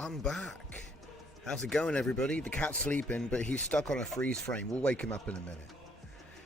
I'm back. How's it going, everybody? The cat's sleeping, but he's stuck on a freeze frame. We'll wake him up in a minute.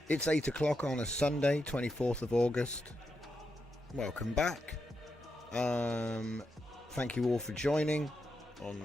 It's 8 o'clock on a Sunday, 24th of August. Welcome back. Thank you all for joining on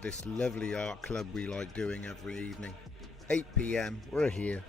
this lovely art club we like doing every evening. 8 p.m. We're here,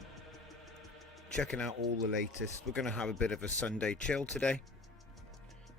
checking out all the latest. We're going to have a bit of a Sunday chill today.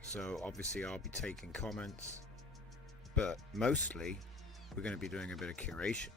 So obviously I'll be taking comments, but mostly we're going to be doing a bit of curation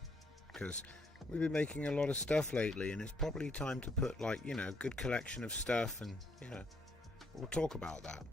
because we've been making a lot of stuff lately, and it's probably time to put a good collection of stuff, and we'll talk about that.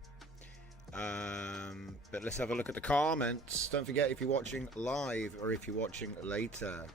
But let's have a look at the comments. Don't forget, if you're watching live or if you're watching later,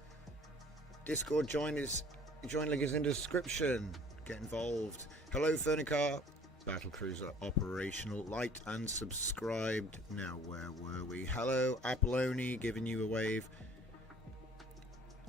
Discord join link is in the description. Get involved. Hello Furnicar, Battlecruiser operational, liked and subscribed. Now where were we? Hello Apolloni, giving you a wave.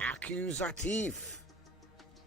Accusatif,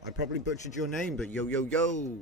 I probably butchered your name, but yo.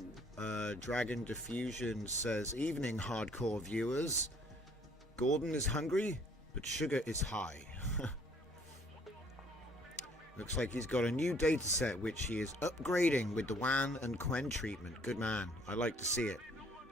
Dragon Diffusion says, evening hardcore viewers. Gordon is hungry, but sugar is high. Looks like he's got a new data set which he is upgrading with the Wan and Quen treatment. Good man. I like to see it.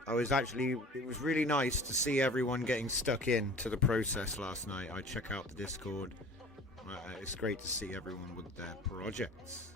It was really nice to see everyone getting stuck in to the process last night. I check out the Discord. It's great to see everyone with their projects.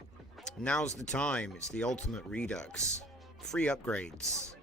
Now's the time. It's the ultimate redux. Free upgrades.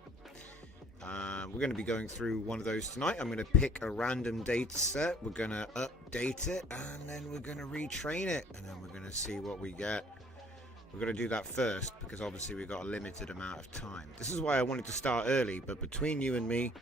We're going to be going through one of those tonight. I'm going to pick a random data set. We're going to update it, and then we're going to retrain it, and then we're going to see what we get. We're going to do that first because obviously we've got a limited amount of time. This is why I wanted to start early, but between you and me,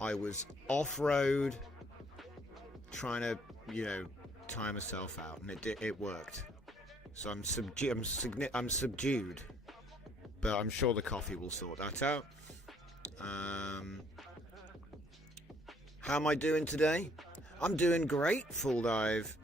I was off-road trying to, time myself out, and it worked. So I'm subdued, but I'm sure the coffee will sort that out. How am I doing today? I'm doing great, Full Dive.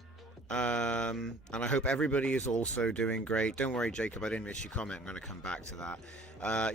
And I hope everybody is also doing great. Don't worry, Jacob, I didn't miss your comment. I'm going to come back to that.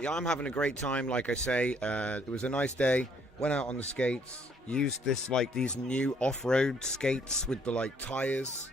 Yeah, I'm having a great time, like I say. It was a nice day. Went out on the skates. Used these new off-road skates with the tires.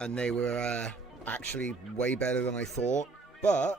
And they were actually way better than I thought. But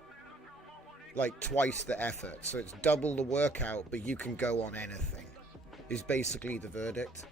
twice the effort. So it's double the workout, but you can go on anything. Is basically the verdict.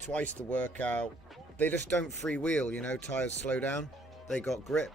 Twice the workout. They just don't freewheel, tires slow down. They got grip.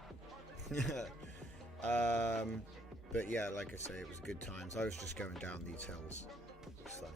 But yeah, like I say, it was good times. I was just going down these hills. It's funny.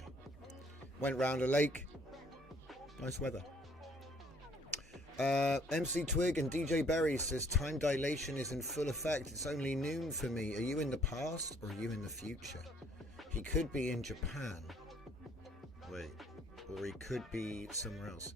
Went round a lake. Nice weather. MC Twig and DJ Berry says time dilation is in full effect. It's only noon for me. Are you in the past or are you in the future? He could be in Japan. Wait. Or he could be somewhere else.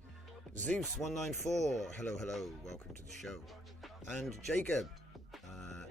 Zeus194, hello, welcome to the show. And Jacob,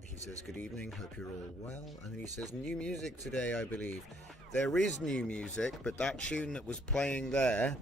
he says good evening, hope you're all well. And then he says new music today, I believe. There is new music, but that tune that was playing there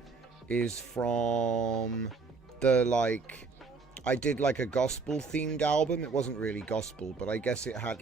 is from the I did a gospel themed album. It wasn't really gospel, but I guess it had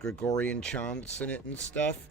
Gregorian chants in it and stuff.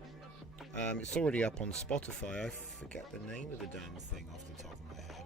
It's already up on Spotify. I forget the name of the damn thing off the top of my head.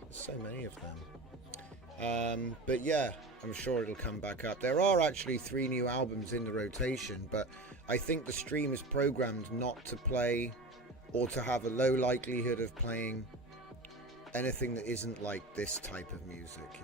There's so many of them. But yeah, I'm sure it'll come back up. There are actually 3 new albums in the rotation, but I think the stream is programmed not to play or to have a low likelihood of playing anything that isn't this type of music,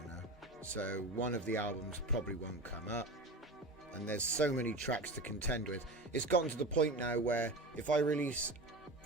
So one of the albums probably won't come up. And there's so many tracks to contend with. It's gotten to the point now where if I release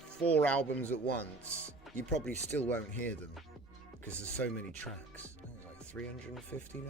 4 albums at once, you probably still won't hear them because there's so many tracks. 350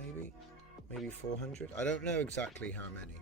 maybe 400. I don't know exactly how many.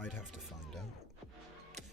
I'd have to find out.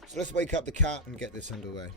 So let's wake up the cat and get this underway.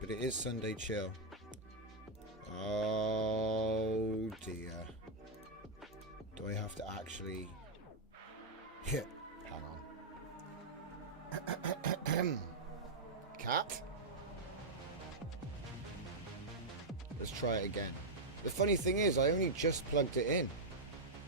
But it is Sunday Chill. Oh dear. Do I have to actually... Hang on. Cat? Let's try it again. The funny thing is, I only just plugged it in.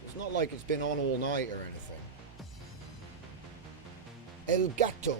It's not like it's been on all night or anything. El Gato.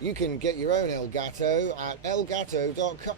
You can get your own Elgato at elgato.com.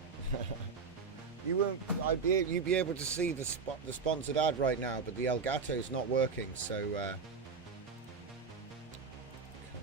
You won't. You'd be able to see the sponsored ad right now, but the Elgato's not working. So come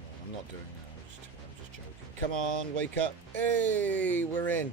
on, I'm not doing that. I'm just joking. Come on, wake up! Hey, we're in.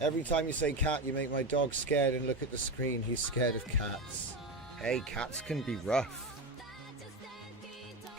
Every time you say cat, you make my dog scared and look at the screen. He's scared of cats. Hey, cats can be rough.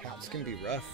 Cats can be rough.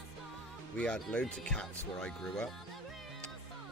We had loads of cats where I grew up.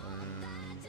And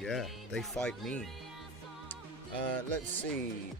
yeah, they fight mean. Let's see.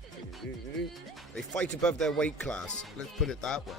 They fight above their weight class. Let's put it that way.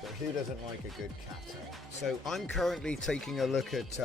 But who doesn't like a good cat? So I'm currently taking a look at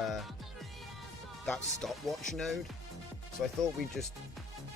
that stopwatch node. So I thought we'd just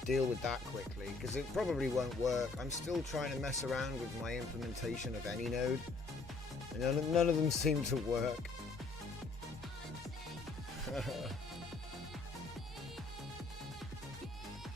deal with that quickly because it probably won't work. I'm still trying to mess around with my implementation of any node, and none of them seem to work.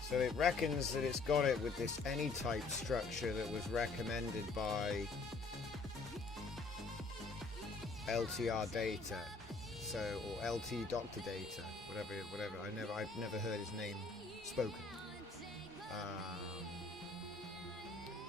So it reckons that it's got it with this any type structure that was recommended by LTR data, so or LT Doctor data, whatever. I've never heard his name spoken.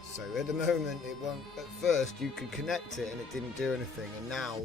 So at the moment it won't. At first you could connect it and it didn't do anything, and now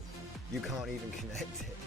you can't even connect it.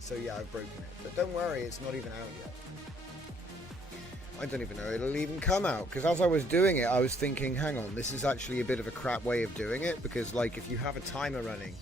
So yeah, I've broken it. But don't worry, it's not even out yet. I don't even know it'll even come out, because as I was doing it I was thinking, hang on, this is actually a bit of a crap way of doing it, because like if you have a timer running,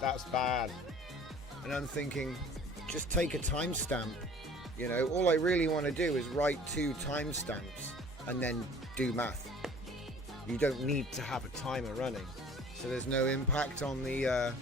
that's bad. And I'm thinking, just take a timestamp. You know, all I really want to do is write 2 timestamps and then do math. You don't need to have a timer running, so there's no impact on the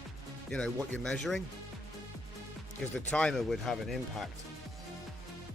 you know, what you're measuring, because the timer would have an impact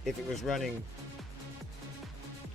if it was running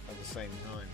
at the same time.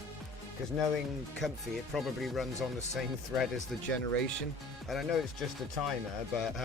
Because knowing Comfy, it probably runs on the same thread as the generation. And I know it's just a timer, but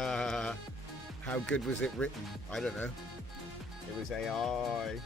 how good was it written? I don't know. It was AI.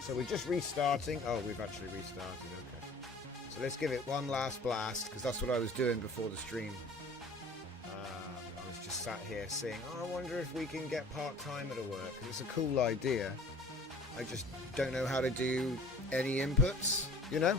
So we're just restarting. Oh, we've actually restarted, okay. So let's give it one last blast, because that's what I was doing before the stream. I was just sat here saying, oh, I wonder if we can get part-timer to work. It's a cool idea. I just don't know how to do any inputs, you know?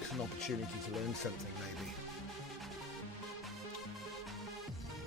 It's an opportunity to learn something, maybe.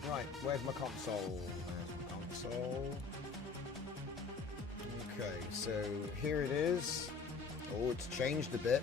Right, where's my console? There's my console. Okay, so here it is. Oh, it's changed a bit.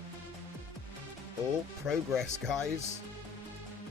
Oh, progress, guys.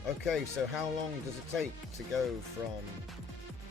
Okay, so how long does it take to go from...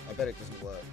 I bet it doesn't work.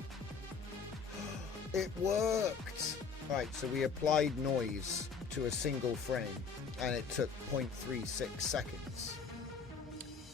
It worked! Right, so we applied noise to a single frame, and it took 0.36 seconds.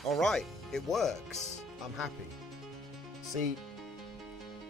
Alright, it works. I'm happy. See,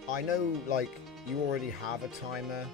I know, like, you already have a timer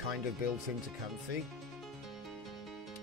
kind of built into Comfy,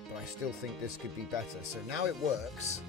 but I still think this could be better. So now it works.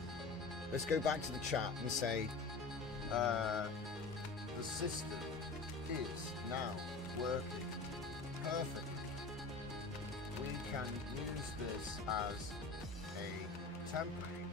Let's go back to the chat and say, the system is now working perfectly. We can use this as a template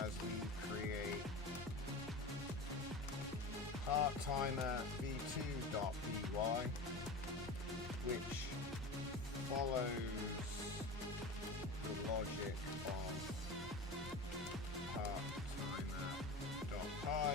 as we create part-timer v2.py, which follows the logic of part-timer.py,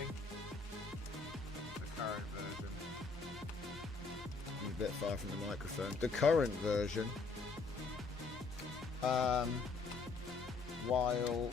the current version. I'm a bit far from the microphone. The current version, while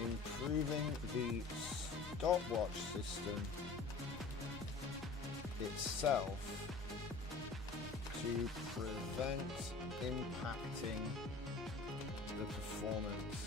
improving the stopwatch system itself to prevent impacting the performance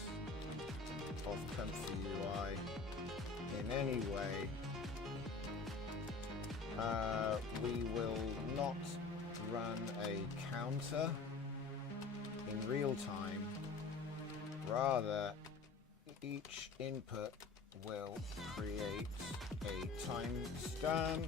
of Comfy UI in any way. We will not run a counter in real time. Rather, each input will create a timestamp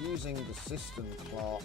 using the system clock,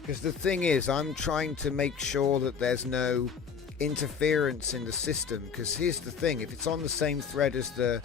because the thing is, I'm trying to make sure that there's no interference in the system, because here's the thing, if it's on the same thread as the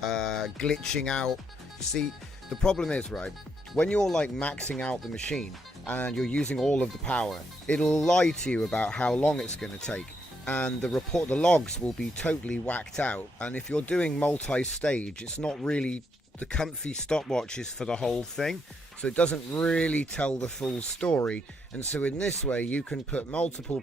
glitching out, you see, the problem is, right, when you're like maxing out the machine and you're using all of the power, it'll lie to you about how long it's going to take, and the logs will be totally whacked out. And if you're doing multi-stage, it's not really the comfy stopwatches for the whole thing, so it doesn't really tell the full story. And so in this way you can put multiple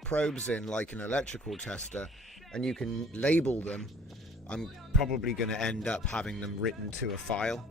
probes in like an electrical tester, and you can label them. I'm probably going to end up having them written to a file.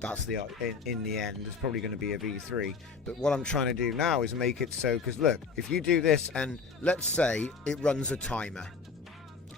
That's the in the end it's probably going to be a v3, but what I'm trying to do now is make it so, because look, if you do this and let's say it runs a timer,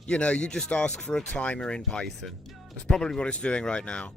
you know, you just ask for a timer in Python. That's probably what it's doing right now.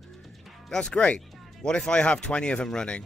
That's great. What if I have 20 of them running?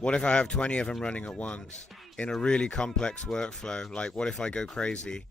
What if I have 20 of them running at once in a really complex workflow? Like, what if I go crazy?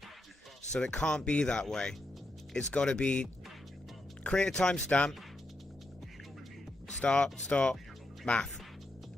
So it can't be that way. It's got to be create a timestamp, start, stop, math.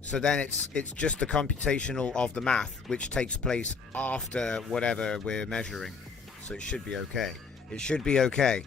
So then it's just the computational of the math, which takes place after whatever we're measuring. So it should be okay. It should be okay.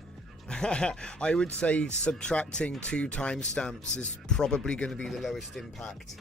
I would say subtracting 2 timestamps is probably going to be the lowest impact.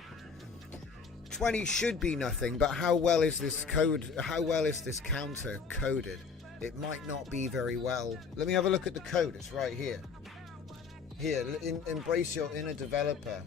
20 should be nothing, but how well is this counter coded? It might not be very well. Let me have a look at the code. It's right here. Here, embrace your inner developer.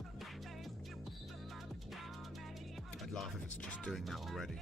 I'd laugh if it's just doing that already.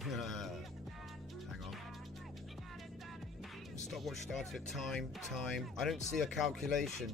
Hang on. Stopwatch started at time. I don't see a calculation.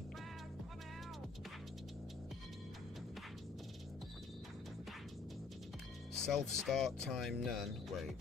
Self-start time, none. Wait.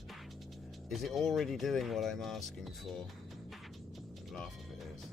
Is it already doing what I'm asking for? I'd laugh if it is.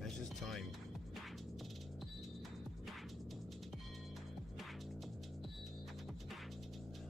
Measures time.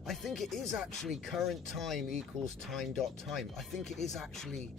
I think it is actually current time equals time.time. I think it is actually...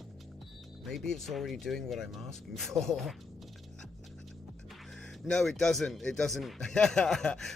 Maybe it's already doing what I'm asking for. No, it doesn't. It doesn't.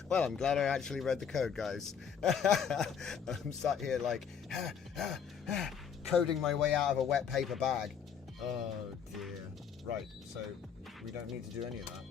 Well, I'm glad I actually read the code, guys. I'm sat here like, coding my way out of a wet paper bag. Oh, dear. Right, so we don't need to do any of that.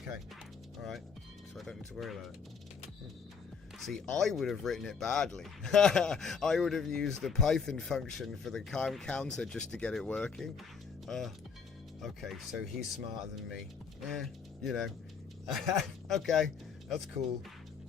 Okay, all right. So I don't need to worry about it. See, I would have written it badly. I would have used the Python function for the counter just to get it working. Okay, so he's smarter than me. You know. Okay, that's cool.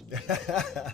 Yeah.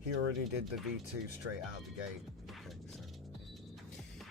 He already did the V2 straight out the gate. Okay, so.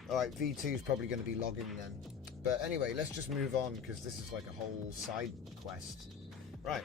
Alright, V2 is probably going to be logging then. But anyway, let's just move on, because this is like a whole side quest. Right.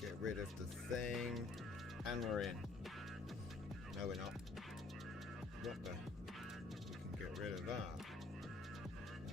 Get rid of the thing. And we're in. No, we're not. What the? We can get rid of that.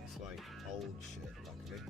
It's like old shit, luckily.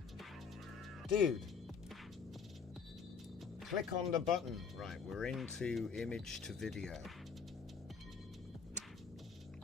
Dude! Click on the button. Right, we're into image to video.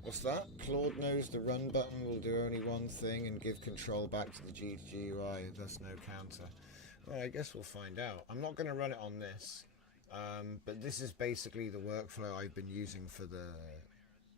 What's that? Claude knows the run button will do only one thing and give control back to the GUI. Thus no counter. Well, I guess we'll find out. I'm not going to run it on this. But this is basically the workflow I've been using for the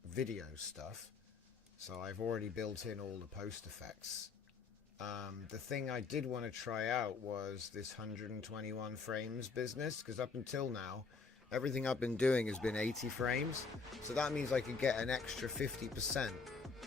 video stuff, so I've already built in all the post effects. The thing I did want to try out was this 121 frames business, because up until now everything I've been doing has been 80 frames, so that means I could get an extra 50%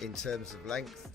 in terms of length,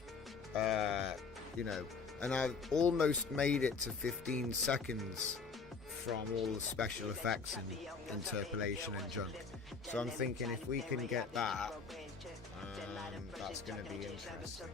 you know, and I've almost made it to 15 seconds from all the special effects and interpolation and junk. So I'm thinking if we can get that, that's going to be interesting.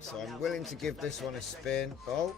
So I'm willing to give this one a spin. Oh,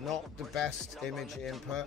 not the best image input.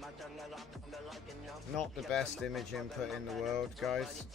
Not the best image input in the world, guys.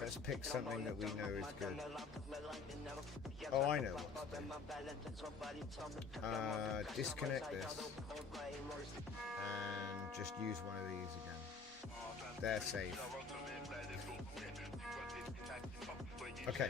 Let's pick something that we know is good. Oh, I know what to do. Disconnect this and just use one of these again. They're safe. Okay.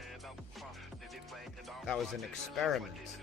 That was an experiment.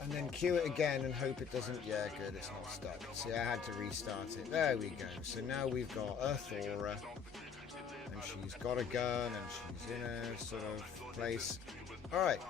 And then cue it again and hope it doesn't... Yeah, good, it's not stuck. See, I had to restart it. There we go. So now we've got a Thora. And she's got a gun and she's in a sort of place. Alright.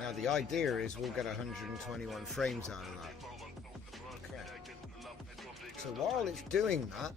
Now the idea is we'll get 121 frames out of that. Okay. So while it's doing that,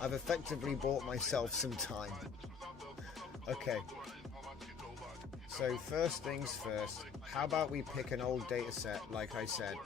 I've effectively bought myself some time. Okay. So first things first, how about we pick an old data set, like I said.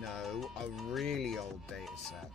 No, a really old data set.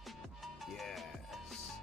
Yes.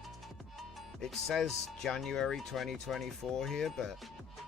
It says January 2024 here, but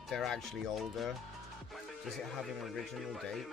they're actually older. Does it have an original date?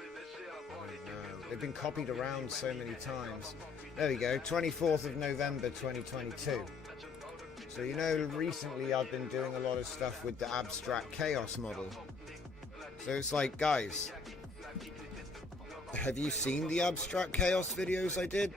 I don't know. They've been copied around so many times. There we go, 24th of November 2022. So you know, recently I've been doing a lot of stuff with the abstract chaos model. So it's like, guys, have you seen the abstract chaos videos I did?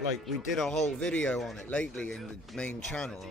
Like, we did a whole video on it lately in the main channel.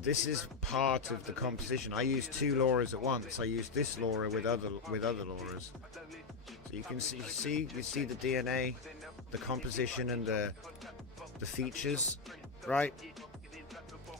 This is part of the composition. I use two LoRa's at once. I use this LoRa with other LoRa's. So you can see the DNA, the composition, and the features, right?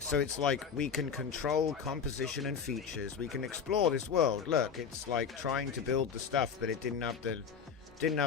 So it's like we can control composition and features. We can explore this world. Look, it's like trying to build the stuff, but it didn't have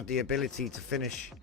the ability to finish.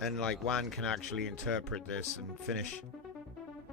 And like WAN can actually interpret this and finish,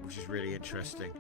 which is really interesting.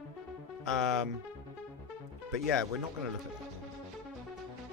But yeah, we're not going to look at that.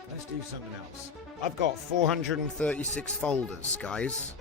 Let's do something else. I've got 436 folders, guys.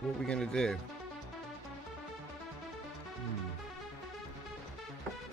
What are we going to do?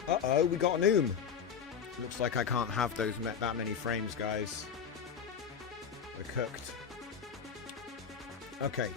Uh-oh, we got an oom. Looks like I can't have that many frames, guys. We're cooked. Okay,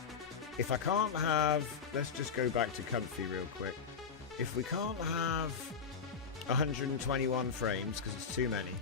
if I can't have... Let's just go back to comfy real quick. If we can't have 121 frames, because it's too many,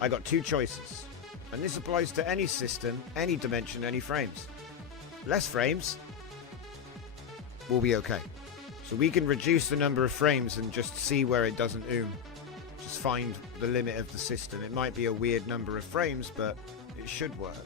I got two choices. And this applies to any system, any dimension, any frames. Less frames will be okay. So we can reduce the number of frames and just see where it doesn't oom. Just find the limit of the system. It might be a weird number of frames, but it should work.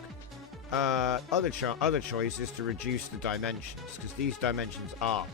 Other choice is to reduce the dimensions, because these dimensions are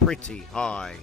pretty high.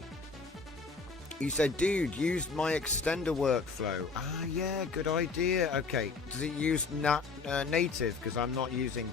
You said, dude, use my extender workflow. Ah, yeah, good idea. Okay, does it use native? Because I'm not using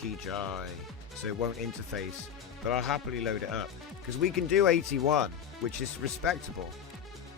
Kijai, so it won't interface. But I'll happily load it up. Because we can do 81, which is respectable.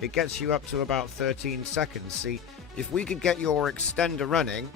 It gets you up to about 13 seconds. See, if we could get your extender running,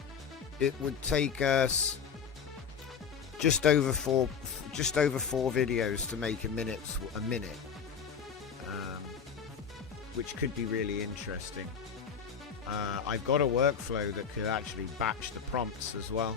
it would take us just over four videos to make a minute, which could be really interesting. I've got a workflow that could actually batch the prompts as well.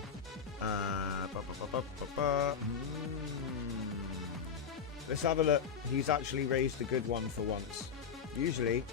Let's have a look. He's actually raised a good one for once. Usually,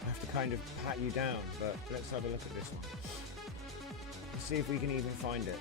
I have to kind of pat you down, but let's have a look at this one. Let's see if we can even find it.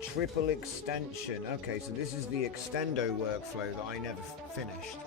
Triple extension. Okay, so this is the extendo workflow that I never finished.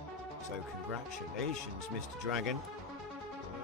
So congratulations, Mr. Dragon.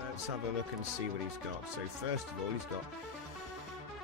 Let's have a look and see what he's got. So first of all, he's got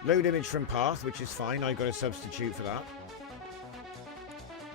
load image from path, which is fine. I got a substitute for that.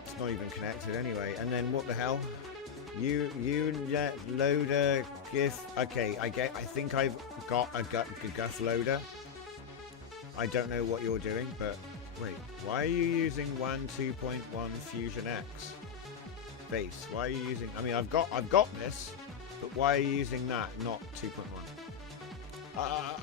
It's not even connected anyway. And then what the hell? You load a GIF. Okay, I think I've got a GUF loader. I don't know what you're doing, but wait, why are you using WAN 2.1 Fusion X base? Why are you using? I mean, I've got this, but why are you using that, not 2.1?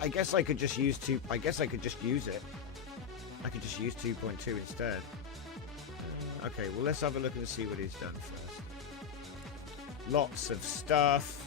I guess I could just use I guess I could just use it. I could just use 2.2 instead. Okay, well, let's have a look and see what he's done first. Lots of stuff.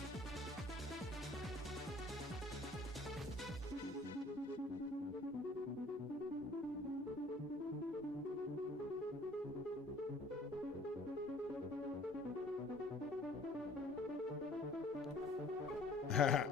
That's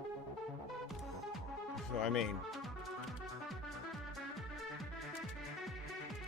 what I mean.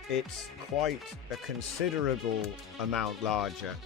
It's quite a considerable amount larger,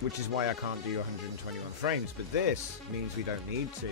which is why I can't do 121 frames, but this means we don't need to.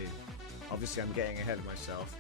Obviously I'm getting ahead of myself.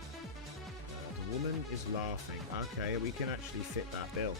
The woman is laughing. Okay, we can actually fit that bill.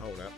Hold up.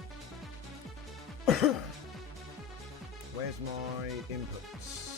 Where's my inputs?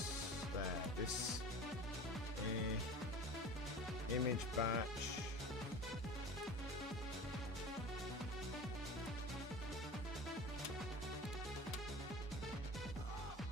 There. This image batch.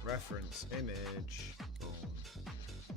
Reference image. Boom.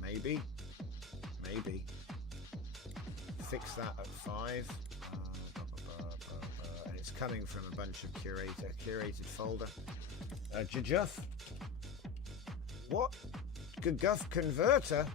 Maybe. Fix that at 5. And it's coming from a bunch of curated folder. Jajuff. What? Gguff converter?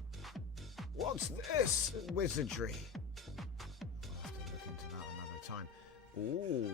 What's this wizardry? I'll have to look into that another time. Ooh,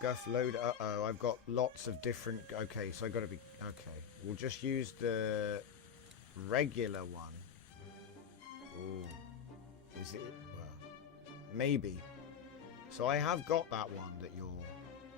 Gguff load. Uh-oh, I've got lots of different. Okay, so I got to be. Okay, we'll just use the regular one. Ooh, is it? Well, maybe. So I have got that one that you're.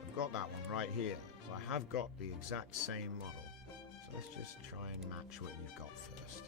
I've got that one right here. So I have got the exact same model. So let's just try and match what you've got first.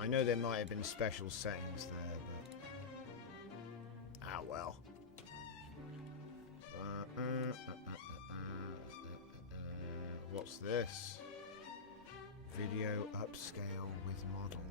I know there might have been special settings there, but... Ah, well. What's this? Video upscale with model.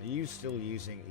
Are you still using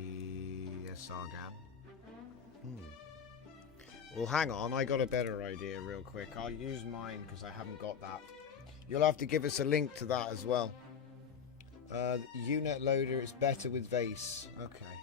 ESRGAN? Well, hang on, I got a better idea real quick. I'll use mine because I haven't got that. You'll have to give us a link to that as well. Unit loader is better with Vase. Okay.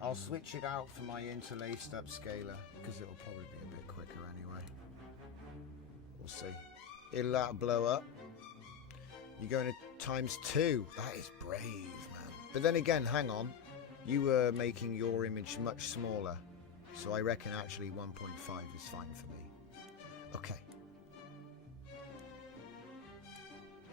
I'll switch it out for my interlaced upscaler because it'll probably be a bit quicker anyway. We'll see. It'll blow up. You're going to ×2. That is brave, man. But then again, hang on. You were making your image much smaller. So I reckon actually 1.5 is fine for me. Okay.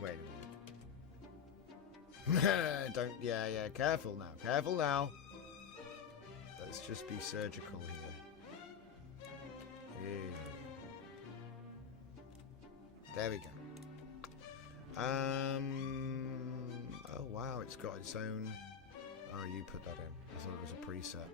Wait a minute. Don't, yeah, careful now. Let's just be surgical here. There we go. Oh wow, it's got its own... Oh, you put that in. I thought it was a preset.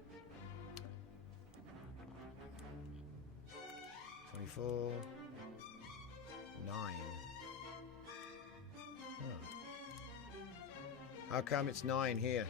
24. 9. Oh. How come it's 9 here?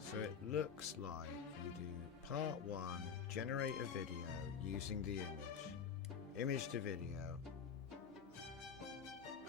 So it looks like you do part 1, generate a video using the image to video,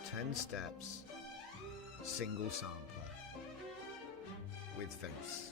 10 steps, single sampler with Vase.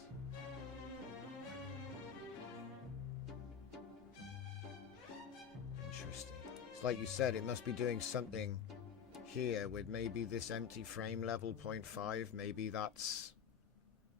Interesting. It's like you said, it must be doing something here with maybe this empty frame level 0.5. Maybe that's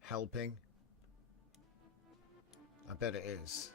helping. I bet it is.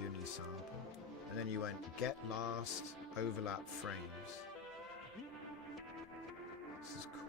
Unisample. And then you went get last overlap frames. This is cool.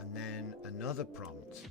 And then another prompt.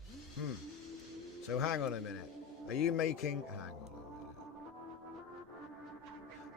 So hang on a minute. Are you making... Hang on a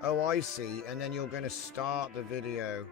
minute. Oh, I see. And then you're going to start the video.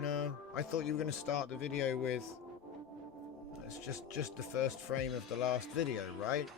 No, I thought you were going to start the video with... It's just the first frame of the last video, right?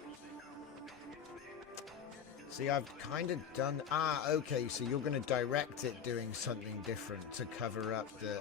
See, I've kind of done... Ah, okay, so you're going to direct it doing something different to cover up the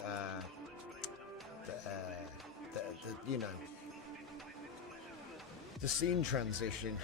you know, the scene transition.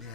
Yeah.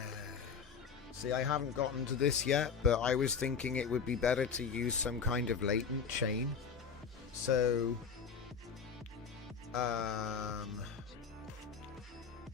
See, I haven't gotten to this yet, but I was thinking it would be better to use some kind of latent chain. So...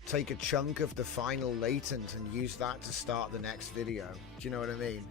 take a chunk of the final latent and use that to start the next video. Do you know what I mean?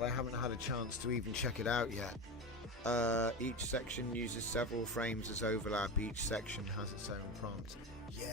but I haven't had a chance to even check it out yet. Each section uses several frames as overlap. Each section has its own prompt. Yeah,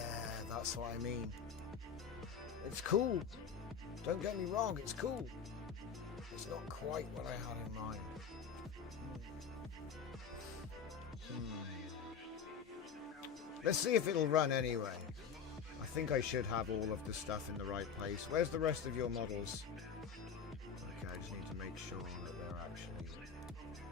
that's what I mean. It's cool. Don't get me wrong, it's cool. It's not quite what I had in mind. Let's see if it'll run anyway. I think I should have all of the stuff in the right place. Where's the rest of your models? Okay, I just need to make sure that they're actually,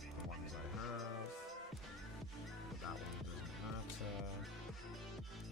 the ones I have. But that one doesn't matter.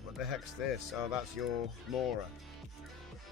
What the heck's this? Oh, that's your Laura.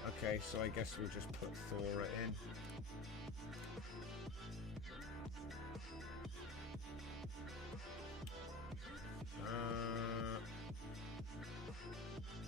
Okay, so I guess we'll just put Thora in.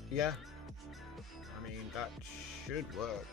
Yeah, I mean that should work.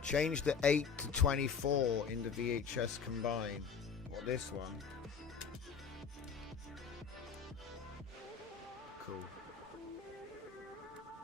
Change the 8 to 24 in the VHS combine. What, this one? Cool.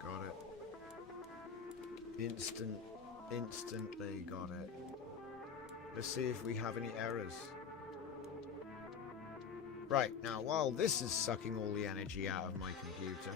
Got it. Instantly got it. Let's see if we have any errors. Right, now while this is sucking all the energy out of my computer,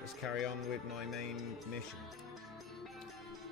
let's carry on with my main mission.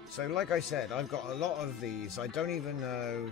So like I said, I've got a lot of these. I don't even know...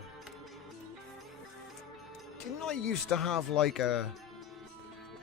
Didn't I used to have like a...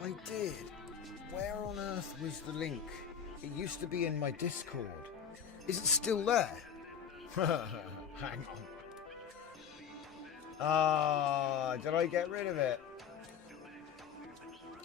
I did. Where on earth was the link? It used to be in my Discord. Is it still there? Hang on. Ah, did I get rid of it?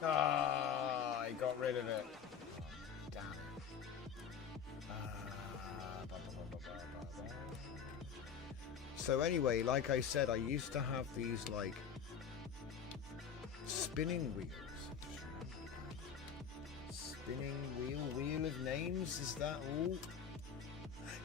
Ah, I got rid of it. Damn it. So anyway, like I said, I used to have these like spinning wheels. Spinning wheel of names, is that all?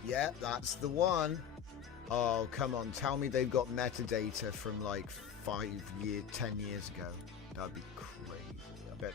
Yeah, that's the one. Oh, come on, tell me they've got metadata from like 10 years ago. That'd be crazy. I bet.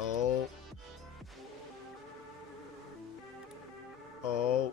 Oh. Oh.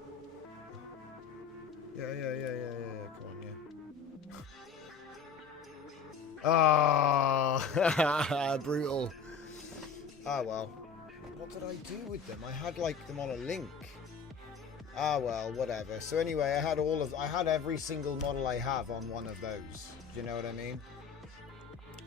Yeah. Come on, yeah. Ah, brutal. Ah, well. What did I do with them? I had like them on a link. Ah, well, whatever. So anyway, I had every single model I have on one of those. Do you know what I mean?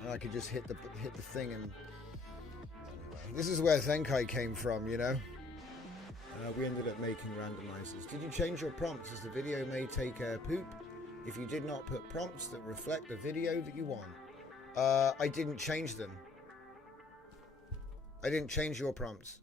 And I could just hit the thing and... Anyway, this is where Zenkai came from, you know? We ended up making randomizers. Did you change your prompts as the video may take a poop? If you did not put prompts that reflect the video that you want. I didn't change them. I didn't change your prompts.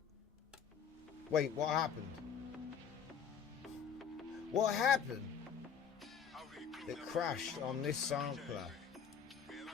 Wait, what happened? What happened? It crashed on this sampler.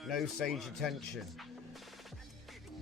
No sage attention.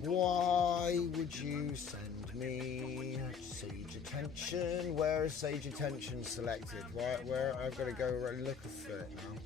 Why would you send me sage attention? Where is sage attention selected? Where I've got to go look for it now.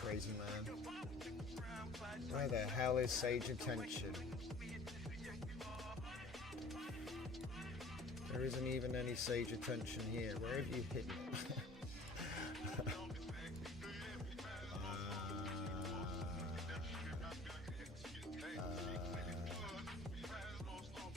Crazy man. Where the hell is sage attention? There isn't even any sage attention here. Where have you hidden it?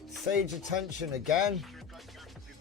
Sage attention again?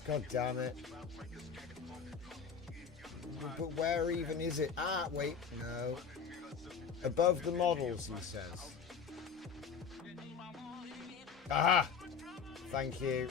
God damn it. But where even is it? Ah, wait, no. Above the models, he says. Aha! Thank you.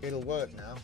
It'll work now.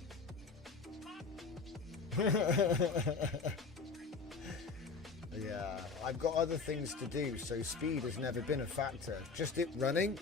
Yeah, I've got other things to do, so speed has never been a factor. Just it running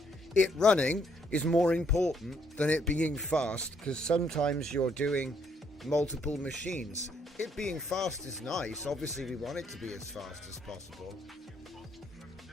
is more important than it being fast, because sometimes you're doing multiple machines. It being fast is nice. Obviously, we want it to be as fast as possible.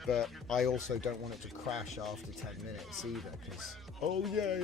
But I also don't want it to crash after 10 minutes either, because... Oh yeah,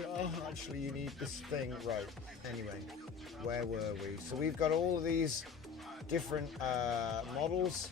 actually you need this thing. Right, anyway, where were we? So we've got all of these different models.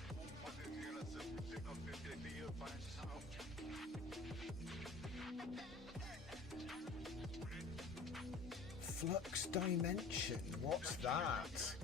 Flux Dimension. What's that?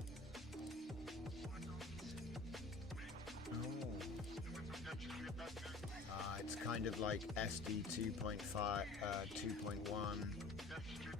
Oh. It's kind of like SD 2.5, 2.1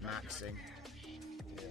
maxing. Yeah.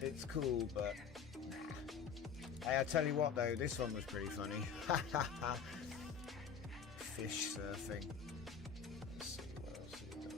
It's cool, but nah. Hey, I tell you what though, this one was pretty funny. Fish surfing. Let's see what else is going on.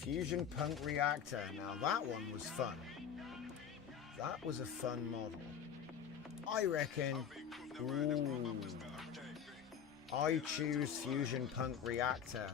Fusion Punk Reactor. Now that one was fun. That was a fun model. I reckon. Ooh, I choose Fusion Punk Reactor.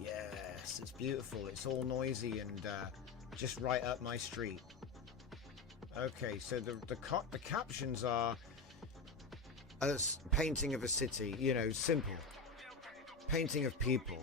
Yes, it's beautiful. It's all noisy and just right up my street. Okay, so the captions are a painting of a city, you know, simple. Painting of people.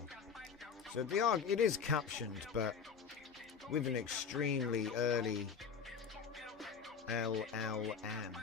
So it is captioned, but with an extremely early LLM.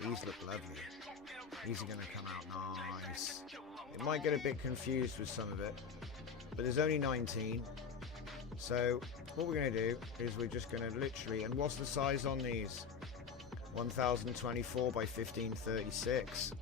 These look lovely. These are going to come out nice. It might get a bit confused with some of it, but there's only 19. So what we're going to do is we're just going to literally, and what's the size on these? 1024 by 1536.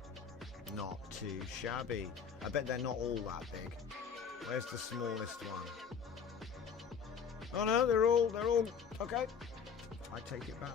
Not too shabby. I bet they're not all that big. Where's the smallest one? Oh no, they're all okay. I take it back.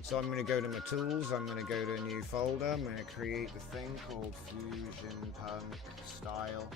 So I'm going to go to my tools, I'm going to go to a new folder, I'm going to create the thing called Fusion Punk Style.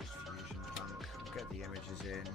Just Fusion Punk, get the images in,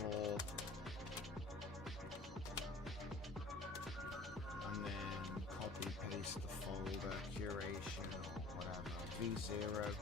raw, and then copy paste the folder, curation or whatever, V0.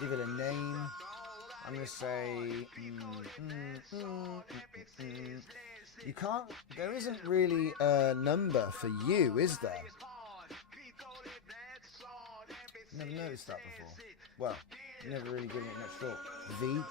Give it a name. I'm going to say, you can't, there isn't really a number for you, is there? Never noticed that before. Well, never really given it much thought. V?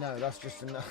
No, that's just a number.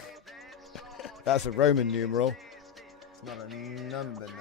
That's a Roman numeral. It's not a number.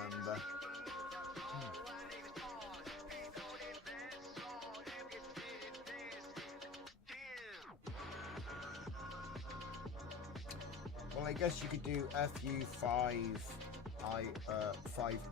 Well, I guess you could do FU5,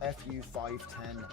FU510N.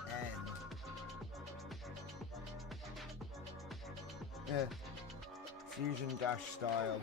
Yeah, Fusion Dash Style.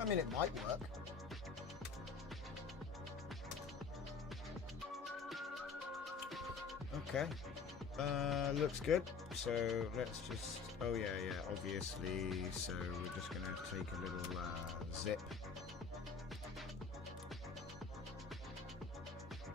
I mean, it might work. Okay, looks good. So let's just, oh yeah, obviously. So we're just gonna take a little zip.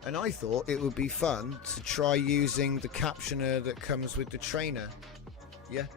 And I thought it would be fun to try using the captioner that comes with the trainer. Yeah,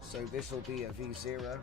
so this will be a V0.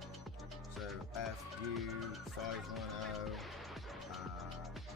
So FU510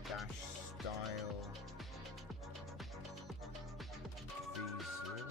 dash style V0.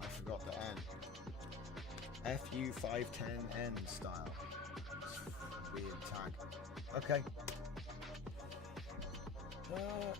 I forgot the N. FU510N style. It's a weird tag. Okay.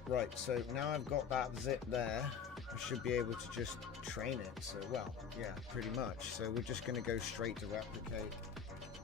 Right, so now I've got that zip there, I should be able to just train it. So, well, yeah, pretty much. So we're just going to go straight to replicate.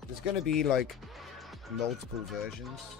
There's going to be like multiple versions.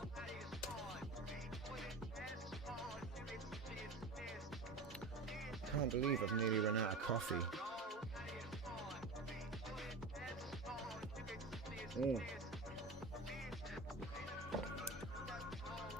I can't believe I've nearly run out of coffee.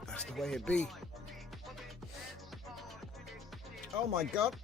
That's the way it be. Oh my god,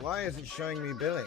why is it showing me billing?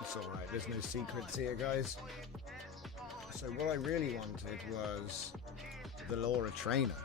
It's alright, there's no secrets here, guys. So what I really wanted was the Laura trainer.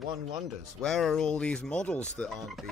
One wonders, where are all these models that aren't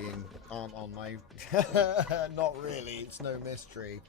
on my... Not really, it's no mystery.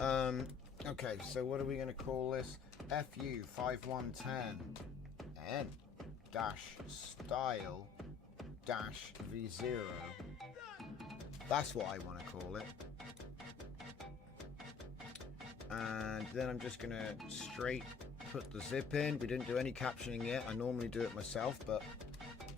Okay, so what are we going to call this? FU5110. N dash style dash V0. That's what I want to call it. And then I'm just gonna straight put the zip in. We didn't do any captioning yet. I normally do it myself, but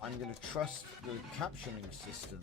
I'm going to trust the captioning system.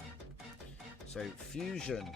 So Fusion.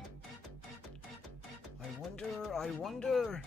I wonder.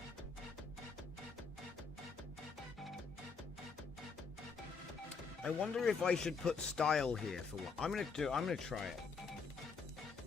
I wonder if I should put style here for what I'm going to do. I'm going to try it.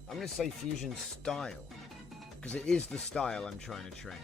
I'm going to say Fusion style because it is the style I'm trying to train.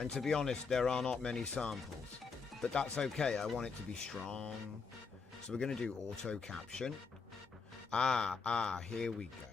And to be honest, there are not many samples, but that's okay. I want it to be strong. So we're going to do auto caption. Here we go.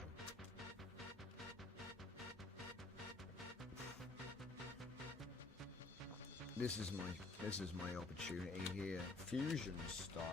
This is my opportunity here. Fusion style.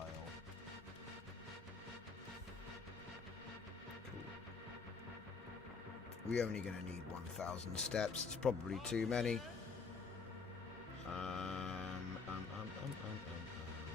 Cool. We're only going to need 1,000 steps. It's probably too many.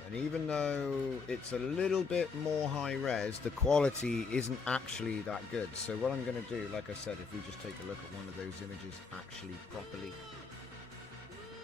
And even though it's a little bit more high res, the quality isn't actually that good. So what I'm going to do, like I said, if we just take a look at one of those images actually properly.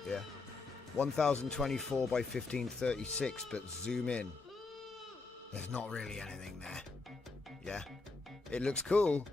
Yeah. 1024 by 1536, but zoom in. There's not really anything there. Yeah. It looks cool,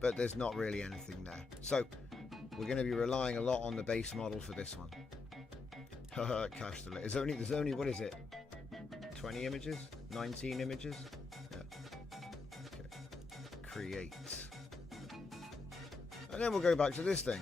but there's not really anything there. So we're going to be relying a lot on the base model for this one. Cache delay. There's only, what is it? 20 images? 19 images? Yeah. Okay. Create. And then we'll go back to this thing.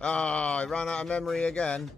I ran out of memory again.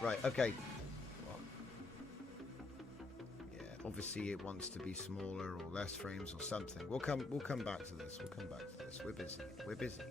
Right, okay. Well, yeah, obviously it wants to be smaller or less frames or something. We'll come back to this. We're busy.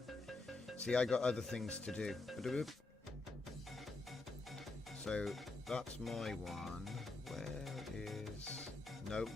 See, I got other things to do. So that's my one. Where is... Nope.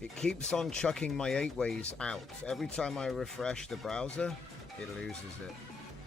It keeps on chucking my 8-ways out. Every time I refresh the browser, it loses it.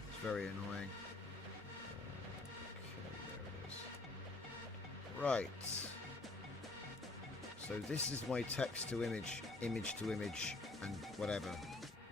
It's very annoying. Right. So this is my text to image, image to image, and whatever.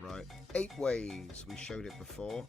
Right. 8-ways. We showed it before.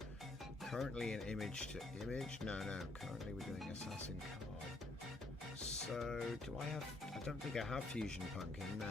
Currently in image to image. No. Currently we're doing Assassin Card. So do I have... I don't think I have Fusion Punk in there.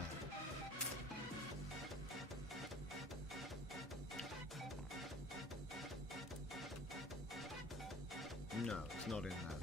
No, it's not in there.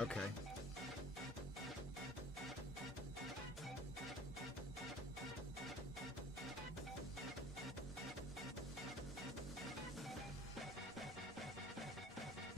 Okay.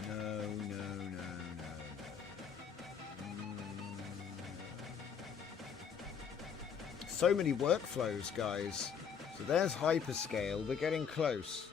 No. So many workflows, guys. So there's hyperscale. We're getting close.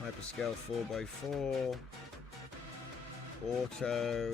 Hyperscale 4x4, auto,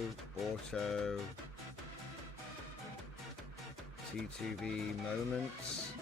T2V moments.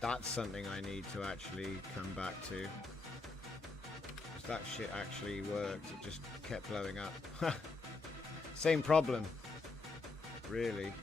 That's something I need to actually come back to. Because that shit actually worked. It just kept blowing up. Same problem, really.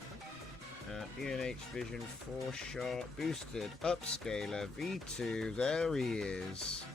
ENH Vision 4-shot, boosted, upscaler, V2, there he is.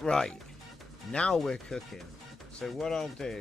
Right. Now we're cooking. So what I'll do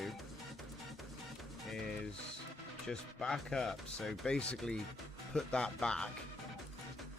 is just back up. So basically put that back.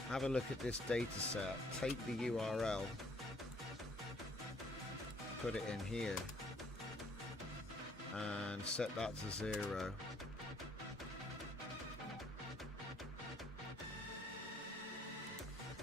Have a look at this data set. Take the URL. Put it in here. And set that to 0.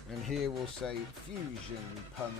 And here we'll say Fusion Punk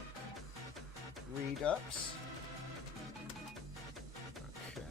Redux. Okay.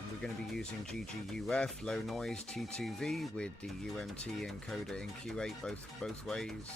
And we're going to be using GGUF, low noise T2V with the UMT encoder in Q8 both ways.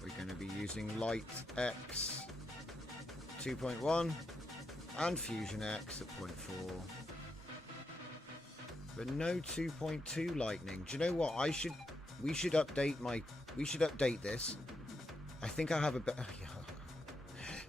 We're going to be using Light X 2.1 and Fusion X at 0.4. But no 2.2 Lightning. Do you know what? We should update this. I think I have a better...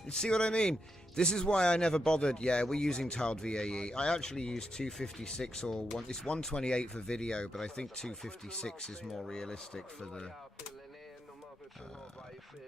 See what I mean? This is why I never bothered. Yeah, we're using tiled VAE. I actually use 256 or it's 128 for video, but I think 256 is more realistic for the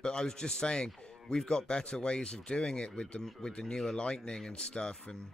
But I was just saying, we've got better ways of doing it with the newer Lightning and stuff, and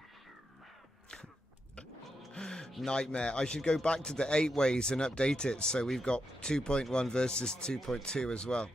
nightmare. I should go back to the 8 ways and update it so we've got 2.1 versus 2.2 as well.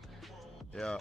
Yeah.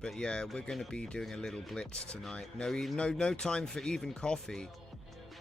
But yeah, we're going to be doing a little blitz tonight. No time for even coffee.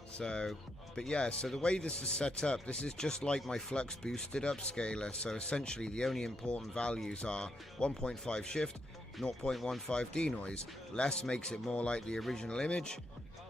So, but yeah, so the way this is set up, this is just like my flux boosted upscaler. So essentially the only important values are 1.5 shift, 0.15 denoise. Less makes it more like the original image,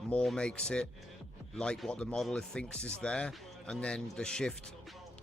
more makes it like what the modeler thinks is there, and then the shift,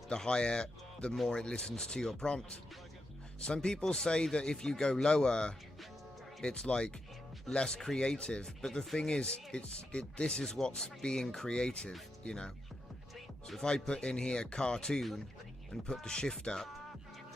the higher, the more it listens to your prompt. Some people say that if you go lower, it's like less creative, but the thing is, this is what's being creative, you know. So if I put in here cartoon and put the shift up,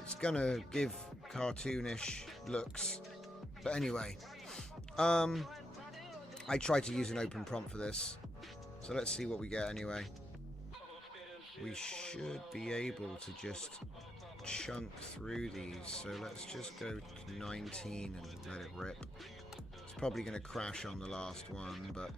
it's gonna give cartoonish looks. But anyway, I tried to use an open prompt for this, so let's see what we get anyway. We should be able to just chunk through these, so let's just go to 19 and let it rip. It's probably going to crash on the last one, but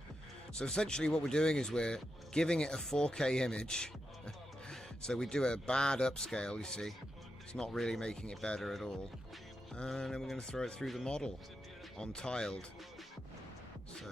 so essentially what we're doing is we're giving it a 4K image. So we do a bad upscale, you see. It's not really making it better at all. And then we're going to throw it through the model on tiled. So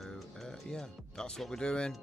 yeah, that's what we're doing.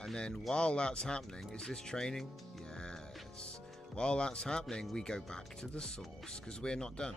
And then while that's happening, is this training? Yes. While that's happening, we go back to the source because we're not done.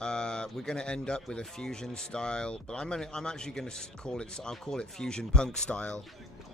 We're going to end up with a fusion style, but I'm actually going to call it. I'll call it fusion punk style.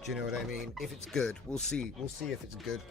Do you know what I mean? If it's good, we'll see. We'll see if it's good.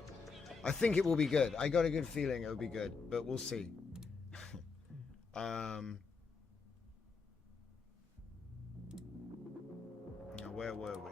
I think it will be good. I got a good feeling it'll be good, but we'll see. Now, where were we?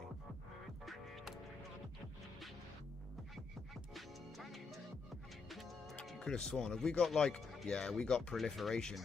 Could have sworn. Have we got like... Yeah, we got proliferation.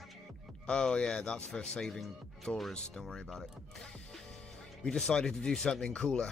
Oh yeah, that's for saving Thoras. Don't worry about it. We decided to do something cooler.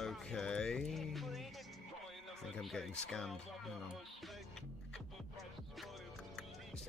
Okay. I think I'm getting scammed. Hang on.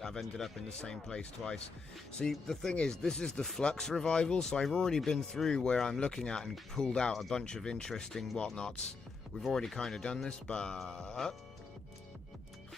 I've ended up in the same place twice. See, the thing is, this is the Flux revival, so I've already been through where I'm looking at and pulled out a bunch of interesting whatnots. We've already kind of done this, but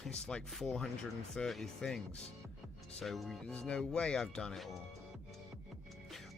it's like 430 things. So there's no way I've done it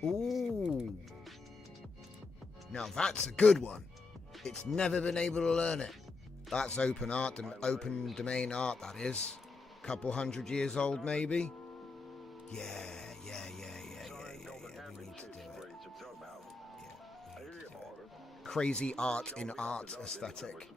all. Ooh. Now that's a good one. It's never been able to learn it. That's open art and open domain art, that is. Couple 100 years old, maybe. Yeah. We need to do it. Yeah, we need to do it. Crazy art in art aesthetic.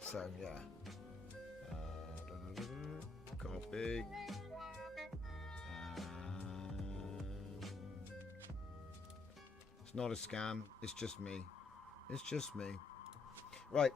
So yeah. Copy. It's not a scam. It's just me. It's just me. Right.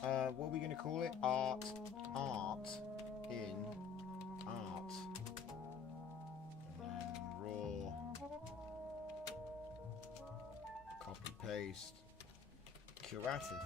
What are we going to call it? Art in art. And then raw. Copy paste. Curated.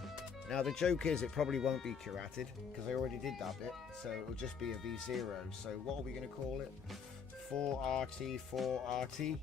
Now the joke is it probably won't be curated because I already did that bit, so it will just be a V0. So what are we going to call it? 4RT.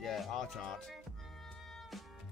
Yeah, art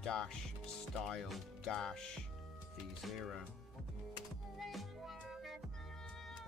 dash style dash V0.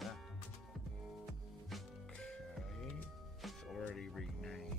Yeah. Okay, it's already renamed.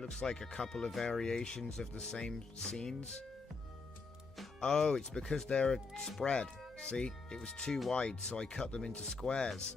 Looks like a couple of variations of the same scenes. Oh, it's because they're a spread. See, it was too wide, so I cut them into squares.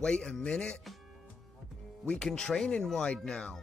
Wait a minute. We can train in wide now.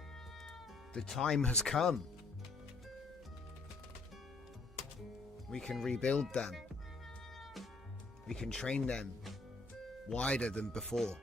The time has come. We can rebuild them. We can train them wider than before.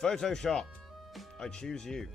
Photoshop. I choose you.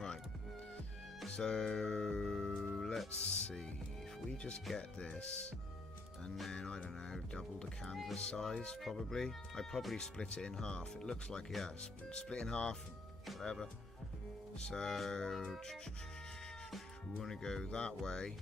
Right. So let's see. If we just get this and then, I don't know, double the canvas size, probably. I probably split it in half. It looks like, yeah, split in half, whatever. So, we want to go that way,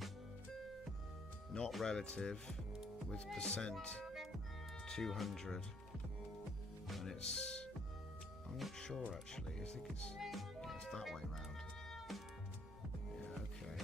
not relative, with percent 200, and it's, I'm not sure actually, I think it's, yeah, it's that way round. Yeah, okay.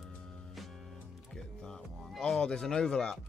And get that one. Oh, there's an overlap.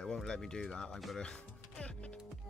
It won't let me do that. I've got to.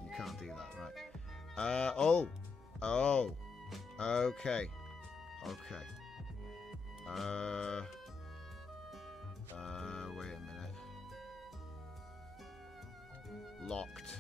You can't do that, right? Oh, okay, okay. Wait a minute. Locked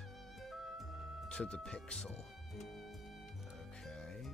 to the pixel. Okay.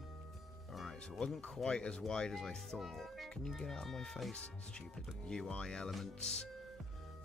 Alright, so it wasn't quite as wide as I thought. Can you get out of my face? Stupid UI elements.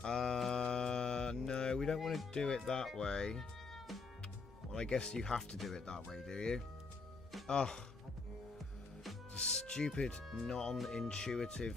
No, we don't want to do it that way. Well, I guess you have to do it that way, do you? Oh. The stupid, non-intuitive...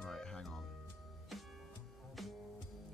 Right, hang on.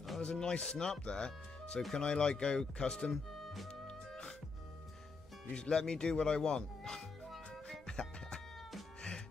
Oh, there's a nice snap there. So can I, like, go custom? You just let me do what I want.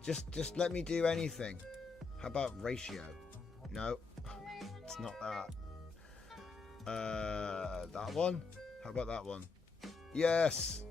just let me do anything. How about ratio? No, it's not that. That one? How about that one? Yes!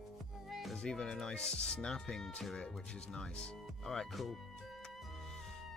There's even a nice snapping to it, which is nice. Alright, cool.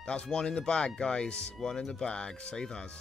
That's one in the bag, guys. One in the bag. Save as.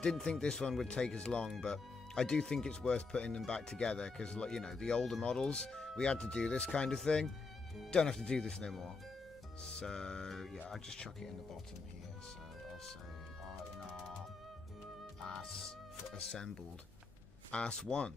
Didn't think this one would take as long, but I do think it's worth putting them back together because, you know, the older models, we had to do this kind of thing. Don't have to do this no more. So, yeah, I'll just chuck it in the bottom here. So I'll say in our AS for assembled. AS1.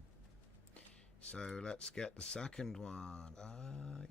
So let's get the second one.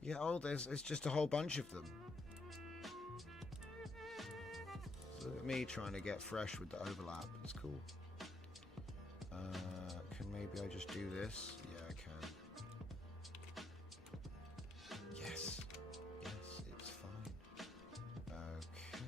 Yeah, oh, it's just a whole bunch of them. So look at me trying to get fresh with the overlap. It's cool. Can maybe I just do this? Yeah, I can. Yes. Yes, it's fine. Okay.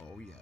Oh yeah.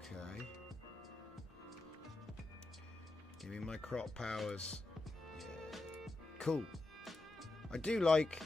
Okay. Give me my crop powers. Yeah. Cool. I do like,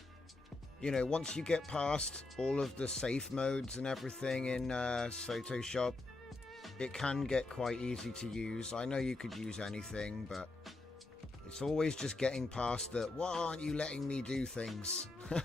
you know, once you get past all of the safe modes and everything in Photoshop, it can get quite easy to use. I know you could use anything, but it's always just getting past the, why aren't you letting me do things? So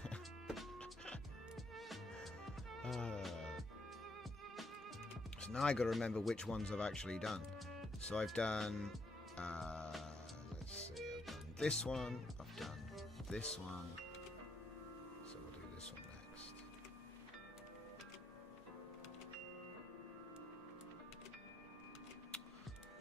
now I got to remember which ones I've actually done. So I've done, let's see, I've done this one, I've done this one, so we'll do this one next.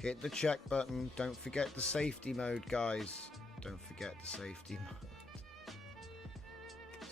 Hit the check button. Don't forget the safety mode, guys. Don't forget the safety mode.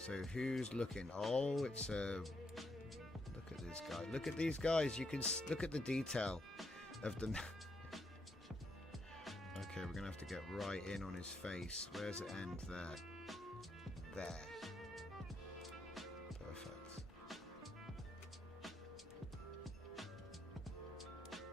So who's looking? Oh, it's a... Look at this guy. Look at these guys. You can look at the detail of them. Okay, we're going to have to get right in on his face. Where's it end? There. There. Perfect.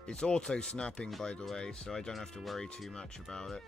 It's auto-snapping, by the way, so I don't have to worry too much about it.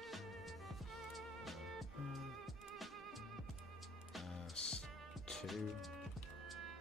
Two.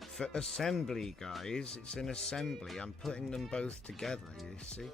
For assembly, guys, it's an assembly. I'm putting them both together, you see.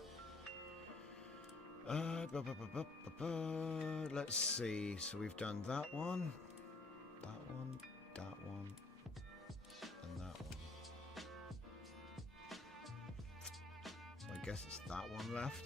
Let's see. So we've done that one, and that one. So I guess it's that one left.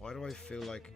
Why do I feel like...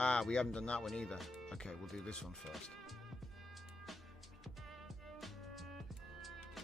Ah, we haven't done that one either. Okay, we'll do this one first.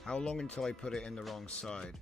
How long until I put it in the wrong side?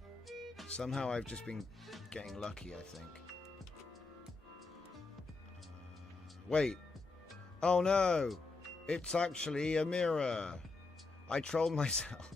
Somehow I've just been getting lucky, I think. Wait. Oh no! It's actually a mirror. I trolled myself.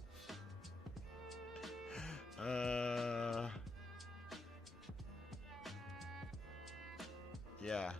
Yeah.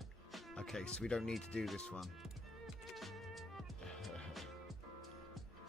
Okay, so we don't need to do this one.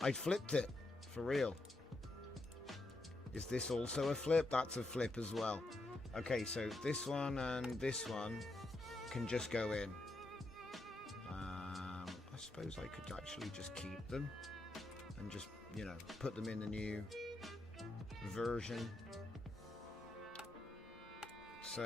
I flipped it, for real. Is this also a flip? That's a flip as well. Okay, so this one and this one can just go in. I suppose I could actually just keep them and just, you know, put them in the new version. So,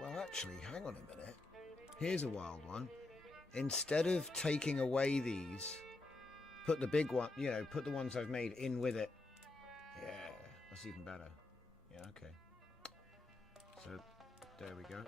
well, actually, hang on a minute. Here's a wild one. Instead of taking away these, put the big one, you know, put the ones I've made in with it. Yeah, that's even better. Yeah, okay. So, there we go.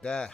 There.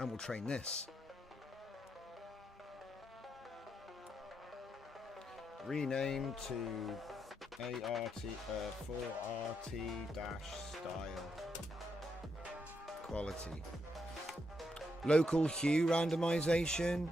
And we'll train this. Rename to ART 4RT-style. Quality. Local hue randomization.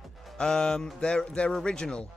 They're original,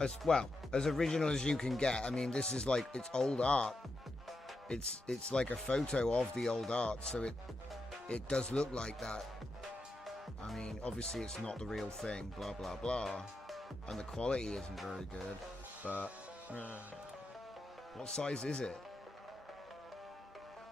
as well as original as you can get. I mean, this is like, it's old art. It's like a photo of the old art, so it does look like that. I mean, obviously it's not the real thing, blah blah blah, and the quality isn't very good. But what size is it?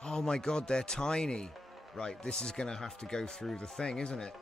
Oh my god, they're tiny. Right, this is gonna have to go through the thing, isn't it?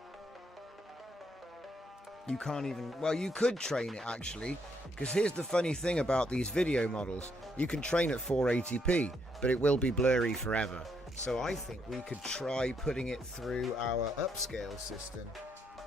You can't even, well, you could train it actually, because here's the funny thing about these video models. You can train at 480p, but it will be blurry forever. So I think we could try putting it through our upscale system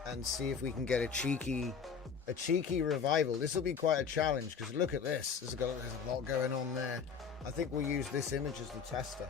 and see if we can get a cheeky revival. This will be quite a challenge, because look at this. There's a lot going on there. I think we'll use this image as the tester.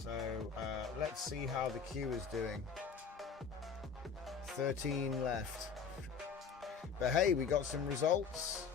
So let's see how the queue is doing. 13 left. But hey, we got some results.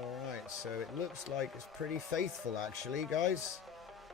Alright, so it looks like it's pretty faithful actually, guys.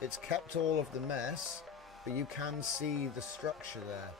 It's kept all of the mess, but you can see the structure there.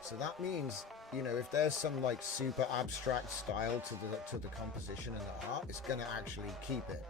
So that means, you know, if there's some like super abstract style to the composition and the art, it's going to actually keep it.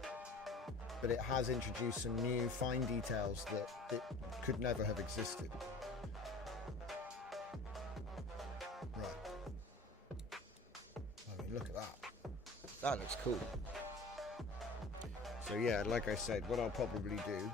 But it has introduced some new fine details that it could never have existed. Right. I mean, look at that. That looks cool. So yeah, like I said, what I'll probably do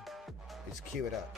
is queue it up.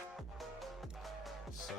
So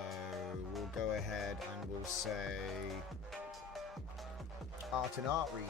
we'll go ahead and we'll say Art and Art Reader.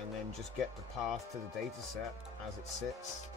And then just get the path to the data set as it sits.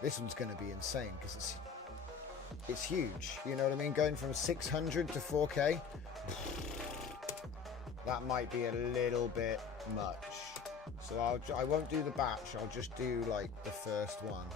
This one's going to be insane because it's huge. You know what I mean? Going from 600 to 4K, that might be a little bit much. So I won't do the batch. I'll just do like the first one.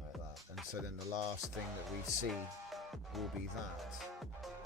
Like that. And so then the last thing that we see will be that.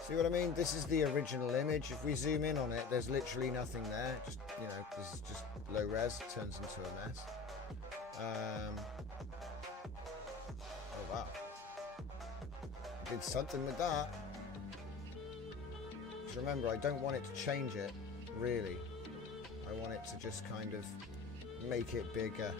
See what I mean? This is the original image. If we zoom in on it, there's literally nothing there. Just, you know, this is just low res. It turns into a mess. Oh wow. Did something with that. Just remember, I don't want it to change it, really. I want it to just kind of make it bigger.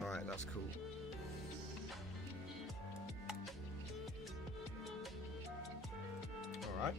Alright, that's cool. Alright.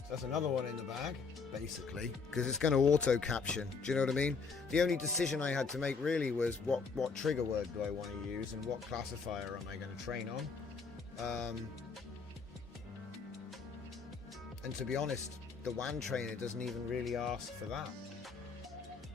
So that's another one in the bag, basically, because it's going to auto caption. Do you know what I mean? The only decision I had to make really was what trigger word do I want to use and what classifier am I going to train on. And to be honest, the WAN trainer doesn't even really ask for that.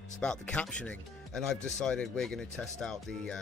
It's about the captioning, and I've decided we're going to test out the,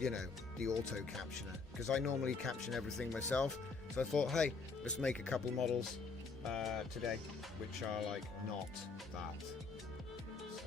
you know, the auto captioner, because I normally caption everything myself. So I thought, hey, let's make a couple models today, which are like not that. So,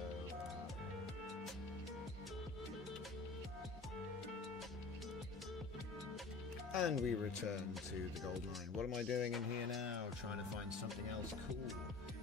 and we return to the gold mine. What am I doing in here now? Trying to find something else cool.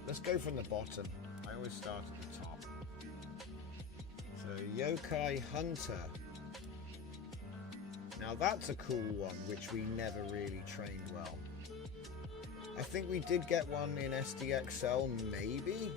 Let's go from the bottom. I always start at the top. So Yokai Hunter. Now that's a cool one, which we never really trained well. I think we did get one in SDXL, maybe?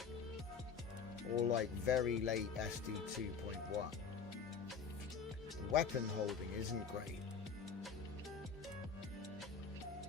Or like very late SD 2.1. Weapon holding isn't great.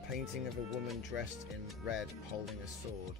Painting of a woman dressed in red holding a sword.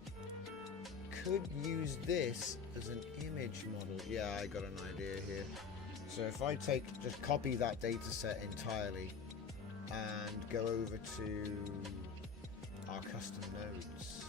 Could use this as an image model. Yeah, I got an idea here. So if I just copy that data set entirely and go over to our custom nodes,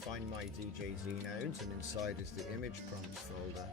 find my DJZ nodes, and inside is the image prompts folder.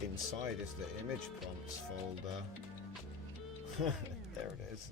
Inside is the image prompts folder. There it is.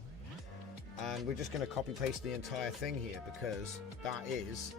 And we're just going to copy paste the entire thing here, because that is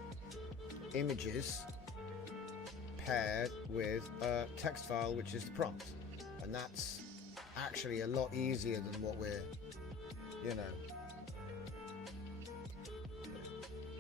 images paired with a text file, which is the prompt. And that's actually a lot easier than what we're, you know.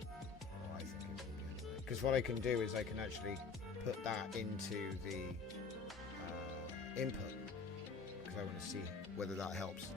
Oh, I think it will be anyway. Because what I can do is I can actually put that into the input, because I want to see whether that helps.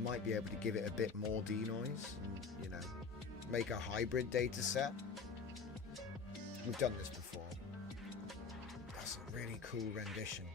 Might be able to give it a bit more denoise and, you know, make a hybrid data set. We've done this before. That's a really cool rendition.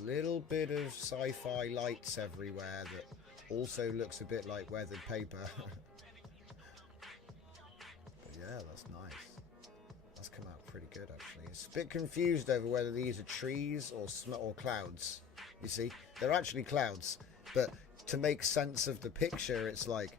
A little bit of sci-fi lights everywhere that also looks a bit like weathered paper. But yeah, that's nice. That's come out pretty good, actually. It's a bit confused over whether these are trees or clouds. You see, they're actually clouds, but to make sense of the picture, it's like,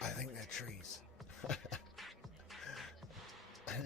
I think they're trees.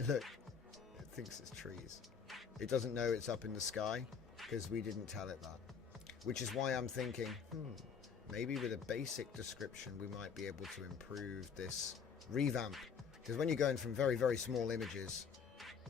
Look, it thinks it's trees. It doesn't know it's up in the sky because we didn't tell it that. Which is why I'm thinking, maybe with a basic description, we might be able to improve this revamp. Because when you're going from very, very small images,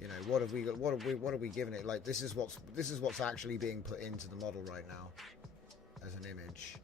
you know, what have we got? What are we giving it? Like, this is what's actually being put into the model right now as an image.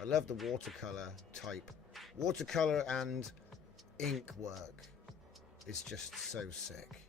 I love the watercolor type. Watercolor and ink work is just so sick.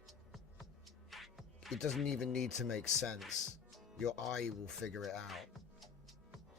It doesn't even need to make sense. Your eye will figure it out.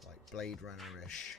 Like Blade Runner-ish.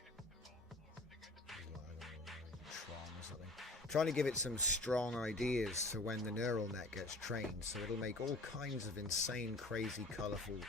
Trying to give it some strong ideas for when the neural net gets trained, so it'll make all kinds of insane, crazy, colourful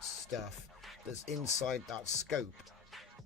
stuff that's inside that scope.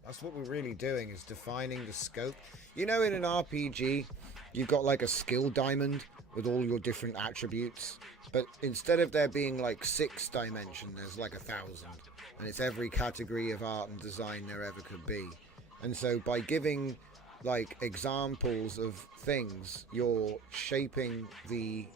That's what we're really doing, is defining the scope. You know, in an RPG, you've got like a skill diamond with all your different attributes, but instead of there being like 6 dimension, there's like 1,000, and it's every category of art and design there ever could be. And so by giving like examples of things, you're shaping the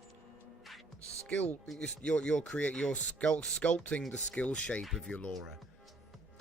skill, you're sculpting the skill shape of your LoRa.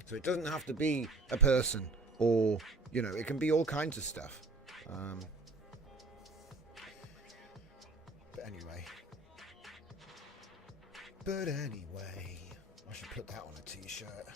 So it doesn't have to be a person, or, you know, it can be all kinds of stuff. But anyway, I should put that on a t-shirt.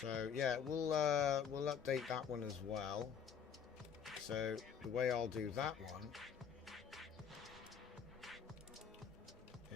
So yeah, we'll update that one as well. So the way I'll do that one,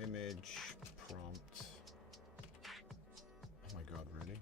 image prompt. Oh my god, really?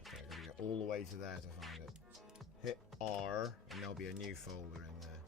Okay, I'm gonna go all the way to there to find it. Hit R, and there'll be a new folder in there.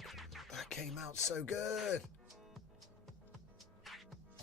Okay, that came out so good.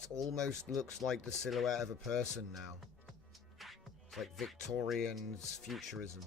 Almost looks like the silhouette of a person now. It's like Victorian's futurism,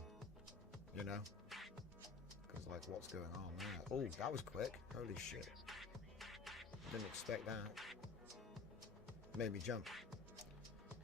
you know? Because like, what's going on there? Oh, that was quick. Holy shit. Didn't expect that. Made me jump.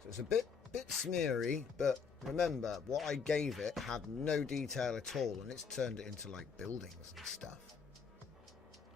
So it's a bit smeary, but remember, what I gave it had no detail at all, and it's turned it into like buildings and stuff.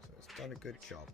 So it's done a good job.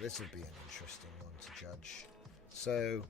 This would be an interesting one to judge. So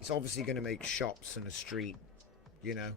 it's obviously going to make shops and a street, you know.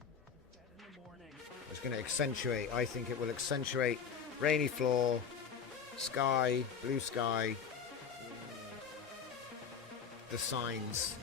It's going to accentuate, I think it will accentuate rainy floor, sky, blue sky, the signs.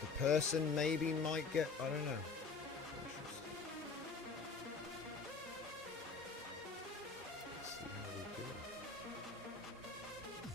The person maybe might get, I don't know.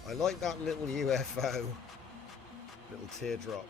I like that little UFO. Little teardrop.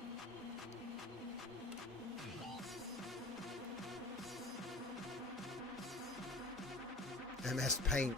MS Paint.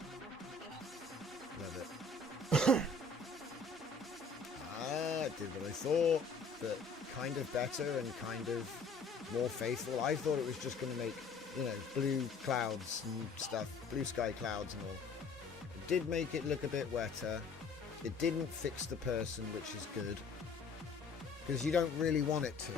Love it. Did what I thought, but kind of better and kind of more faithful. I thought it was just going to make, you know, blue clouds and stuff, blue sky clouds and all. It did make it look a bit wetter. It didn't fix the person, which is good, because you don't really want it to.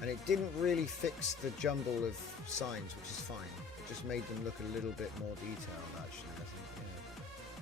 And it didn't really fix the jumble of signs, which is fine. It just made them look a little bit more detailed, actually, I think. Yeah.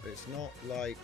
But it's not like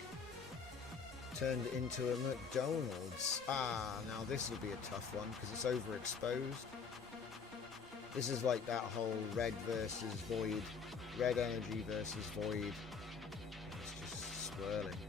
turned into a McDonald's. Now this will be a tough one because it's overexposed. This is like that whole red versus void, red energy versus void. It's just swirling.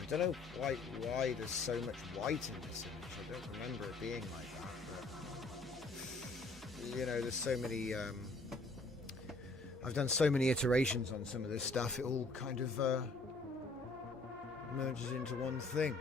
I don't know quite why there's so much white in this image. I don't remember it being like that, but you know, there's so many. I've done so many iterations on some of this stuff. It all kind of merges into one thing.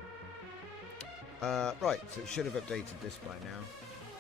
Right, so it should have updated this by now.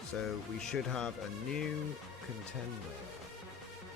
So we should have a new contender.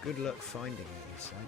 Good luck finding it, he said.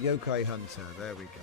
Yokai Hunter, there we go.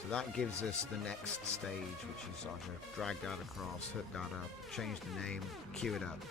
So that gives us the next stage, which is either drag that across, hook that up, change the name, queue it up.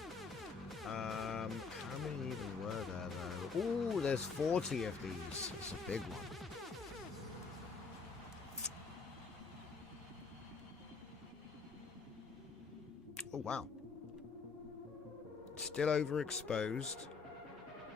How many even were there though? Ooh, there's 40 of these. It's a big one. Oh wow. Still overexposed.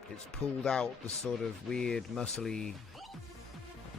It's pulled out the sort of weird muscly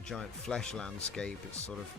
giant flesh landscape. It's sort of,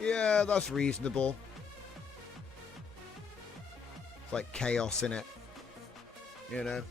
yeah, that's reasonable. It's like chaos in it, you know,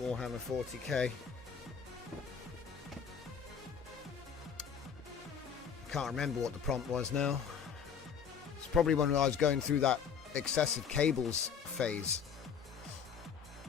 Warhammer 40k. Can't remember what the prompt was now. It's probably when I was going through that excessive cables phase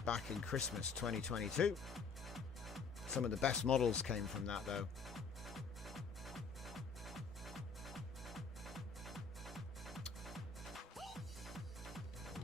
back in Christmas 2022. Some of the best models came from that though.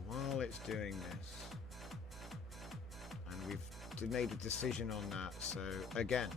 While it's doing this, and we've made a decision on that, so again,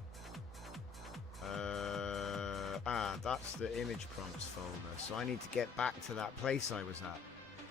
that's the image prompts folder, so I need to get back to that place I was at.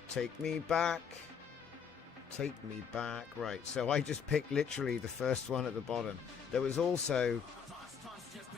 Take me back, right, so I just picked literally the first one at the bottom. There was also,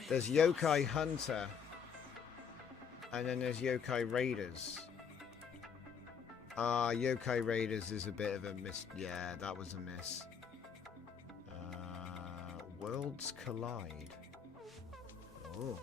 there's Yokai Hunter, and then there's Yokai Raiders. Yokai Raiders is a bit of a miss. Yeah, that was a miss. Worlds Collide. Oh.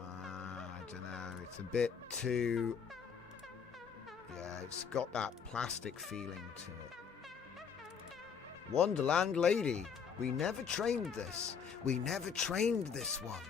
I don't know. It's a bit too... Yeah, it's got that plastic feeling to it. Wonderland Lady. We never trained this. We never trained this one.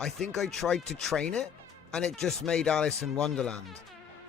I think I tried to train it, and it just made Alice in Wonderland,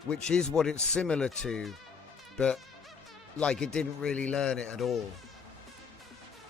which is what it's similar to, but like it didn't really learn it at all.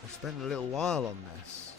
I spent a little while on this.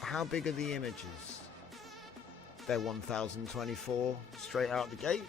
How big are the images? They're 1024 straight out the gate.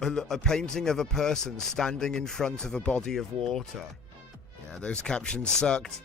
A painting of a person standing in front of a body of water. Yeah, those captions sucked.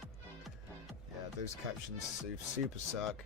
Those captions super suck.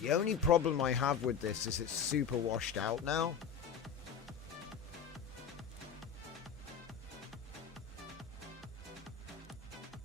The only problem I have with this is it's super washed out now.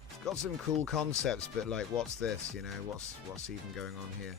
It's got some cool concepts, but like, what's this? You know, what's even going on here?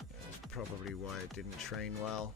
Yeah, that's probably why it didn't train well.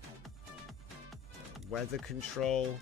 Weather control.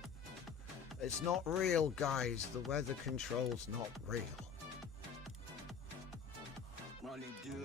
It's not real, guys. The weather control's not real.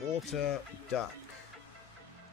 Water duck.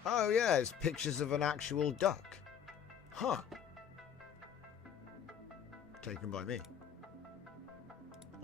Oh yeah, it's pictures of an actual duck. Huh. Taken by me.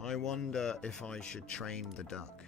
I wonder if I should train the duck.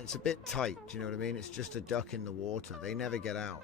It's a bit tight, do you know what I mean? It's just a duck in the water. They never get out.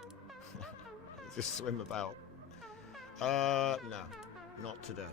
to swim about. No, not today.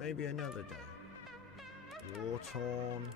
Maybe another day. War-torn.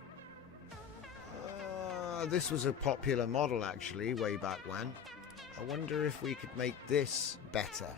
This was a popular model, actually, way back when. I wonder if we could make this better.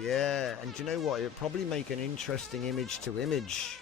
Yeah, and do you know what? It'd probably make an interesting image-to-image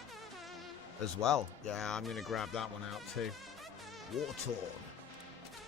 as well. Yeah, I'm going to grab that one out too. War-torn.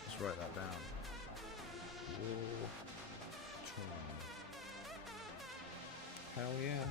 Let's write that down. War-torn. Hell yeah.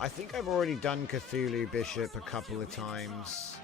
I think I've already done Cthulhu Bishop a couple of times,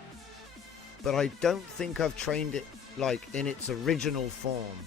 but I don't think I've trained it like in its original form,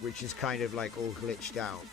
which is kind of like all glitched out.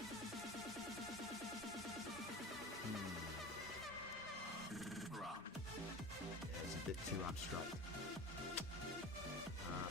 Yeah, it's a bit too abstract.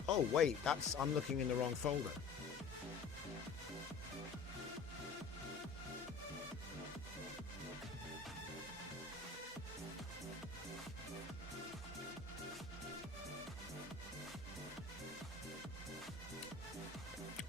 Oh wait, I'm looking in the wrong folder.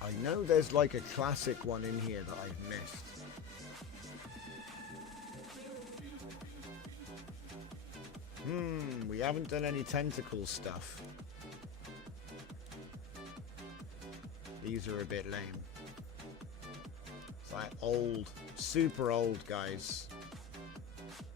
I know there's like a classic one in here that I've missed. We haven't done any tentacle stuff. These are a bit lame. It's like old, super old guys.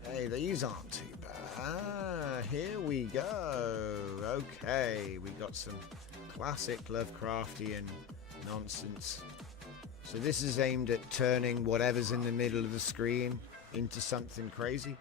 Hey, these aren't too bad. Here we go. Okay, we got some classic Lovecraftian nonsense. So this is aimed at turning whatever's in the middle of the screen into something crazy.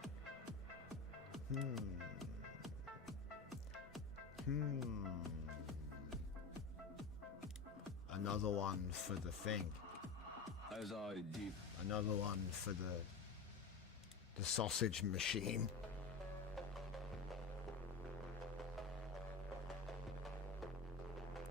Another one for the thing. As I deep. Another one for the sausage machine.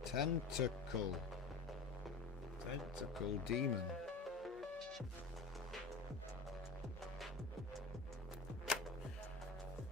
Tentacle demon.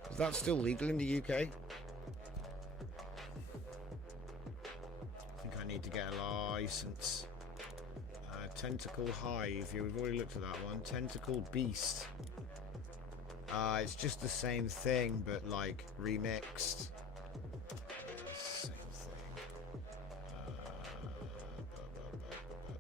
Is that still legal in the UK? I think I need to get a license. Tentacle Hive. Yeah, we've already looked at that one. Tentacle Beast. It's just the same thing, but like remixed. Same thing.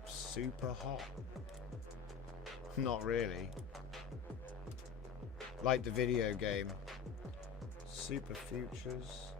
Super hot. Not really. Like the video game. Super Futures.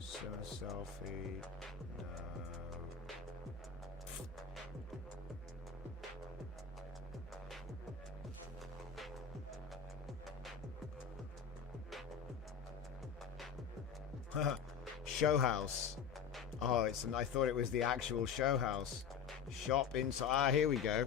Cinema Selfie. No. Show house. Oh, I thought it was the actual show house. Shop inside. Ah, here we go.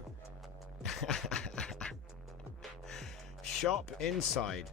Shop inside.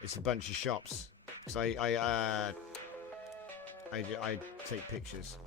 It's a bunch of shops. Because I take pictures.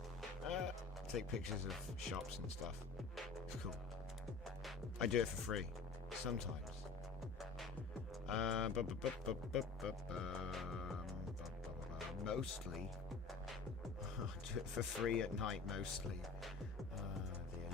Take pictures of shops and stuff. It's cool. I do it for free. Sometimes. Mostly. I do it for free at night, mostly.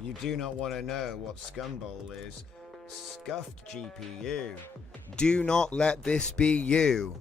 You do not want to know what Scumbowl is. Scuffed GPU. Do not let this be you.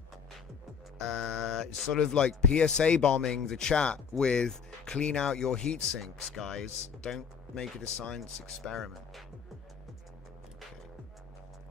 Sort of like PSA bombing the chat with clean out your heat sinks, guys. Don't make it a science experiment.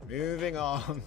Okay. Moving on.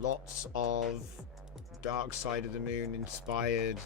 Lots of Dark Side of the Moon inspired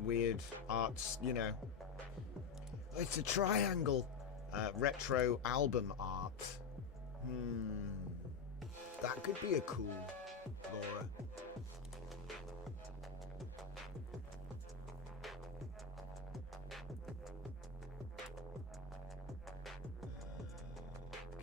weird arts, you know. It's a triangle. Retro album art. That could be a cool Laura.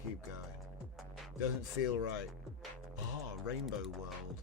keep going. Doesn't feel right. Ah, Rainbow World.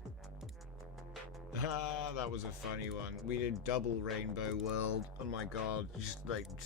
Ah, that was a funny one. We did double Rainbow World. Oh my god, just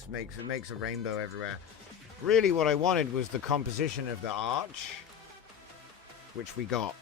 makes a rainbow everywhere. Really, what I wanted was the composition of the arch, which we got.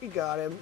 We got him.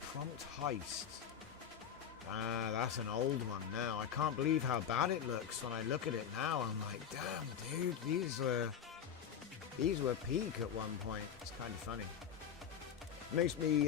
Prompt heist. Ah, that's an old one now. I can't believe how bad it looks when I look at it now. I'm like, damn, dude, these were peak at one point. It's kind of funny. Makes me,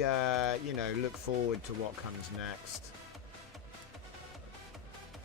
you know, look forward to what comes next.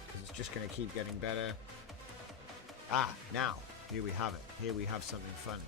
Because it's just going to keep getting better. Ah, now, here we have it. Here we have something funny.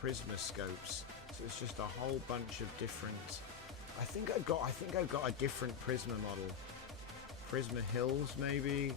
Prismascopes. So it's just a whole bunch of different... I think I've got a different Prisma model. Prisma Hills, maybe.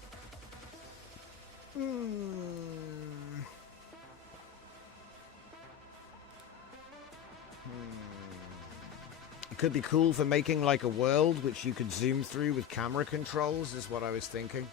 It could be cool for making like a world which you could zoom through with camera controls, is what I was thinking.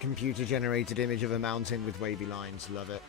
Computer generated image of a mountain with wavy lines. Love it.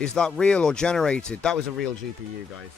Is that real or generated? That was a real GPU, guys.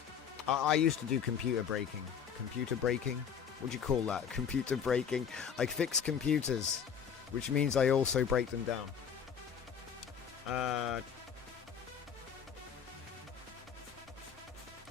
I used to do computer breaking. Computer breaking? What do you call that? Computer breaking. I fix computers, which means I also break them down.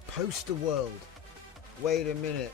Poster world. Wait a minute.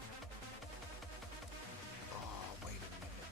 Oh, wait a minute.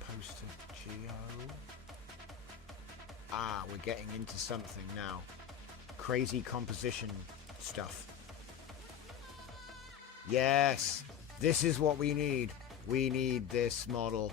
Poster geo. Ah, we're getting into something now. Crazy composition stuff. Yes, this is what we need. We need this model.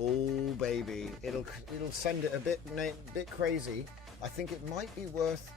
Oh baby, it'll send it a bit crazy. I think it might be worth.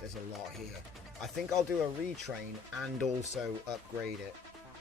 There's a lot here. I think I'll do a retrain and also upgrade it.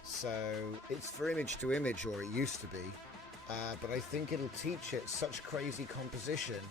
So it's for image to image, or it used to be. But I think it'll teach it such crazy composition.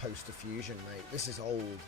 Poster fusion, mate. This is old.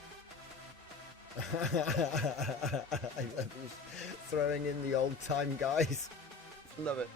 I love you throwing in the old time guys. Love it.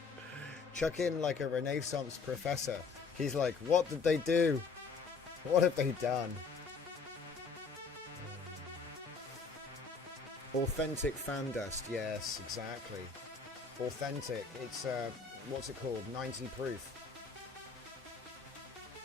Chuck in like a Renaissance professor. He's like, what did they do? What have they done? Authentic fan dust. Yes, exactly. Authentic. It's what's it called? 90 proof.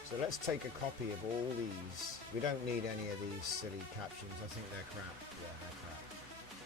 So let's take a copy of all these. We don't need any of these silly captions. I think they're crap. Yeah, they're crap.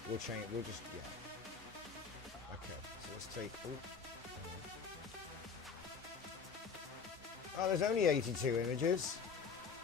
We'll change. We'll just, yeah. Okay, so let's take... Oh, there's only 82 images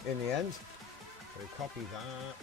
in the end. So copy that.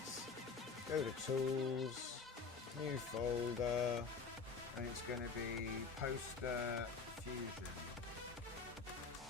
Go to Tools. New folder. And it's going to be Poster Fusion.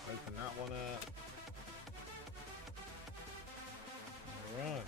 Open that one up. Right,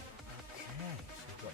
okay, so we've got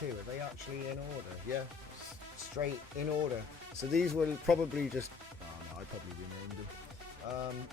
82. Are they actually in order? Yeah, straight in order. So these will probably just... Oh no, I probably renamed them.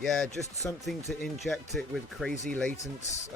Yeah, just something to inject it with crazy latents,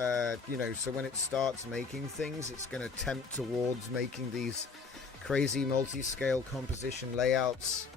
you know, so when it starts making things, it's going to tempt towards making these crazy multi-scale composition layouts.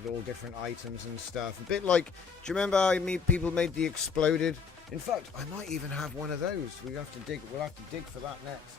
With all different items and stuff. A bit like, do you remember how people made the exploded? In fact, I might even have one of those. We'll have to dig for that next.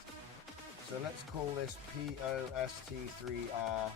So let's call this POST3R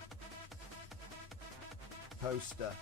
poster.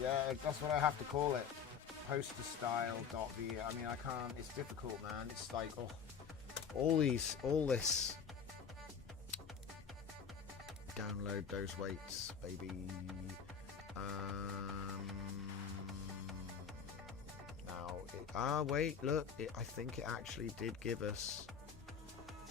Yeah, that's what I have to call it. Poster style.v. I mean, I can't. It's difficult, man. It's like, oh, all this. Download those weights, baby. Now, wait, look. I think it actually did give us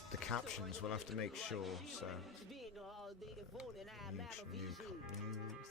the captions. We'll have to make sure. So, new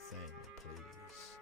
thing, please.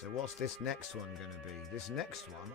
So, what's this next one going to be? This next one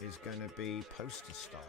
is going to be poster style.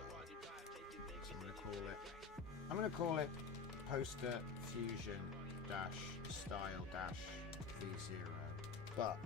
So I'm going to call it poster fusion dash style dash v0. But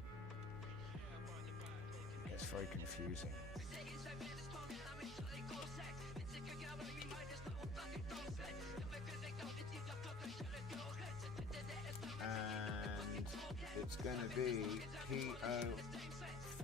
it's very confusing. And it's going to be it's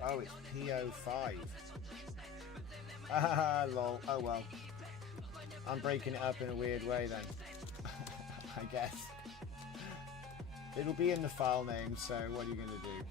PO5. Ah, lol. Oh well. I'm breaking it up in a weird way then. I guess. It'll be in the file name, so what are you going to do?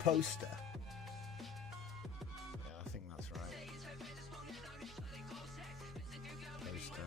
Poster. Yeah, I think that's right. Poster.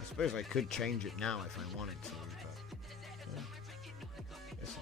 I suppose I could change it now if I wanted to, but yeah. It's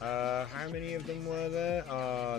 alright. How many of them were there?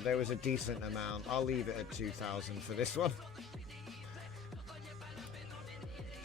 There was a decent amount. I'll leave it at 2,000 for this one.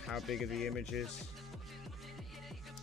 How big are the images?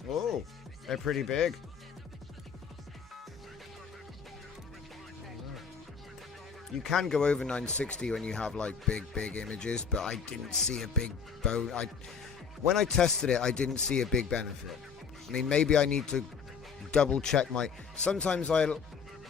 Oh, they're pretty big. You can go over 960 when you have like big images, but I didn't see a big when I tested it, I didn't see a big benefit. I mean, maybe I need to double check sometimes I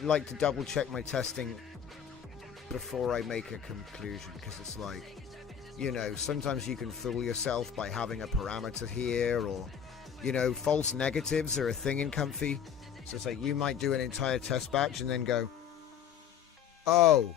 like to double check my testing before I make a conclusion, because it's like, you know, sometimes you can fool yourself by having a parameter here, or, you know, false negatives are a thing in Comfy. So it's like you might do an entire test batch and then go, oh,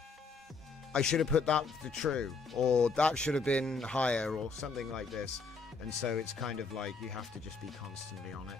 I should have put that to true, or that should have been higher, or something like this. And so it's kind of like you have to just be constantly on it.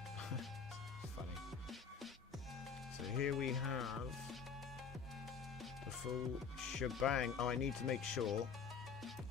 Funny. So here we have the full shebang. Oh, I need to make sure.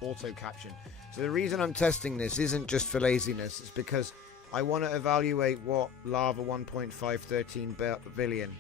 Auto caption. So the reason I'm testing this isn't just for laziness. It's because I want to evaluate what Lava 1.513 billion.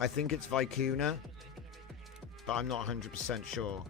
I think it's Vicuna, but I'm not 100% sure.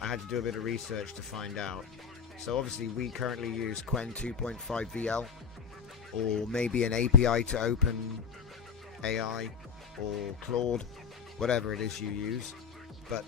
I had to do a bit of research to find out. So obviously we currently use Quen 2.5 VL, or maybe an API to Open AI or Claude, whatever it is you use. But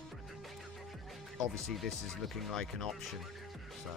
obviously this is looking like an option. So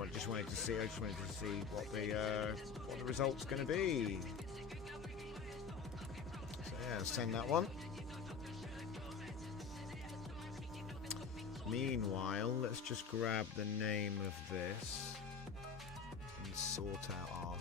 I just wanted to see what the result's going to be. So yeah, send that one. Meanwhile, let's just grab the name of this and sort out our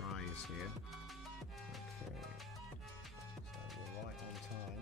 prize here. Okay, so we're right on time.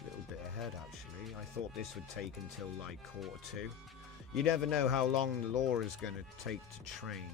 A little bit ahead actually. I thought this would take until like 1:45. You never know how long the lore is going to take to train.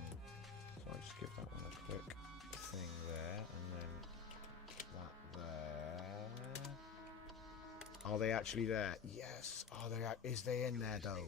So I'll just give that one a quick thing there, and then that there. Are they actually there? Yes. Are they? Is they in there though?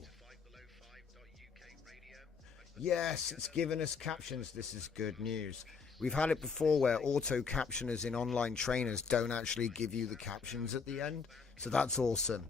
Yes, it's given us captions. This is good news. We've had it before where auto captioners in online trainers don't actually give you the captions at the end. So that's awesome.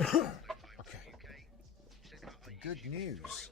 Okay. The good news.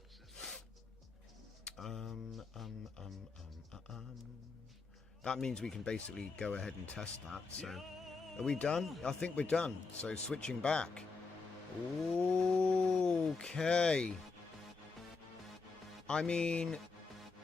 That means we can basically go ahead and test that. So are we done? I think we're done. So switching back. Okay. I mean,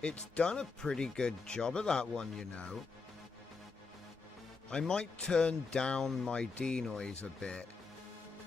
it's done a pretty good job of that one, you know. I might turn down my denoise a bit.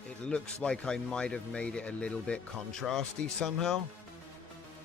It looks like I might have made it a little bit contrasty somehow.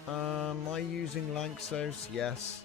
Am I using Lanxos? Yes.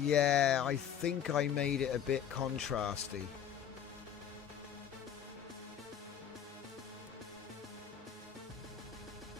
Yeah, I think I made it a bit contrasty.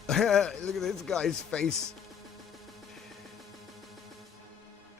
Look at this guy's face.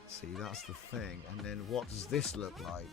See, that's the thing. And then what does this look like?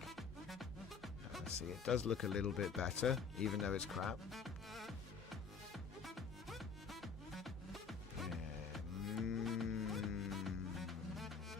See, it does look a little bit better, even though it's crap.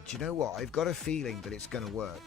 Do you know what? I've got a feeling that it's going to work.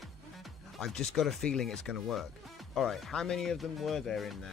I've just got a feeling it's going to work. Alright, how many of them were there in there?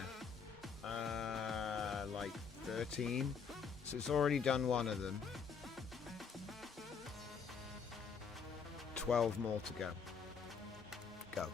Like 13. So it's already done one of them. 12 more to go. Go.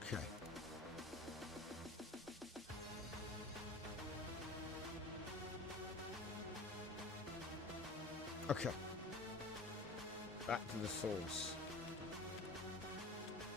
Okay. Okay. Back to the source.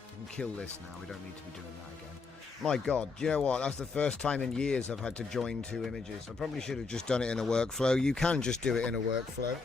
We can kill this now. We don't need to be doing that again. My God, do you know what? That's the first time in years I've had to join two images. I probably should have just done it in a workflow. You can just do it in a workflow.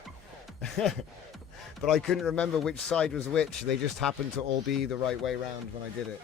But I couldn't remember which side was which. They just happened to all be the right way round when I did it.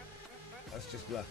That's just luck.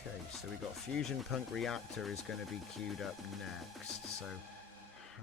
Okay, so we got Fusion Punk Reactor is going to be queued up next. So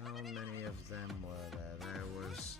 how many of them were there? There was...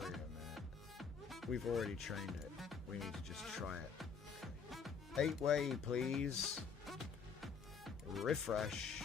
Wait a minute. We've already trained it. We need to just try it. Okay. 8-way, please. Refresh.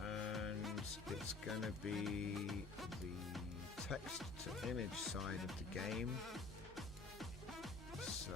And it's going to be the text to image side of the game. So,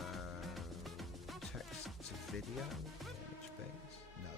text to video, image base? No.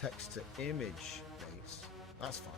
Text to image base. That's fine.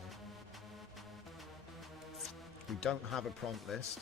We don't have a prompt list,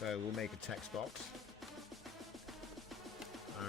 so we'll make a text box.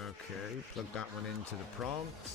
Okay, plug that one into the prompt.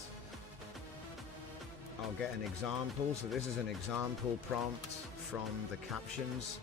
I'll get an example. So this is an example prompt from the captions.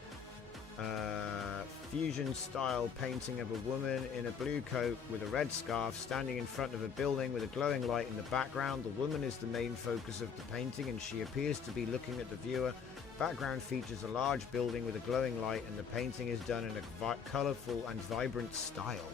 Fusion style painting of a woman in a blue coat with a red scarf standing in front of a building with a glowing light in the background. The woman is the main focus of the painting and she appears to be looking at the viewer. Background features a large building with a glowing light and the painting is done in a colourful and vibrant style.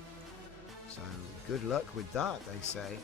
So good luck with that, they say.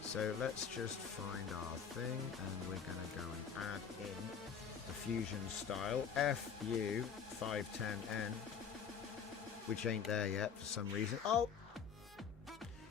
So let's just find our thing and we're going to go and add in the Fusion style FU510N, which ain't there yet for some reason. Oh!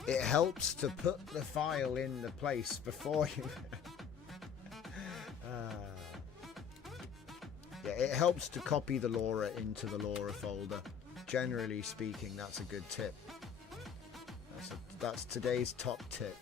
It helps to put the file in the place before you... Yeah, it helps to copy the LoRa into the LoRa folder. Generally speaking, that's a good tip. That's today's top tip.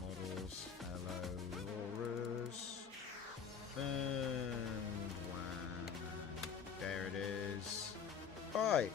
Models, hello, LoRa's, and wham, there it is. Alright,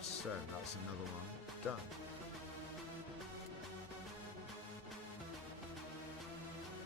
so that's another one done.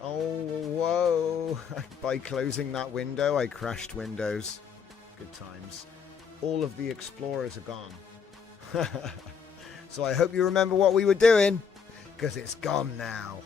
Oh, whoa! By closing that window, I crashed Windows. Good times. All of the explorers are gone. So I hope you remember what we were doing, because it's gone now.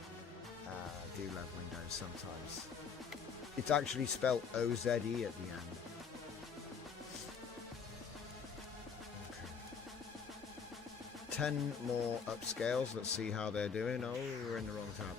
I do love Windows sometimes. It's actually spelled O-Z-E at the end. Okay. 10 more upscales. Let's see how they're doing. Oh, we're in the wrong tab.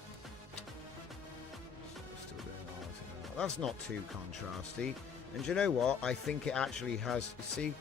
Still doing that's not too contrasty. And do you know what? I think it actually has, you see,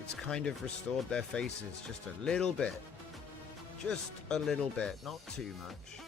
it's kind of restored their faces just a little bit. Just a little bit, not too much.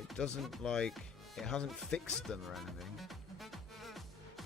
It doesn't like, it hasn't fixed them or anything.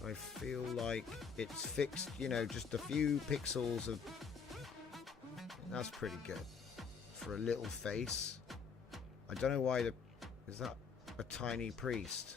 I feel like it's fixed, you know, just a few pixels of, that's pretty good. For a little face. I don't know why is that a tiny priest?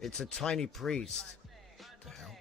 It's a tiny priest. The hell?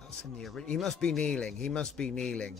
That's in the original. He must be kneeling. He must be kneeling.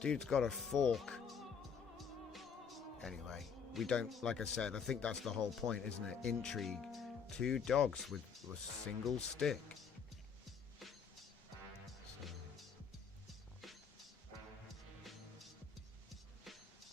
Dude's got a fork. Anyway, we don't, like I said, I think that's the whole point, isn't it? Intrigue. Two dogs with a single stick. So.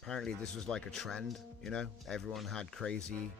Apparently this was like a trend, you know? Everyone had crazy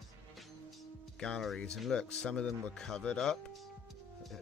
galleries. And look, some of them were covered up.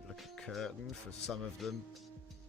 Look at curtain for some of them.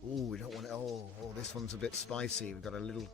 Ooh, we don't want it. Oh, this one's a bit spicy. We've got a little...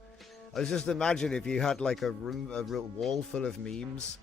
I was just imagine if you had like a wall full of memes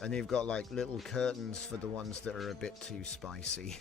and you've got like little curtains for the ones that are a bit too spicy.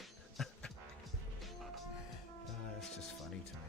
It's just funny to me.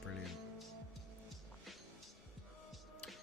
Brilliant.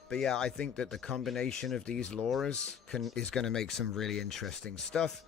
But yeah, I think that the combination of these LoRa's is going to make some really interesting stuff.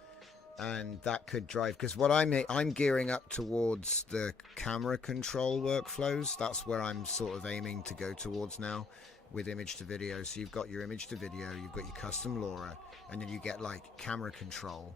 and that could drive, because what I'm gearing up towards the camera control workflows. That's where I'm sort of aiming to go towards now with image to video. So you've got your image to video, you've got your custom LoRa, and then you get like camera control,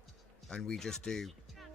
and we just do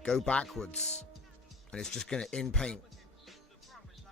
go backwards, and it's just going to in paint,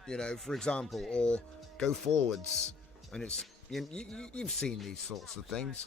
you know, for example, or go forwards, and it's you've seen these sorts of things.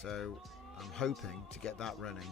So I'm hoping to get that running.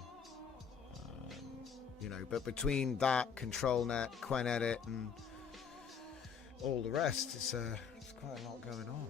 You know, but between that, ControlNet, QuenEdit, and all the rest, it's quite a lot going on.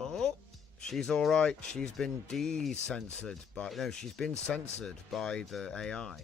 Oh, she's all right. She's been decensored by... No, she's been censored by the AI.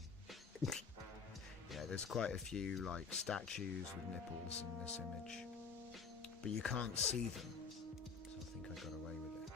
Yeah, there's quite a few, like, statues with nipples in this image. But you can't see them. So I think I got away with it.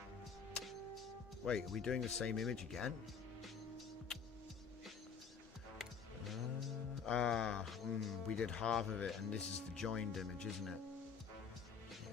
Wait, are we doing the same image again? We did half of it, and this is the joined image, isn't it? Yeah.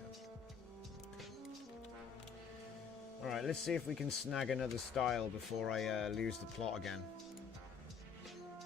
Okay. Alright, let's see if we can snag another style before I lose the plot again.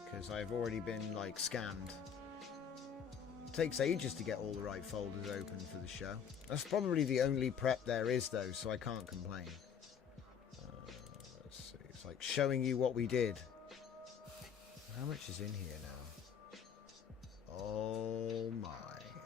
Because I've already been, like, scanned. It takes ages to get all the right folders open for the show. That's probably the only prep there is, though, so I can't complain. Let's see. It's like showing you what we did. How much is in here now? Oh my.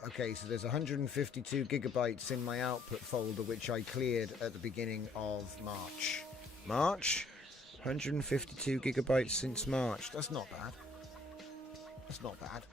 Okay, so there's 152 gigabytes in my output folder, which I cleared at the beginning of March. March? 152 gigabytes since March. That's not bad. That's not bad.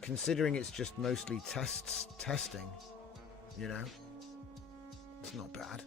Considering it's just mostly testing, you know? It's not bad.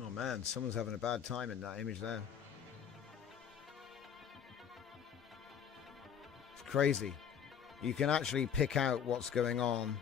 Oh man, someone's having a bad time in that image there. It's crazy. You can actually pick out what's going on.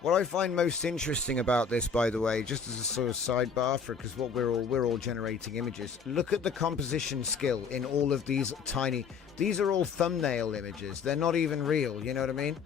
What I find most interesting about this, by the way, just as a sort of sidebar, for because what we're all generating images. Look at the composition skill in all of these tiny. These are all thumbnail images. They're not even real. You know what I mean?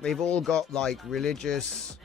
They've all got like religious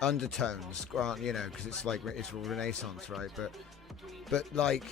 undertones, you know, because it's like it's Renaissance, right? But like,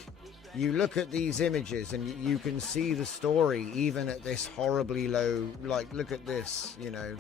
you look at these images and you can see the story even at this horribly low. Like, look at this, you know,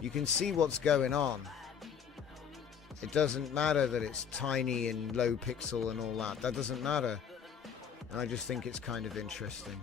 you can see what's going on. It doesn't matter that it's tiny and low pixel and all that. That doesn't matter. And I just think it's kind of interesting.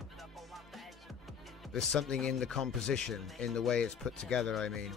There's something in the composition, in the way it's put together, I mean,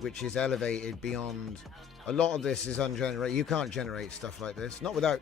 which is elevated beyond. A lot of this is ungenerated. You can't generate stuff like this, not without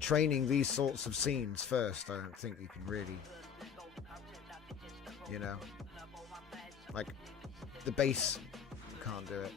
training these sorts of scenes first. I don't think you can really, you know, like the bass, you can't do it.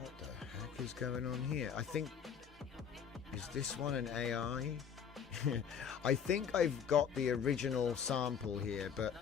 What the heck is going on here? I think, is this one an AI? I think I've got the original sample here, but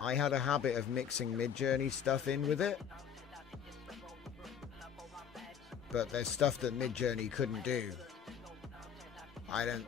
I had a habit of mixing Midjourney stuff in with it. But there's stuff that Midjourney couldn't do. I don't...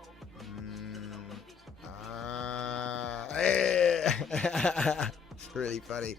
It's really funny.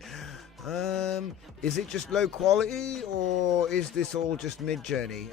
Is it just low quality, or is this all just Midjourney?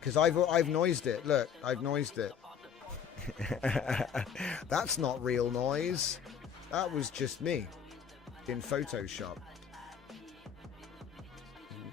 Because I've noised it. Look, I've noised it. That's not real noise. That was just me in Photoshop.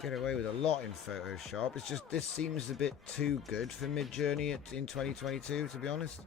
Get away with a lot in Photoshop. It's just this seems a bit too good for Midjourney in 2022, to be honest.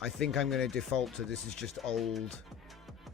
I think I'm going to default to this is just old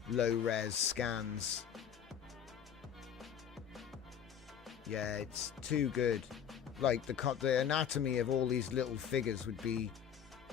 low-res scans. Yeah, it's too good. Like the anatomy of all these little figures would be,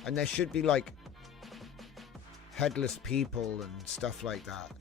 and there should be like headless people and stuff like that.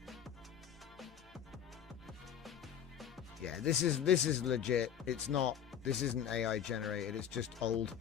Yeah, this is legit. It's not. This isn't AI generated. It's just old.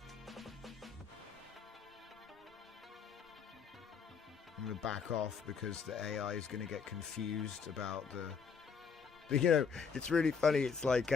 I'm going to back off because the AI is going to get confused about the... You know, it's really funny. It's like,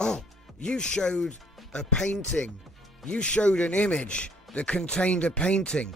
oh, you showed a painting. You showed an image that contained a painting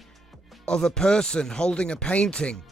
of a person holding a painting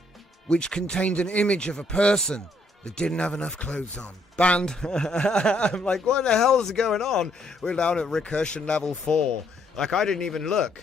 which contained an image of a person that didn't have enough clothes on. Banned. I'm like, what the hell is going on? We're down at recursion level 4. Like, I didn't even look.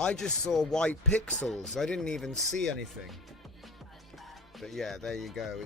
I just saw white pixels. I didn't even see anything. But yeah, there you go.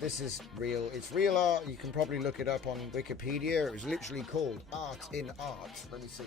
This is real. It's real art. You can probably look it up on Wikipedia. It was literally called Art in Art. Let me see.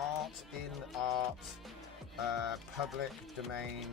Art in Art. Public domain.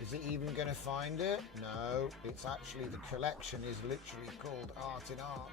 Is it even going to find it? No. It's actually, the collection is literally called Art in Art.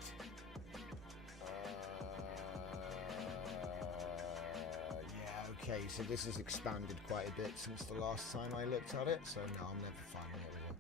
Okay, so this has expanded quite a bit since the last time I looked at it, so no, I'm never finding it again.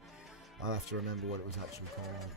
I'll have to remember what it was actually called.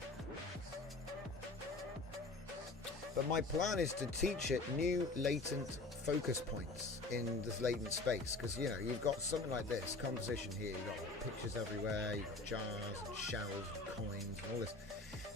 But my plan is to teach it new latent focus points in this latent space, because, you know, you've got something like this, composition here, you've got pictures everywhere, you've got jars and shells and coins and all this.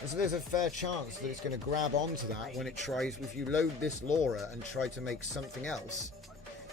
And so there's a fair chance that it's going to grab onto that when it tries, if you load this LoRa and try to make something else,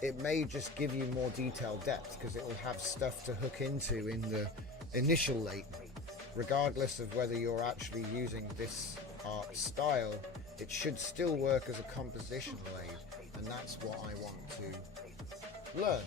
it may just give you more detailed depth because it will have stuff to hook into in the initial latent. Regardless of whether you're actually using this art style, it should still work as a composition lathe, and that's what I want to learn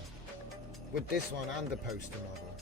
with this one and the poster model.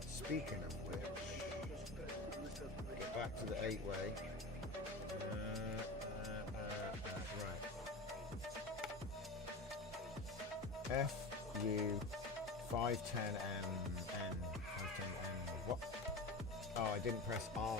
Speaking of which, get back to the 8-way. FU 510M N 510M. What? Oh, I didn't press R.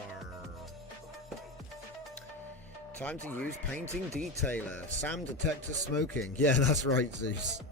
Time to use painting detailer. Sam detector smoking. Yeah, that's right, Zeus.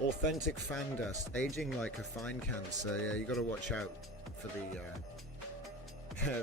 Authentic fan dust, aging like a fine cancer. Yeah, you got to watch out for the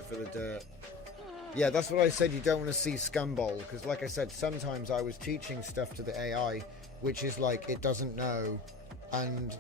for the dirt. Yeah, that's what I said. You don't want to see Scumbowl, because like I said, sometimes I was teaching stuff to the AI which is like it doesn't know, and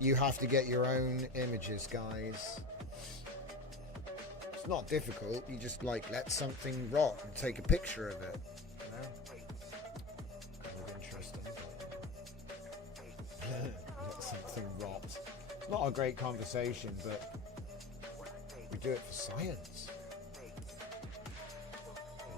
you have to get your own images, guys. It's not difficult. You just like let something rot and take a picture of it. You know? Kind of interesting. Let something rot. It's not a great conversation, but we do it for science.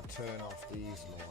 And turn off these laws.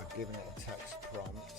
I've given it a text prompt.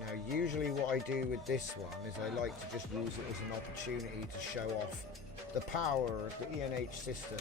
Now usually what I do with this one is I like to just use it as an opportunity to show off the power of the ENH system.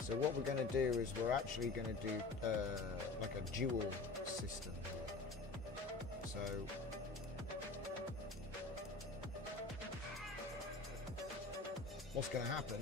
So what we're going to do is we're actually going to do like a dual system here. So what's going to happen,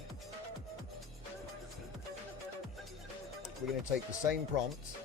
we're going to take the same prompt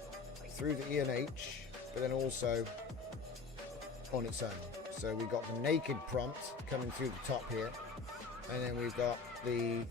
through the ENH, but then also on its own. So we've got the naked prompt coming through the top here, and then we've got the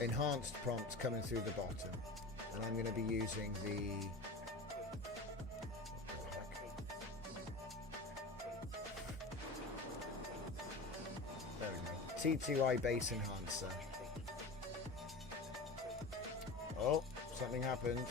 enhanced prompt coming through the bottom. And I'm going to be using the there we go, T2i base enhancer. Oh, something happened.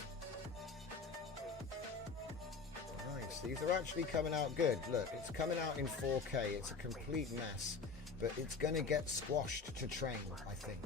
Nice, these are actually coming out good. Look, it's coming out in 4K. It's a complete mess, but it's going to get squashed to train, I think.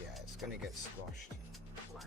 Yeah, it's going to get squashed.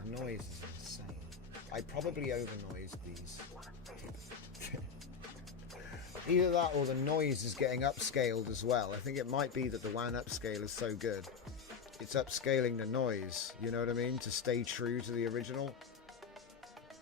The noise is insane. I probably over-noised these. Either that or the noise is getting upscaled as well. I think it might be that the WAN upscale is so good. It's upscaling the noise, you know what I mean, to stay true to the original.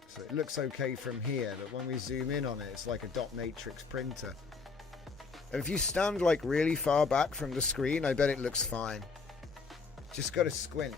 So it looks okay from here, but when we zoom in on it, it's like a dot matrix printer. And if you stand like really far back from the screen, I bet it looks fine. Just got to squint.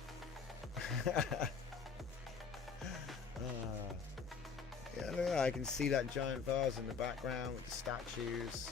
Yeah, look at that. I can see that giant vase in the background with the statues.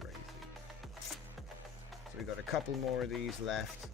Crazy. So we've got a couple more of these left.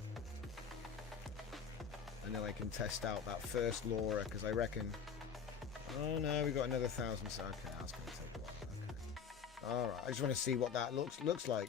And then I can test out that first Laura, because I reckon... Oh no, we got another 1,000. So okay, that's going to take a while. Okay. Alright, I just want to see what that looks like.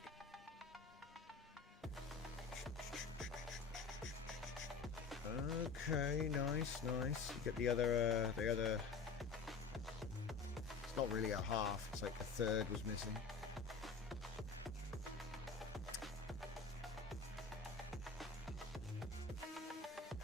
Okay, nice. You get the other... It's not really a half, it's like a third was missing.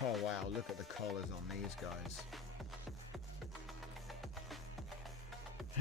Oh wow, look at the collars on these guys.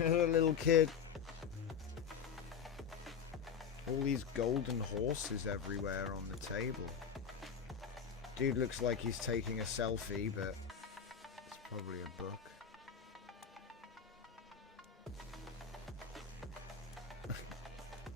A little kid. All these golden horses everywhere on the table. Dude looks like he's taking a selfie, but it's probably a book.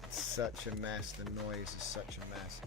It's such a mess. The noise is such a mess.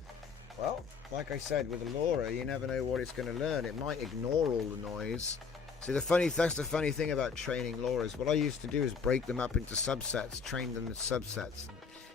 Well, like I said, with a Laura, you never know what it's going to learn. It might ignore all the noise. See, that's the funny thing about training Lauras. What I used to do is break them up into subsets, train them as subsets.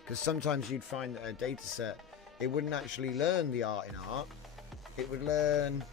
Because sometimes you'd find that a data set, it wouldn't actually learn the art in art. It would learn,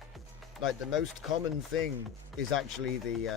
like, the most common thing is actually the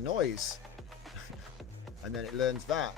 noise. And then it learns that.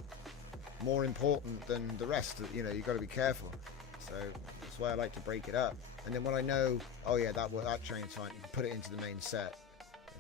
More important than the rest. You know, you've got to be careful. So that's why I like to break it up. And then when I know, oh yeah, that train's fine, you can put it into the main set.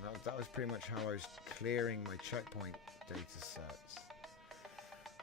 And that was pretty much how I was clearing my checkpoint data sets.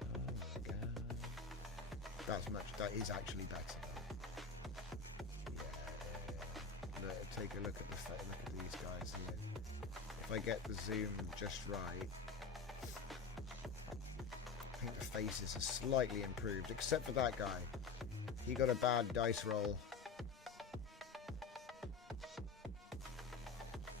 Oh my god. That is actually better. Yeah. Look, take a look at these guys here. If I get the zoom just right, I think the faces are slightly improved, except for that guy. He got a bad dice roll.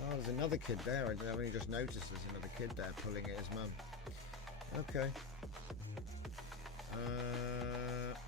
Oh, there's another kid there. I've only just noticed there's another kid there pulling at his mum. Okay.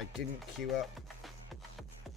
I didn't queue up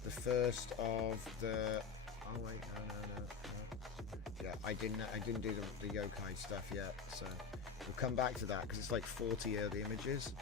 the first of the... Oh wait, no. Yeah, I didn't do the yokai stuff yet, so we'll come back to that because it's like 40 of the images.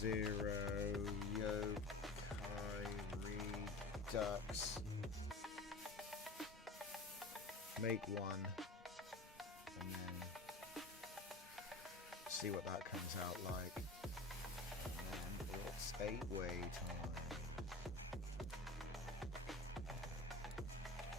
0 yokai redux. Make one, and then see what that comes out like. And then it's 8-way time.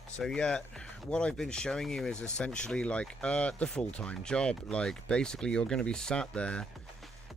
So yeah, what I've been showing you is essentially like the full-time job. Like basically you're going to be sat there.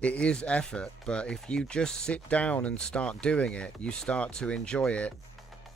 It is effort, but if you just sit down and start doing it, you start to enjoy it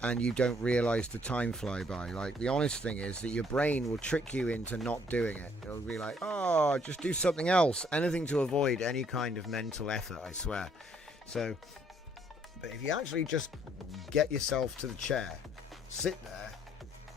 and you don't realize the time fly by. Like the honest thing is that your brain will trick you into not doing it. It'll be like, oh, just do something else. Anything to avoid any kind of mental effort, I swear. So, but if you actually just get yourself to the chair, sit there,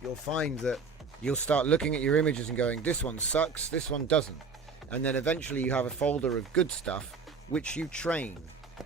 you'll find that you'll start looking at your images and going, this one sucks, this one doesn't. And then eventually you have a folder of good stuff which you train.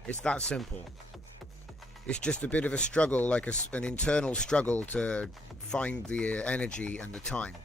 It's that simple. It's just a bit of a struggle, like an internal struggle to find the energy and the time.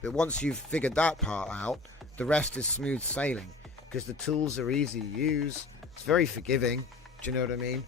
But once you've figured that part out, the rest is smooth sailing because the tools are easy to use. It's very forgiving. Do you know what I mean?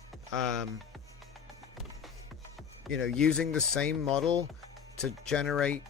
You know, using the same model to generate,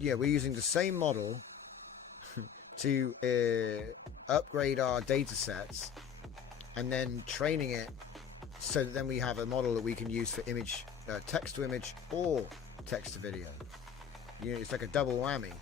we're using the same model to upgrade our data sets and then training it so that then we have a model that we can use for image, text to image or text to video. You know, it's like a double whammy.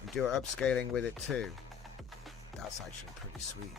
And do our upscaling with it too. That's actually pretty sweet.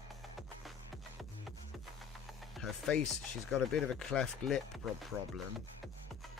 Her face, she's got a bit of a cleft lip problem,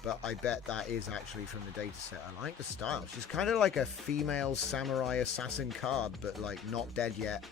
but I bet that is actually from the data set. I like the style. She's kind of like a female samurai assassin card, but like not dead yet.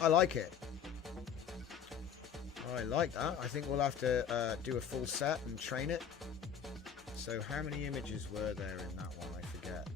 I like it. I like that. I think we'll have to do a full set and train it. So how many images were there in that one? I forget.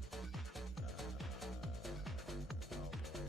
Oh boy.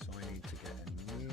So I need to get a new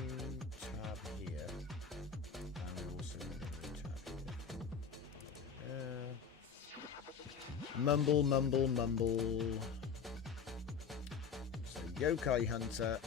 Mumble, mumble, mumble. So Yokai Hunter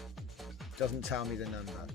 doesn't tell me the number.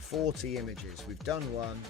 40 images. We've done one,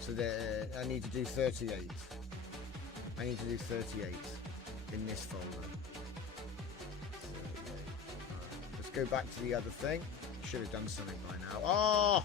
so there, I need to do 38. I need to do 38 in this folder. 38. Right. Let's go back to the other thing. Should have done something by now. Oh!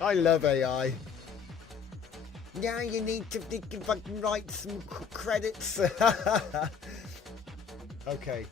I love AI. Yeah, you need to fucking write some credits. Okay,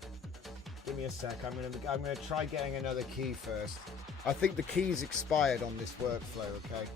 give me a sec. I'm gonna try getting another key first. I think the key's expired on this workflow. Okay,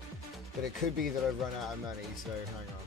but it could be that I've run out of money. So hang on.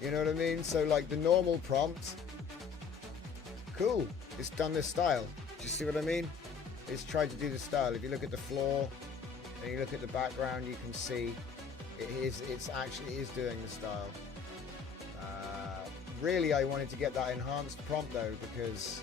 You know what I mean? So like the normal prompt, cool. It's done this style. Do you see what I mean? It's tried to do the style. If you look at the floor and you look at the background, you can see it's actually doing the style. Really, I wanted to get that enhanced prompt though, because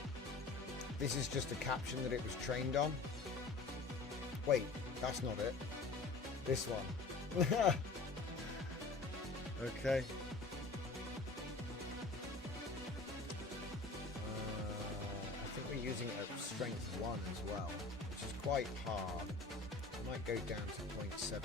this is just a caption that it was trained on. Wait, that's not it. This one. Okay. I think we're using it at strength 1 as well, which is quite hard. I might go down to 0.75.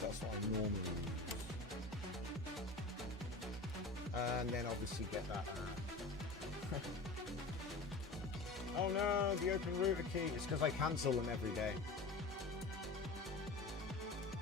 That's what I normally use. And then obviously get that Oh no, the open router key. It's because I cancel them every day.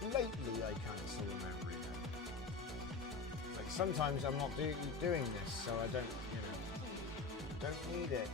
Lately I cancel them every day. Like sometimes I'm not doing this, so I don't, don't need it.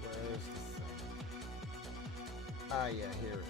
Where's the thing? Ah yeah, here it is.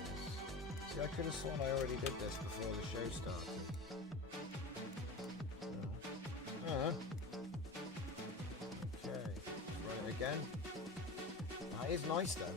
See, I could have sworn I already did this before the show started. Okay, let's run it again. That is nice though.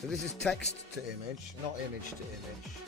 So this is text to image, not image to image.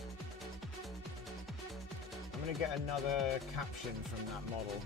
I'm going to get another caption from that model.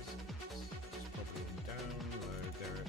It's probably in download there.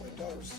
Windows.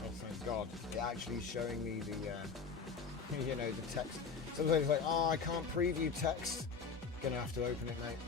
Oh, thank God! It actually is showing me the, the text. Sometimes it's like, oh, I can't preview text. Gonna have to open it, mate.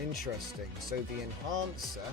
Interesting. So the enhancer. Do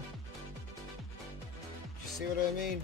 you see what I mean?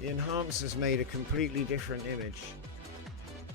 The enhancer's made a completely different image.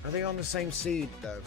Are they on the same seed though?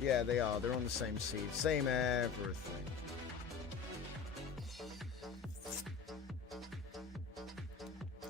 Yeah, they are. They're on the same seed. Same everything.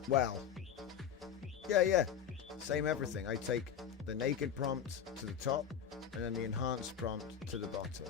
Well, yeah. Same everything. I take the naked prompt to the top and then the enhanced prompt to the bottom.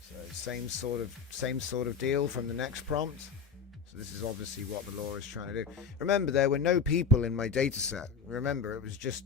So same sort of deal from the next prompt. So this is obviously what the law is trying to do. Remember, there were no people in my data set. Remember, it was just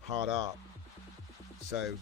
hard art. So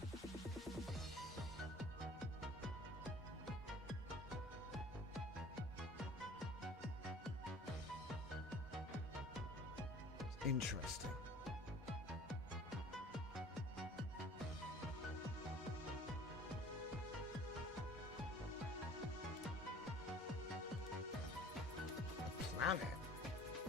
interesting.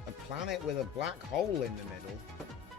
A planet with a black hole in the middle.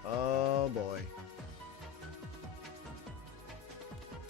Oh boy.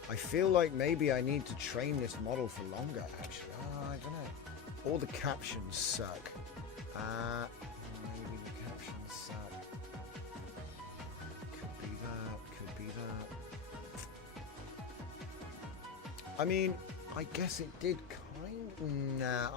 I feel like maybe I need to train this model for longer, actually. Oh, I don't know. All the captions suck. Maybe the captions suck. Could be that. I mean, I guess it did kind. Nah,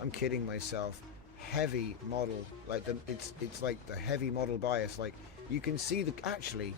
I'm kidding myself. Heavy model, like it's like the heavy model bias. Like you can see actually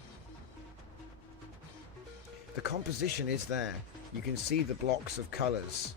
the composition is there. You can see the blocks of colors.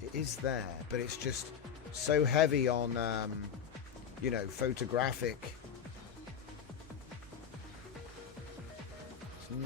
It is there, but it's just so heavy on photographic.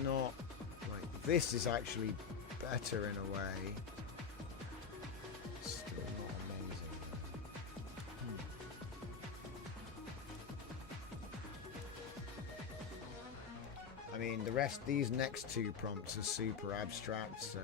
not like this is actually better in a way. Still not amazing. I mean, the rest, these next two prompts are super abstract, so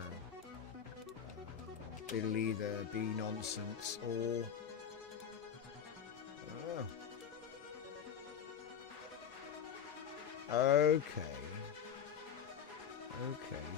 it'll either be nonsense or okay,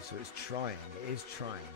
so it's trying, it is trying.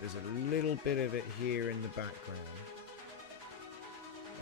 There's a little bit of it here in the background.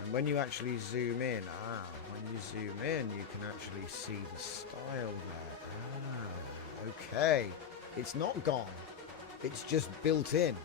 And when you actually zoom in, when you zoom in, you can actually see the style there. Okay. It's not gone. It's just built in.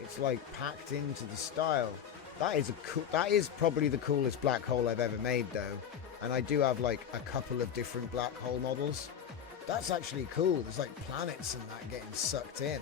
It's like packed into the style. That is probably the coolest black hole I've ever made, though. And I do have like a couple of different black hole models. That's actually cool. There's like planets and that getting sucked in.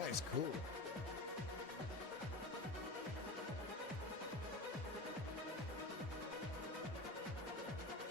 That is cool.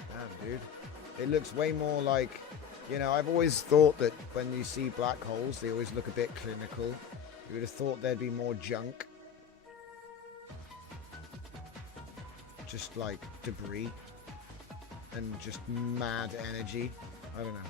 Damn, dude. It looks way more like, you know, I've always thought that when you see black holes, they always look a bit clinical. You would have thought there'd be more junk. Just like debris. And just mad energy. I don't know.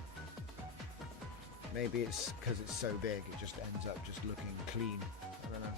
Maybe it's because it's so big, it just ends up just looking clean. I don't know.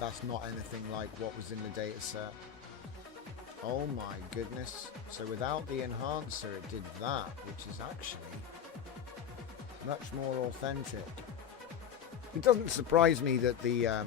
That's not anything like what was in the data set. Oh my goodness. So without the enhancer it did that, which is actually much more authentic. It doesn't surprise me that the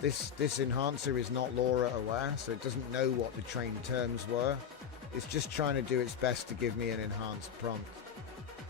this enhancer is not LoRa aware, so it doesn't know what the trained terms were. It's just trying to do its best to give me an enhanced prompt.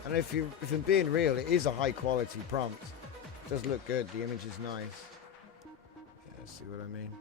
And if I'm being real, it is a high quality prompt. It does look good, the image is nice. Yeah, see what I mean?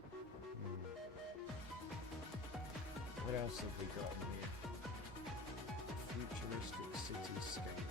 What else have we got in here? Futuristic cityscape.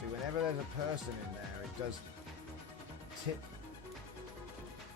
See, whenever there's a person in there, it does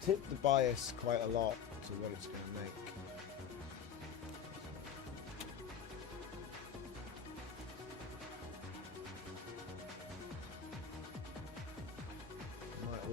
tip the bias quite a lot to what it's going to make.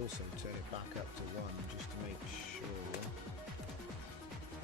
Also turn it back up to 1 just to make sure.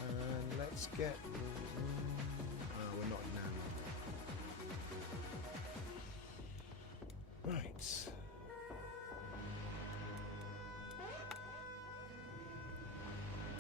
And let's get. We're not now. Right.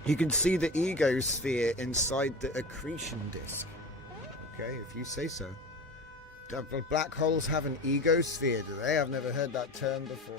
You can see the ego sphere inside the accretion disk. Okay, if you say so. Do black holes have an ego sphere, do they? I've never heard that term before.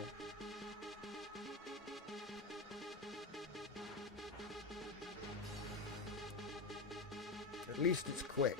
At least it's quick.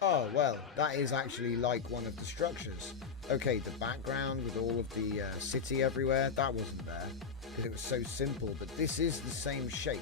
Oh, well, that is actually like one of the structures. Okay, the background with all of the city everywhere, that wasn't there because it was so simple, but this is the same shape.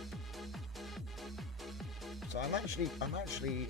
So I'm actually thinking,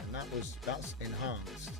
and that's enhanced.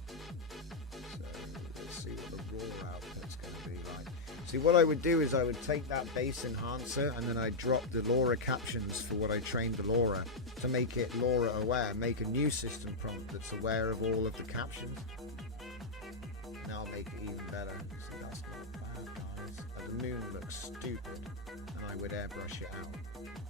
So let's see what the raw output's going to be like. See, what I would do is I would take that base enhancer and then I'd drop the LoRa captions for what I trained the LoRa to make it LoRa aware, make a new system prompt that's aware of all of the captions. And I'll make it even better. See, that's not bad, guys. And the moon looks stupid and I would airbrush it out.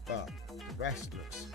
But the rest looks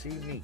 pretty neat.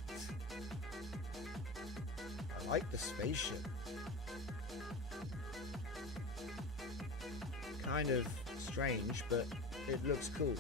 I like the spaceship. Kind of strange, but it looks cool.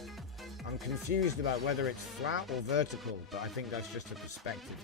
I'm confused about whether it's flat or vertical, but I think that's just a perspective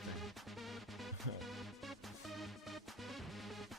thing.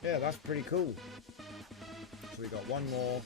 Yeah, that's pretty cool. So we got one more.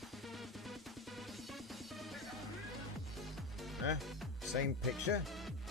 Same picture.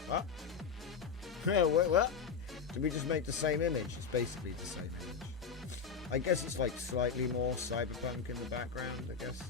What? What? Did we just make the same image? It's basically the same image. I guess it's like slightly more cyberpunk in the background, I guess.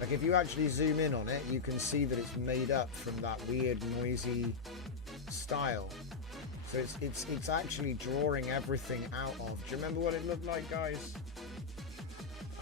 Like if you actually zoom in on it, you can see that it's made up from that weird noisy style. So it's actually drawing everything out of. Do you remember what it looked like, guys?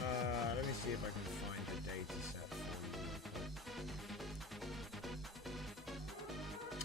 Let me see if I can find the data set for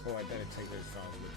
you. Oh, I better take those files with me.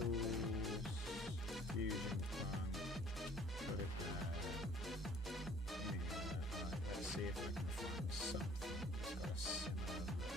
Tools, fusion plan, put it there. Let's see if I can find something that's got a similar look.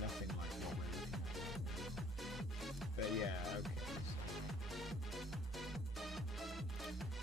Nothing like what we're looking at. But yeah, okay.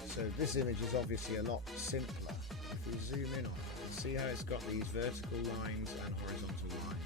So this image is obviously a lot simpler. If we zoom in on it, see how it's got these vertical lines and horizontal lines.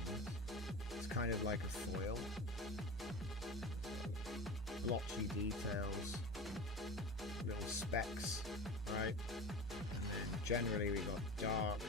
It's kind of like a foil. Blotchy details, little specks, right? And then generally we've got dark,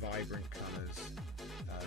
vibrant colours,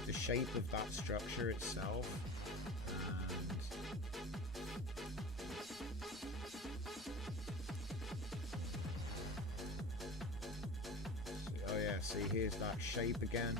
the shape of that structure itself, and oh yeah, see here's that shape again,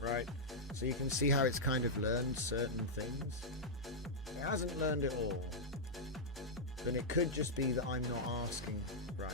right? So you can see how it's kind of learned certain things. It hasn't learned it all. Then it could just be that I'm not asking right.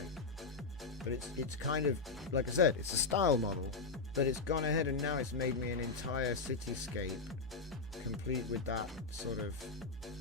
But it's kind of, like I said, it's a style model, but it's gone ahead and now it's made me an entire cityscape complete with that sort of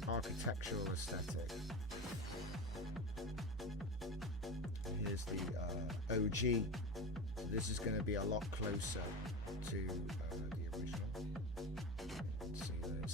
architectural aesthetic. Here's the OG. This is going to be a lot closer to the original. See, it's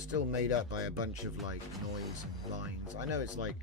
still made up by a bunch of like noise and lines. I know it's like,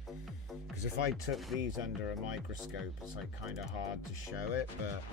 because if I took these under a microscope, it's like kind of hard to show it, but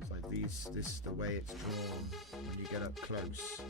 it's like this is the way it's drawn when you get up close.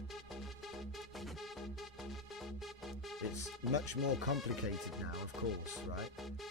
It's much more complicated now, of course, right?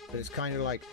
But it's kind of like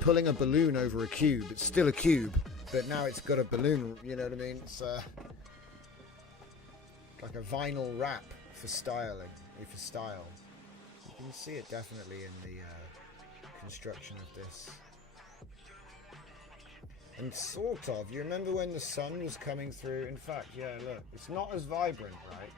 pulling a balloon over a cube. It's still a cube, but now it's got a balloon, you know what I mean? It's like a vinyl wrap for styling, for style. You can see it definitely in the construction of this. And sort of, you remember when the sun was coming through? In fact, yeah, look, it's not as vibrant, right?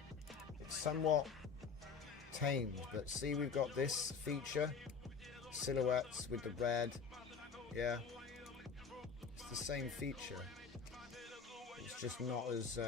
It's somewhat tamed, but see, we've got this feature, silhouettes with the red, yeah, it's the same feature, it's just not as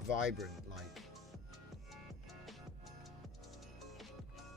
vibrant like.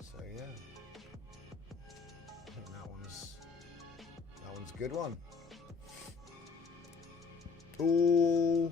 So yeah, I think that one's a good one. Ooh,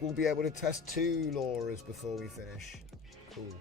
we'll be able to test 2 Lauras before we finish. Cool.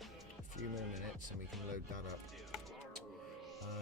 A few more minutes and we can load that up.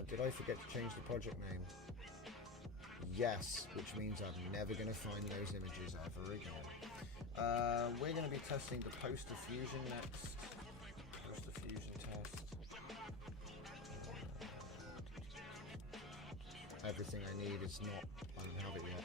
Did I forget to change the project name? Yes, which means I'm never going to find those images ever again. We're going to be testing the poster fusion next. Poster fusion test. Everything I need is not, I don't have it yet.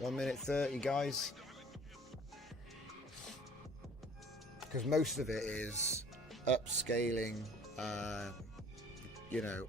1 minute 30, guys. Because most of it is upscaling,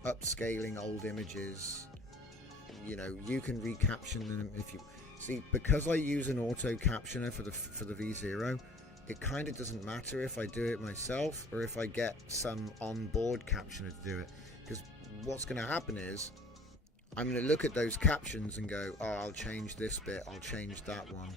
upscaling old images. You know, you can recaption them if you see. Because I use an auto captioner for the V0, it kind of doesn't matter if I do it myself or if I get some onboard captioner to do it. Because what's going to happen is I'm going to look at those captions and go, oh, I'll change this bit, I'll change that one,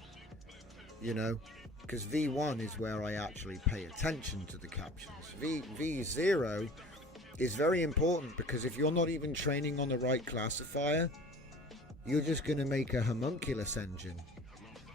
you know, because V1 is where I actually pay attention to the captions. V0 is very important because if you're not even training on the right classifier, you're just going to make a homunculus engine,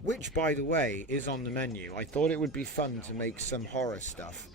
which, by the way, is on the menu. I thought it would be fun to make some horror stuff.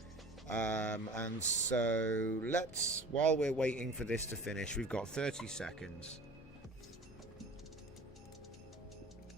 And so let's, while we're waiting for this to finish, we've got 30 seconds.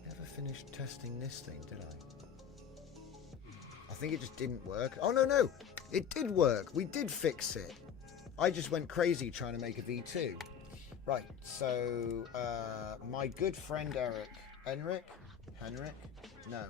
Never finished testing this thing, did I? I think it just didn't work. Oh, no, it did work. We did fix it. I just went crazy trying to make a V2. Right, so my good friend Henrik? No.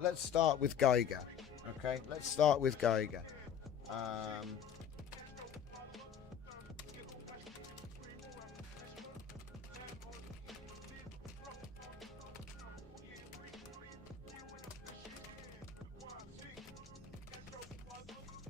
Let's start with Geiger. Okay, let's start with Geiger.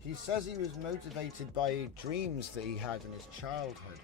He says he was motivated by dreams that he had in his childhood.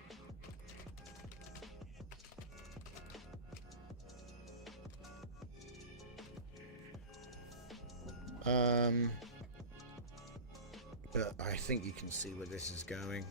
But I think you can see where this is going.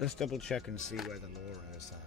Let's double check and see where the Laura is at.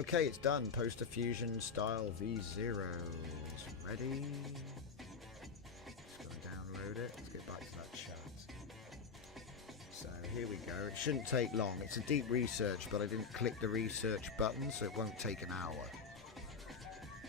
Okay, it's done. Poster Fusion Style V0 is ready. Just gonna download it. Let's get back to that chat. So here we go. It shouldn't take long. It's a deep research, but I didn't click the research button, so it won't take an hour.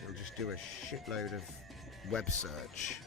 It'll just do a shitload of web search.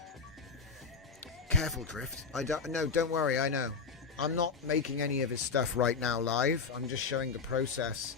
Careful, Drift. Don't worry, I know. I'm not making any of his stuff right now live. I'm just showing the process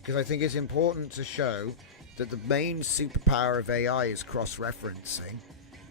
because I think it's important to show that the main superpower of AI is cross-referencing,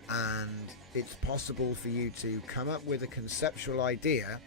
and it's possible for you to come up with a conceptual idea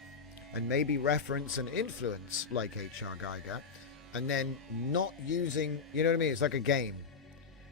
and maybe reference and influence like H.R. Geiger, and then not using, you know what I mean? It's like a game.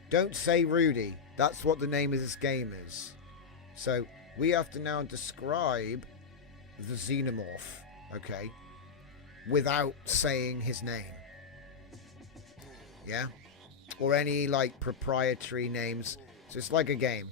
Don't say Rudy. That's what the name of this game is. So we have to now describe the xenomorph, okay, without saying his name. Yeah? Or any, like, proprietary names. So it's like a game.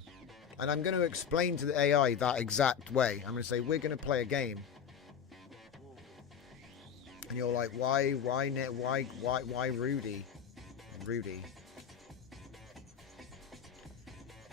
And I'm going to explain to the AI that exact way. I'm going to say, we're going to play a game. And you're like, why Rudy? Rudy.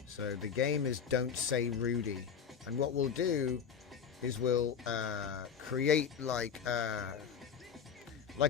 So the game is Don't Say Rudy. And what we'll do is we'll create like a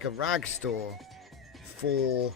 rag store for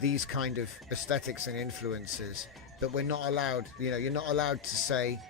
these kind of aesthetics and influences. But we're not allowed, you're not allowed to say...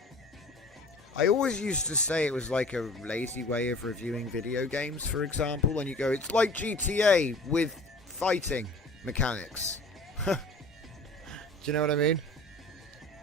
I always used to say it was like a lazy way of reviewing video games, for example, when you go, it's like GTA with fighting mechanics. Do you know what I mean?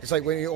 It's like when you...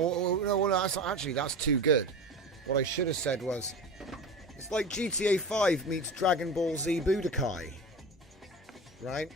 that's too good. What I should have said was, it's like GTA 5 meets Dragon Ball Z Budokai. Right?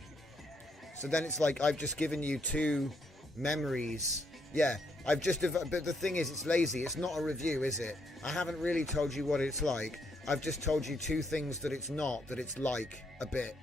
So then it's like, I've just given you two memories. Yeah, but the thing is, it's lazy. It's not a review, is it? I haven't really told you what it's like. I've just told you two things that it's not, that it's like a bit.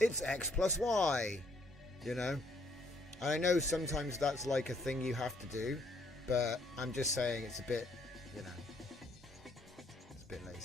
It's X plus Y, And I know sometimes that's like a thing you have to do, but I'm just saying it's a bit, it's a bit lazy.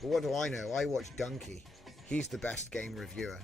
But what do I know? I watch Donkey. He's the best game reviewer.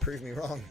Prove me wrong.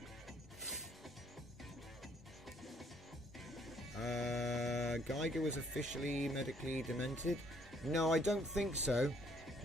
Geiger was officially medically demented? No, I don't think so.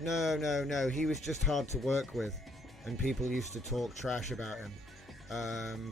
No. He was just hard to work with. And people used to talk trash about him.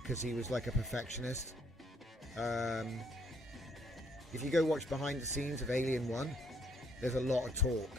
Because he was like a perfectionist. If you go watch behind the scenes of Alien 1, there's a lot of talk.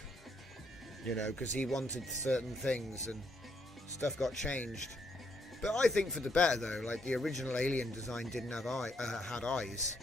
Because he wanted certain things and stuff got changed. But I think for the better though. Like the original Alien design didn't have had eyes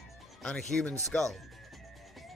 and a human skull.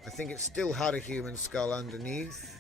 I think it still had a human skull underneath.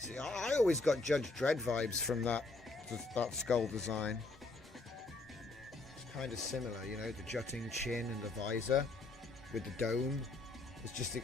See, I always got Judge Dredd vibes from that skull design. It's kind of similar, the jutting chin and the visor with the dome. It's just,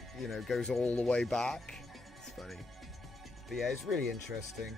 goes all the way back. It's funny. But yeah, it's really interesting.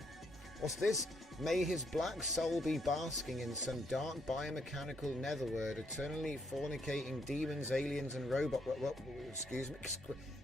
What's this? May his black soul be basking in some dark biomechanical netherworld, eternally fornicating demons, aliens, and robots. What? Excuse me?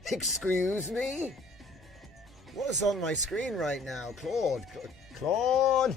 Excuse me? What's on my screen right now? Claude! Claude!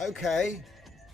Okay.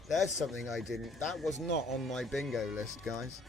There's something I didn't... That was not on my bingo list, guys.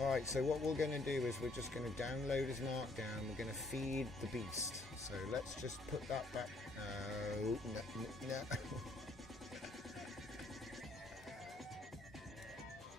Alright, so what we're going to do is we're just going to download his markdown. We're going to feed the beast. So let's just put that back.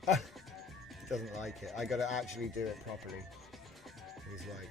No. Doesn't like it. I got to actually do it properly. He's like,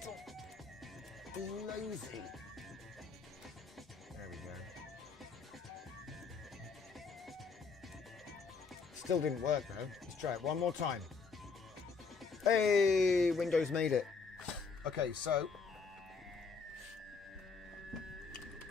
stop being lazy. There we go. Still didn't work though. Let's try it one more time. Hey, Windows made it. Okay, so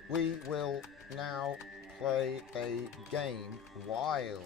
we will now play a game while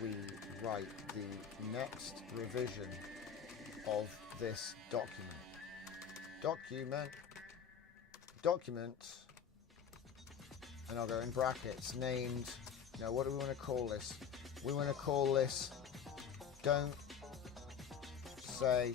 we write the next revision of this document. Document, and I'll go in brackets, named, now what do we want to call this? We want to call this, don't say,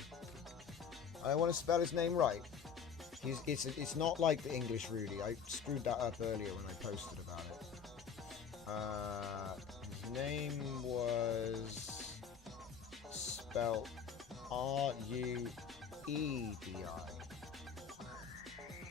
I want to spell his name right. It's not like the English Rudy. I screwed that up earlier when I posted about it. His name was spelled R-U-E-D-I.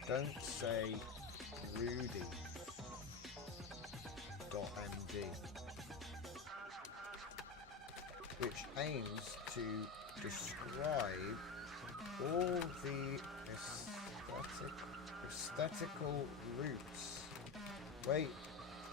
Don't say Rudy. .md, which aims to describe all the aesthetical roots. Wait,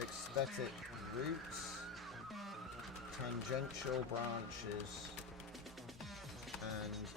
aesthetic roots, tangential branches, and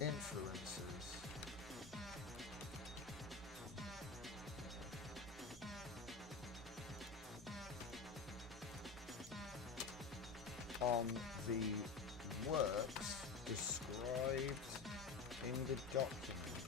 influences on the works described in the document.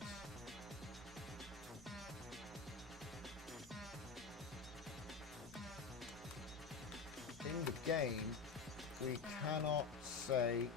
In the game, we cannot say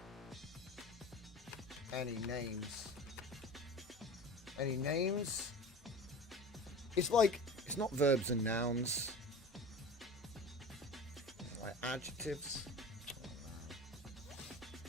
any names. Any names? It's like, it's not verbs and nouns. It's like adjectives.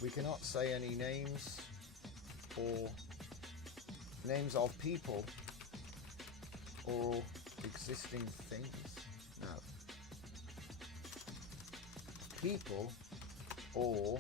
We cannot say any names or names of people or existing things. No. People or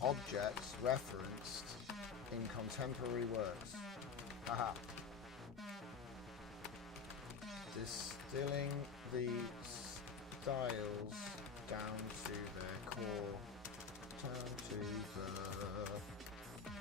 objects referenced in contemporary works. Haha. Distilling the styles down to their core. Down to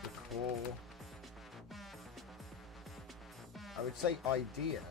the core. I would say idea,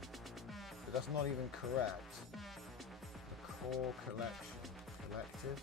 but that's not even correct. The core collection. Collective.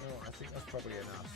No, I think that's probably enough.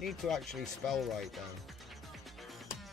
Need to actually spell right though.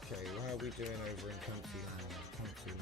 Okay, how are we doing over in Comfy Land? Comfy Land.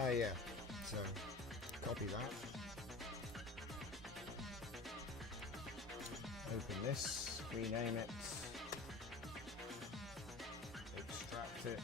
Ah, yeah. So, copy that. Open this, rename it, extract it.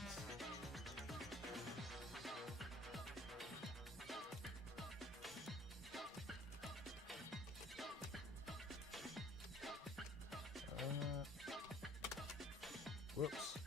Whoops.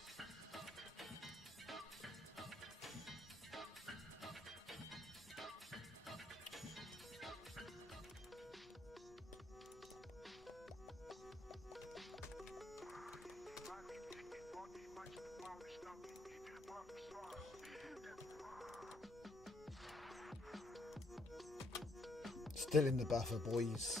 Still in the buffer, boys.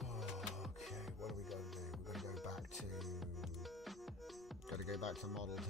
Okay, what are we going to do? We're going to go back to... Got to go back to Model Town.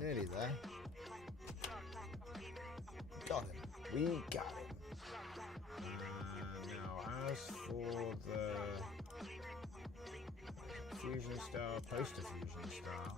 Nearly there. Got him. We got him. Now, as for the fusion style, poster fusion style,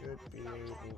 should be able to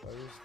close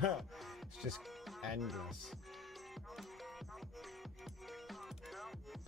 that. It's just endless.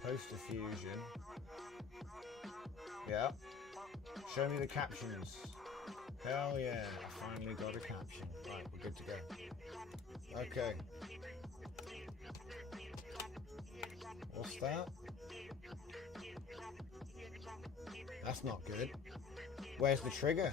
Poster fusion. Yeah. Show me the captions. Hell yeah, I finally got a caption. Right, we're good to go. Okay. What's that? That's not good. Where's the trigger?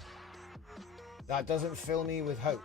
That doesn't fill me with hope.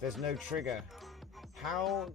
There's no trigger. How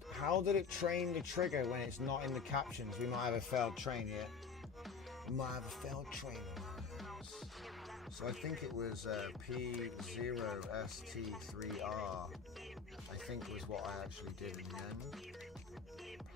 did it train the trigger when it's not in the captions? We might have a failed train here. We might have a failed train on our hands. So I think it was P0ST3R. I think was what I actually did in the end.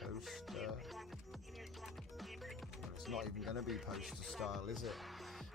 Poster. It's not even going to be poster style, is it?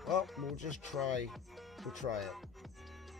Well, we'll just try. We'll try it.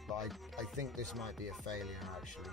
But I think this might be a failure actually.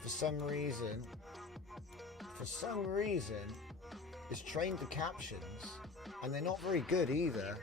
For some reason, it's trained the captions, and they're not very good either.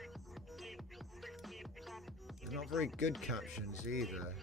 They're not very good captions either.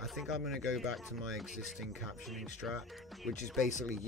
I think I'm going to go back to my existing captioning strat, which is basically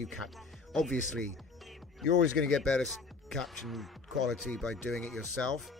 obviously, you're always going to get better caption quality by doing it yourself.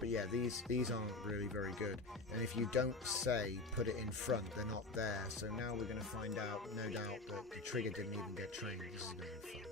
But yeah, these aren't really very good. And if you don't say put it in front, they're not there. So now we're going to find out, no doubt, that the trigger didn't even get trained. This is going to be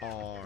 fun.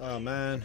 Oh man.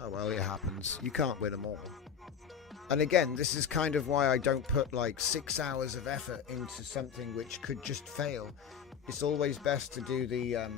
Oh well, it happens. You can't win them all. And again, this is kind of why I don't put like 6 hours of effort into something which could just fail. It's always best to do the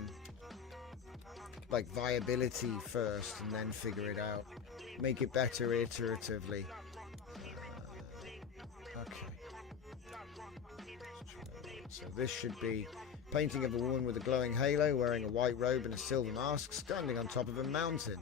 like viability first and then figure it out. Make it better iteratively. Okay. So this should be painting of a woman with a glowing halo, wearing a white robe and a silver mask, standing on top of a mountain.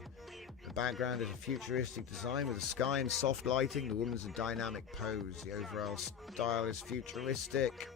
The background is a futuristic design with a sky and soft lighting. The woman's a dynamic pose. The overall style is futuristic.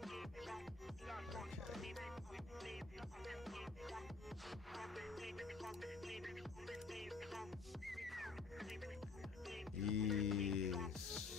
Yes.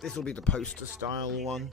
This will be the poster style one.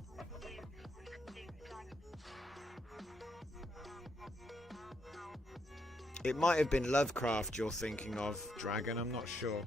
It might have been Lovecraft you're thinking of, Dragon, I'm not sure.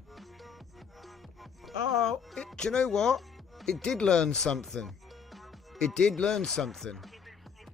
Oh, do you know what? It did learn something. It did learn something.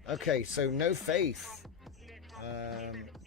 Okay, so no faith.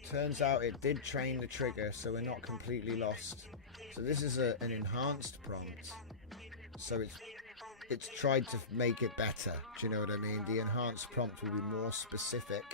Turns out it did train the trigger, so we're not completely lost. So this is an enhanced prompt. So it's tried to make it better. Do you know what I mean? The enhanced prompt will be more specific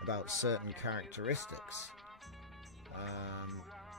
about certain characteristics.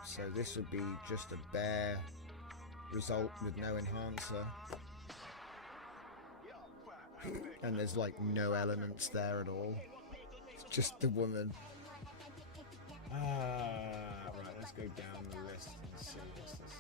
So this would be just a bare result with no enhancer. And there's like no elements there at all. It's just the woman. Right, let's go down the list and see what's this.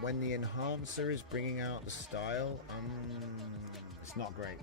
When the enhancer is bringing out the style, it's not great.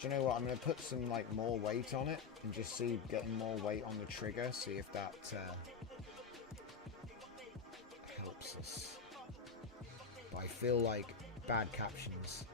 Do you know what? I'm going to put some like more weight on it and just see getting more weight on the trigger. See if that helps us. But I feel like bad captions.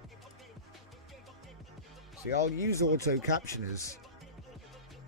See, I'll use auto captioners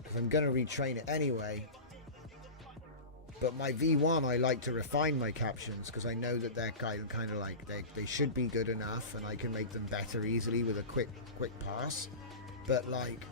because I'm going to retrain it anyway. But my V1, I like to refine my captions because I know that they're kind of like they should be good enough, and I can make them better easily with a quick pass. But like,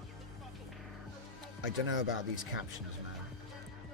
I don't know about these captions, man.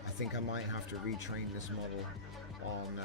I think I might have to retrain this model on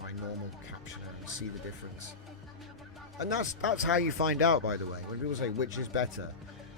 my normal captioner and see the difference. And that's how you find out, by the way. When people say which is better,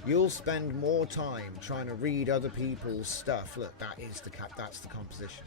you'll spend more time trying to read other people's stuff. Look, that's the composition.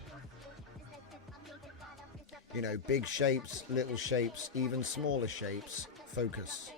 You know, big shapes, little shapes, even smaller shapes, focus.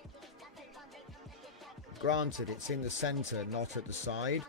Granted, it's in the center, not at the side.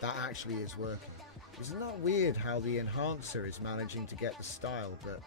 That actually is working. Isn't that weird how the enhancer is managing to get the style, but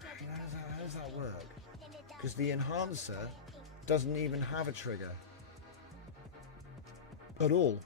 how does that work? Because the enhancer doesn't even have a trigger at all.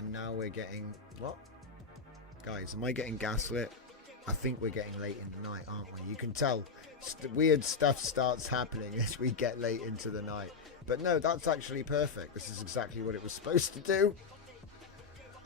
And now we're getting, what? Guys, am I getting gaslit? I think we're getting late in the night, aren't we? You can tell weird stuff starts happening as we get late into the night. But no, that's actually perfect. This is exactly what it was supposed to do.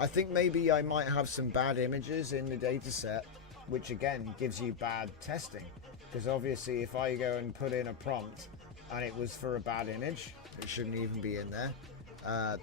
I think maybe I might have some bad images in the data set, which again gives you bad testing. Because obviously if I go and put in a prompt and it was for a bad image, it shouldn't even be in there,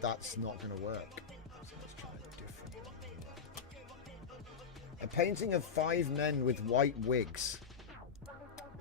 that's not going to work. So let's try a different one. A painting of 5 men with white wigs,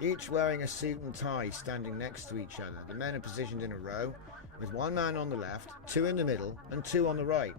each wearing a suit and tie, standing next to each other. The men are positioned in a row, with 1 man on the left, 2 in the middle, and 2 on the right.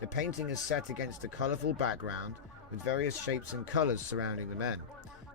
The painting is set against a colourful background, with various shapes and colours surrounding the men.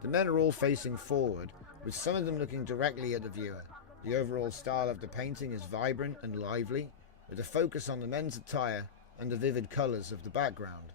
The men are all facing forward, with some of them looking directly at the viewer. The overall style of the painting is vibrant and lively, with a focus on the men's attire and the vivid colours of the background.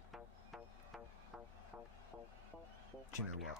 Do you know what?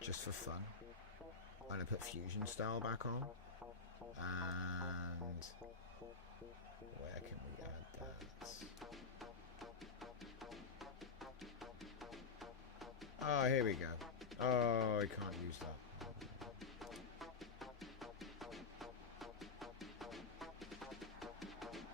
Just for fun, I'm going to put Fusion Style back on. And where can we add that? Oh, here we go. Oh, I can't use that.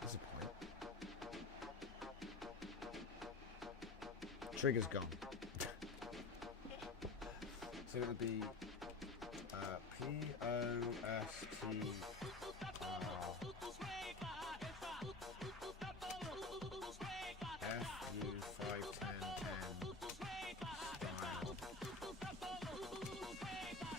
There's a point. Trigger's gone. So it'll be POST.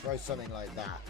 Try something like that.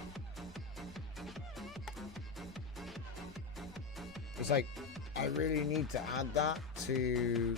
It's like, I really need to add that to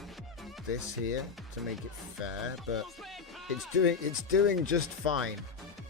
this here to make it fair, but it's doing just fine.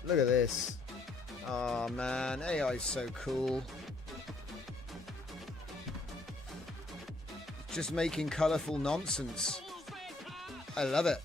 Look at this. Oh man, AI is so cool. Just making colourful nonsense. I love it.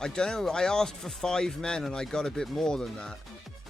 I don't know, I asked for 5 men and I got a bit more than that.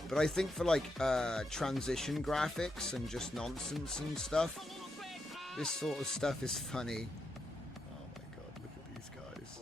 But I think for like transition graphics and just nonsense and stuff, this sort of stuff is funny. Oh my god, look at these guys.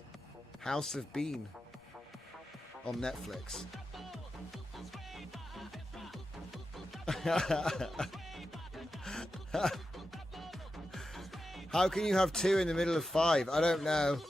House of Bean on Netflix. How can you have 2 in the middle of 5? I don't know.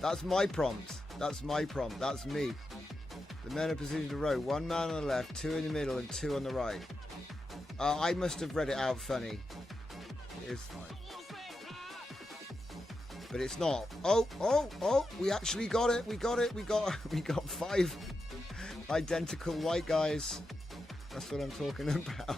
That's my prompt. That's my prompt. That's me. The men are positioned in a row. 1 man on the left, 2 in the middle, and 2 on the right. I must have read it out funny. It is fine. But it's not. Oh, we actually got it. We got 5 identical white guys. That's what I'm talking about.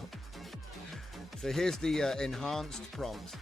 So here's the enhanced prompt.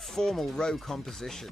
Formal row composition.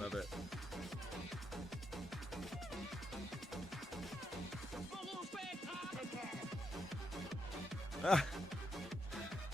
Love it.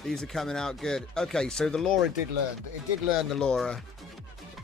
These are coming out good. Okay, so the LoRa did learn. It did learn the LoRa.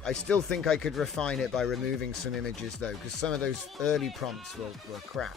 I still think I could refine it by removing some images though, because some of those early prompts were crap.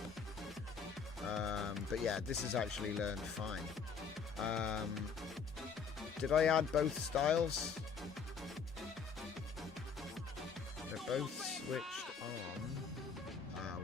But yeah, this has actually learned fine. Did I add both styles? They're both switched on.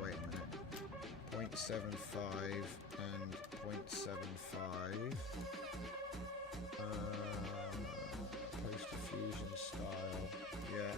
Wait a minute. 0.75 and 0.75. Post-diffusion style. Yeah.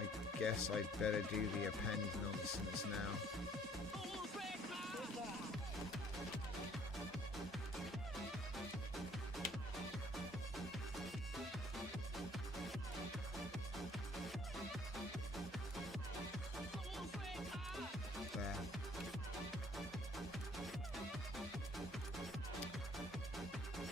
I guess I'd better do the append nonsense now.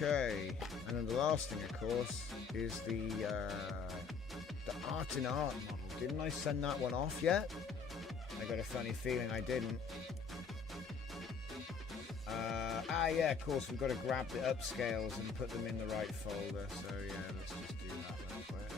Okay, and then the last thing, of course, is the art in art model. Didn't I send that one off yet? I got a funny feeling I didn't. Yeah, of course, we've got to grab the upscales and put them in the right folder. So yeah, let's just do that real quick.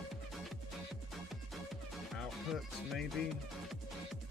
Outputs, maybe?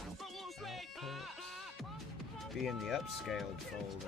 Outputs. be in the upscaled folder.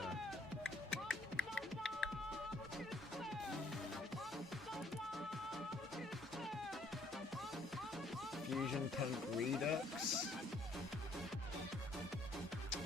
Fusion Punk Redux.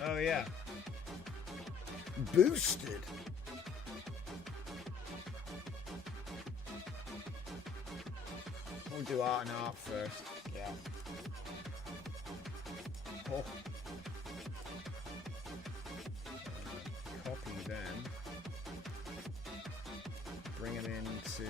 Oh yeah. Boosted. We'll do art and art first. Yeah. Oh. Copy them. Bring them into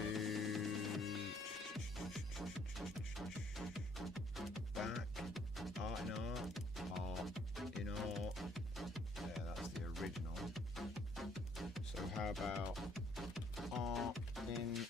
back. Art and art. Art in art. Yeah, that's the original. So how about art in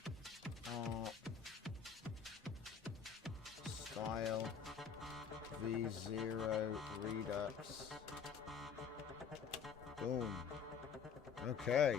art style V0 Redux. Boom. Okay.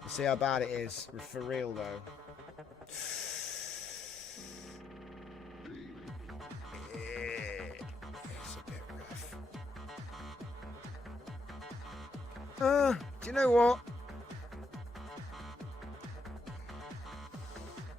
Let's see how bad it is for real though. It's a bit rough. Do you know what?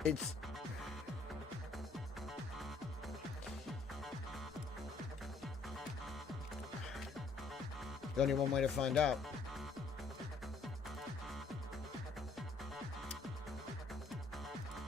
It's there's only one way to find out.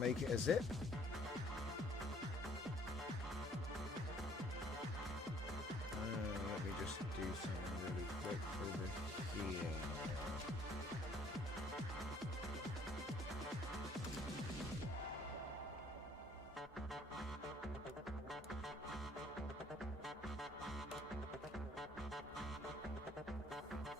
Make it a zip. Let me just do something really quick over here.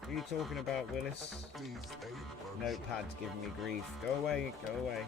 What are you talking about, Willis? Notepad's giving me grief. Go away, go away.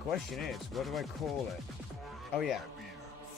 Question is, what do I call it? Oh yeah,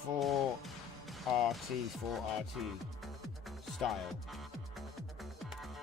4RT, 4RT style.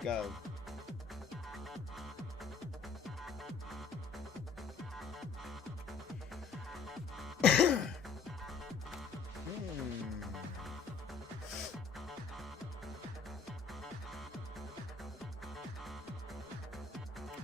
Go.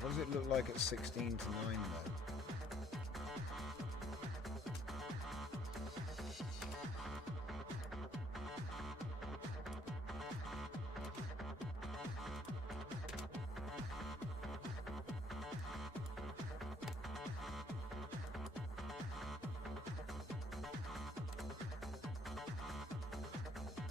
What does it look like at 16 to 9 though?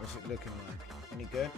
What's it looking like? Any good?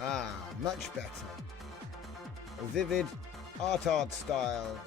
Ah, much better. A vivid art style.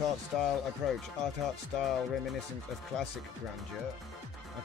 Art style approach. Art style reminiscent of classic grandeur.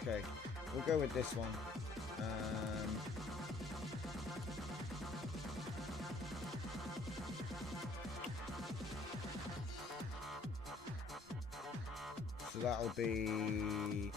Okay, we'll go with this one. So that'll be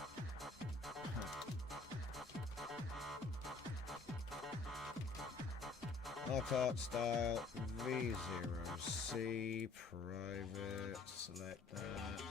art style V0C private. Select that.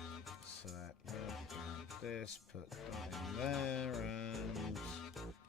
Select that. This. Put that in there, and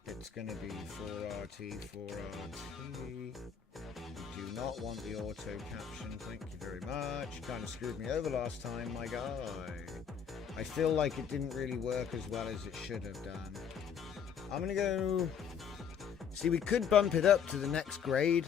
it's going to be 4RT 4RT. Do not want the auto caption. Thank you very much. Kind of screwed me over last time, my guy. I feel like it didn't really work as well as it should have done. I'm going to go... See, we could bump it up to the next grade.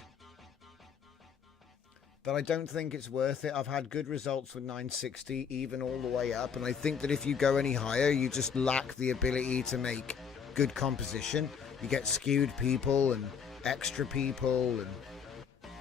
but I don't think it's worth it. I've had good results with 960 even all the way up, and I think that if you go any higher, you just lack the ability to make good composition. You get skewed people and extra people, and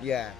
yeah.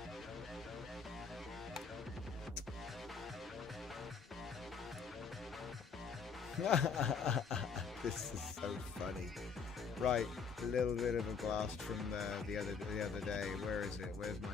This is so funny. Right, a little bit of a blast from the other day. Where is it? Where's my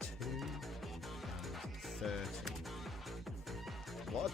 230? What?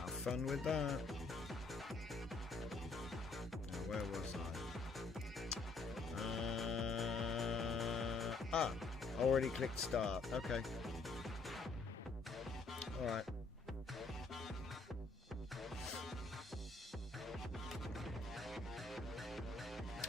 Have fun with that. Now, where was I? Already clicked start. Okay. Alright.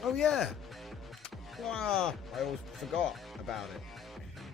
Oh yeah! Wow, I always forgot about it.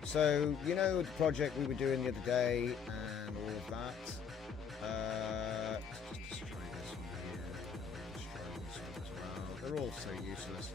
So, you know the project we were doing the other day and all of that? Let's try this one here. Let's try this one as well. They're all so useless.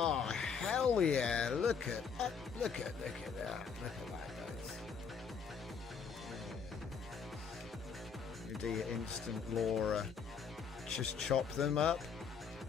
Oh hell yeah! Look at that! Look at that, guys. You do your instant Laura. Just chop them up.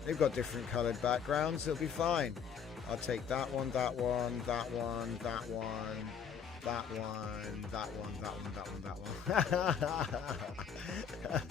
They've got different coloured backgrounds. It'll be fine. I'll take that one, that one, that one, that one, that one, that one, that one, that one, that one.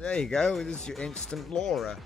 There you go. This is your instant Laura.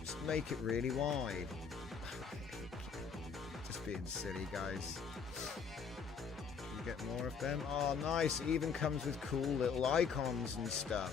Just make it really wide. Being silly, guys. You get more of them. Oh nice, it even comes with cool little icons and stuff.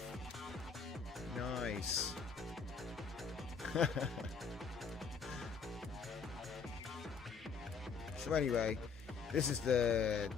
Nice. So anyway, this is the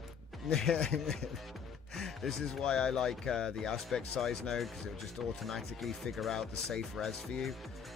this is why I like the aspect size node, because it'll just automatically figure out the safe res for you.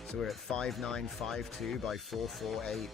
So we're at 5952 by 448.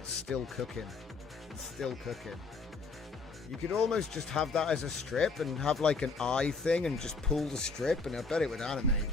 It's still cooking. It's still cooking. You could almost just have that as a strip and have like an eye thing and just pull the strip, and I bet it would animate.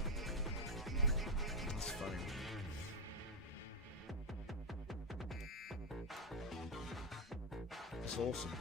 That's funny. It's awesome.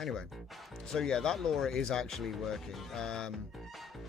Anyway, so yeah, that Laura is actually working.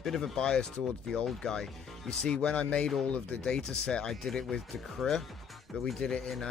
Bit of a bias towards the old guy. You see, when I made all of the data set, I did it with the Curation, but we did it in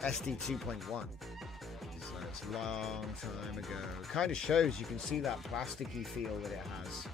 SD 2.1. So it's a long time ago. It kind of shows, you can see that plasticky feel that it has.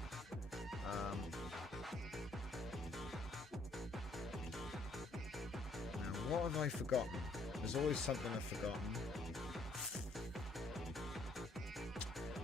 Now, what have I forgotten? There's always something I've forgotten.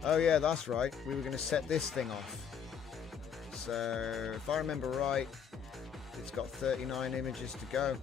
Oh yeah, that's right. We were going to set this thing off. So, if I remember right, it's got 39 images to go.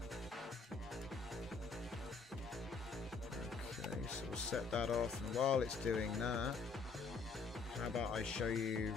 Okay, so we'll set that off, and while it's doing that, how about I show you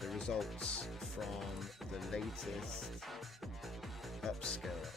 the results from the latest upscale.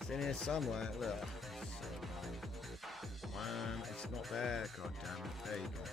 It's in here somewhere, look. It's not there, god damn it. There you go.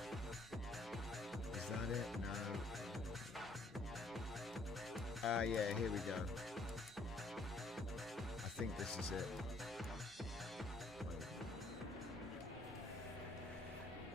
Is that it? No. Yeah, here we go. I think this is it.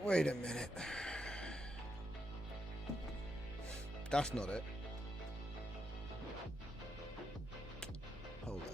Wait a minute. That's not it. Hold up.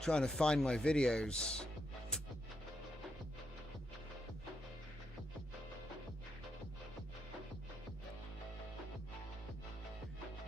Trying to find my videos.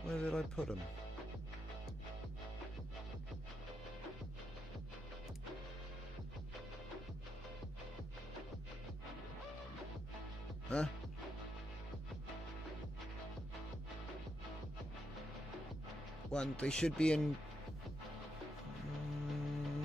Where did I put them? Huh? One, they should be in.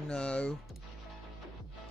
No,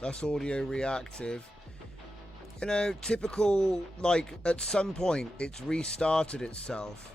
that's audio reactive. You know, typical, like at some point it's restarted itself,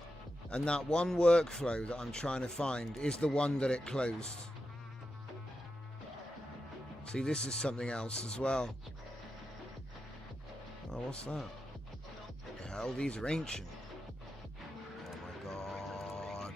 and that one workflow that I'm trying to find is the one that it closed. See, this is something else as well. Oh, what's that? What the hell? These are ancient. Oh my god.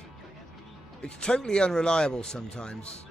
It's totally unreliable sometimes.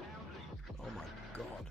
Oh my god.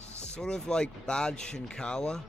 Sort of like bad Shinkawa.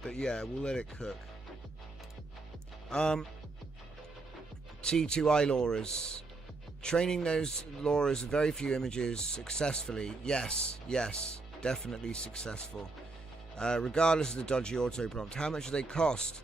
But yeah, we'll let it cook. T2I Lauras. Training those Lauras with very few images successfully. Yes, definitely successful. Regardless of the dodgy auto prompt. How much do they cost?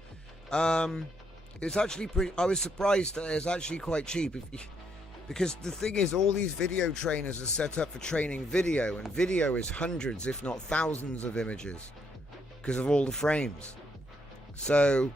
It's actually pretty. I was surprised that it's actually quite cheap. Because the thing is, all these video trainers are set up for training video, and video is hundreds, if not thousands, of images because of all the frames. So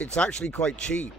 it's actually quite cheap.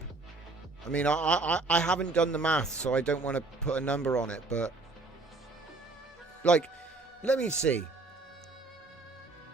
I mean, I haven't done the math, so I don't want to put a number on it, but like, let me see.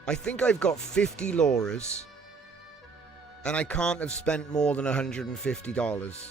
I think I've got 50 Lauras, and I can't have spent more than $150.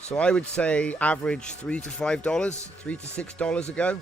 So I would say average $3 to $5, $3 to $6 a go,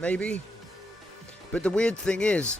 maybe. But the weird thing is,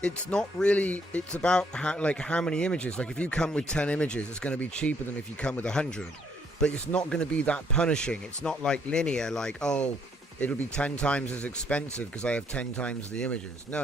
it's not really, it's about how many images. Like if you come with 10 images, it's going to be cheaper than if you come with 100. But it's not going to be that punishing. It's not like linear, like, oh, it'll be 10 times as expensive because I have 10 times the images. No.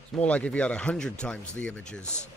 It's more like if you had 100 times the images,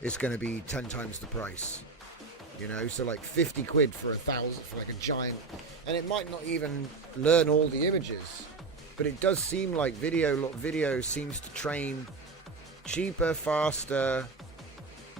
it's going to be 10 times the price. You know, so like 50 quid for 1,000 for like a giant. And it might not even learn all the images. But it does seem like video seems to train cheaper, faster,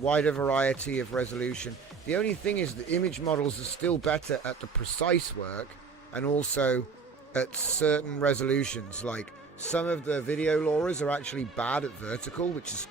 wider variety of resolution. The only thing is the image models are still better at the precise work and also at certain resolutions. Like some of the video Lauras are actually bad at vertical, which is...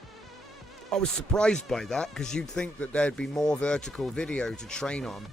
I was surprised by that because you'd think that there'd be more vertical video to train on.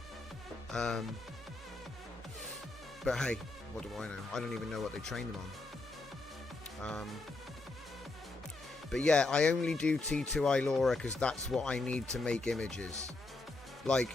But hey, what do I know? I don't even know what they train them on. But yeah, I only do T2I Laura because that's what I need to make images. Like,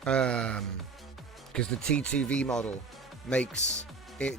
because the T2V model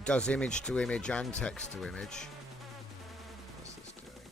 does image to image and text to image. What's this doing?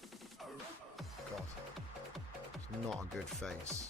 God, it's not a good face.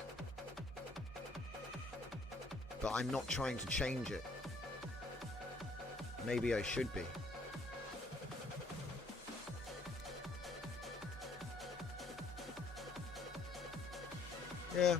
But I'm not trying to change it. Maybe I should be. Yeah.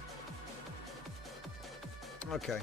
Okay.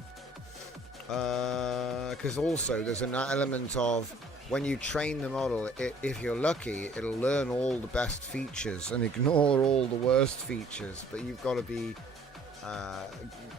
Because also there's an element of when you train the model, if you're lucky, it'll learn all the best features and ignore all the worst features. But you've got to be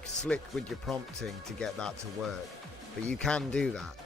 slick with your prompting to get that to work. But you can do that.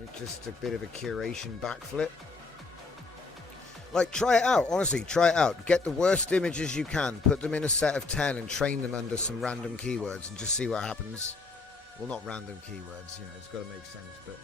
It's just a bit of a curation backflip. Like, try it out. Honestly, try it out. Get the worst images you can, put them in a set of 10 and train them under some random keywords and just see what happens. Well, not random keywords, you know, it's got to make sense, but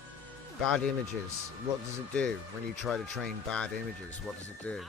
bad images. What does it do when you try to train bad images? What does it do?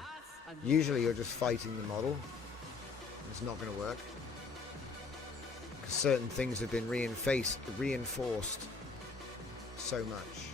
Usually you're just fighting the model. It's not going to work. Because certain things have been reinforced so much.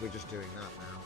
We're just doing that now.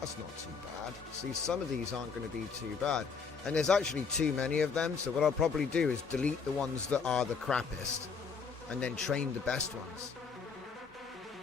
That's not too bad. See, some of these aren't going to be too bad. And there's actually too many of them, so what I'll probably do is delete the ones that are the crappiest and then train the best ones.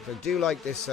So I do like this,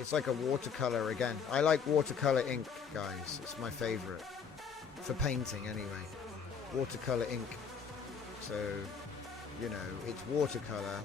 it's like a watercolor again. I like watercolor ink, guys. It's my favorite. For painting, anyway. Watercolor ink. So, you know, it's watercolor,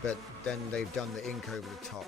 but then they've done the ink over the top.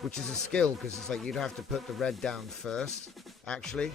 Which is a skill, because it's like you'd have to put the red down first, actually.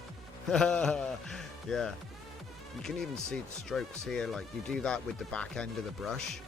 Yeah. You can even see the strokes here, like you do that with the back end of the brush.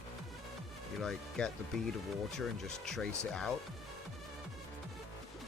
You like get the bead of water and just trace it out.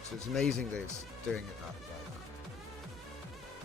So it's amazing that it's doing it like that.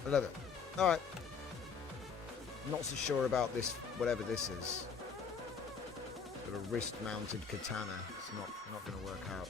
I love it. Alright. Not so sure about this, whatever this is. Got a wrist-mounted katana. It's not going to work out.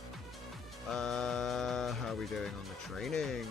How are we doing on the training?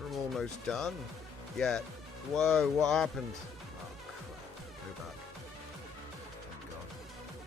We're almost done. Yeah. Whoa, what happened? Oh, crap. Go back. Thank God.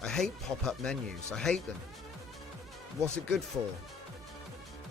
I hate pop-up menus. I hate them. What's it good for?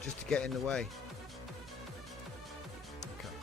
Just to get in the way. Okay.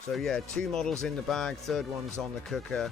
So yeah, 2 models in the bag, 3rd one's on the cooker,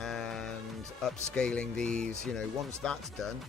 and upscaling these, you know, once that's done,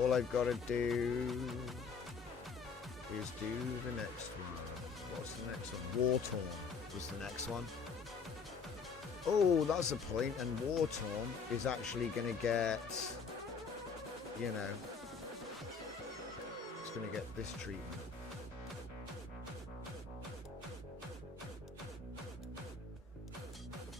all I've got to do is do the next one. What's the next one? War-torn was the next one. Oh, that's a point, and War-torn is actually going to get, you know, it's going to get this treatment.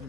Do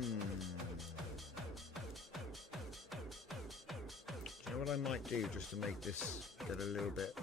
you know what I might do just to make this get a little bit,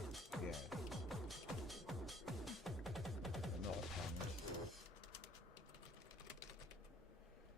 yeah, not a pound.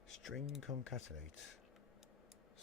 String concatenate.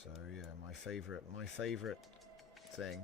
So yeah, my favorite thing.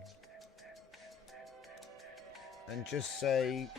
And just say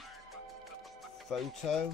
photo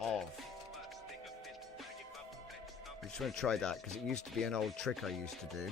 of. I just want to try that because it used to be an old trick I used to do.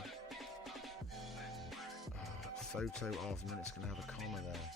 Photo of, and then it's going to have a comma there.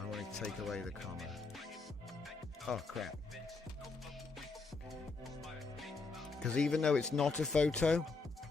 I want to take away the comma. Oh crap. Because even though it's not a photo,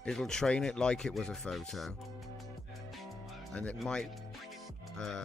it'll train it like it was a photo. And it might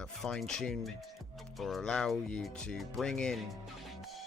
fine-tune or allow you to bring in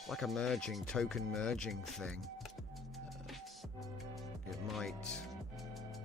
like a merging, token merging thing. It might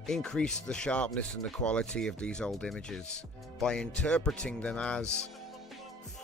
increase the sharpness and the quality of these old images by interpreting them as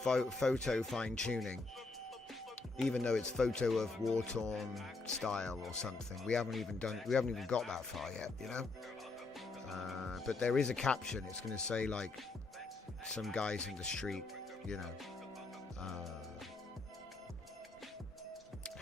photo fine-tuning, even though it's photo of war-torn style or something. We haven't even got that far yet, you know. But there is a caption. It's going to say like some guys in the street, you know.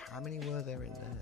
How many were there in there?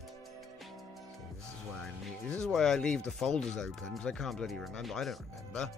This is why I leave the folders open, because I can't bloody remember. I don't remember.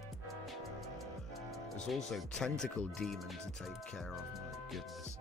There's also tentacle demon to take care of. My goodness.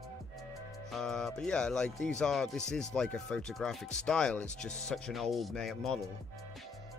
But yeah, like this is like a photographic style. It's just such an old model,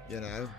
you know.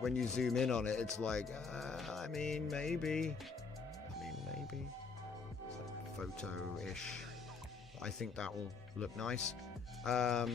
When you zoom in on it, it's like, I mean, maybe. It's like photo-ish. I think that will look nice. How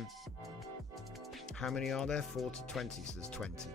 many are there? 40, 20, so there's 20.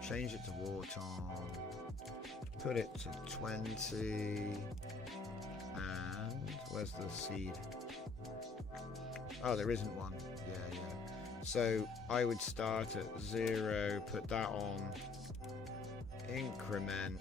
Change it to war-torn. Put it to 20. And where's the seed? Oh, there isn't one. Yeah. So I would start at 0, put that on. Increment.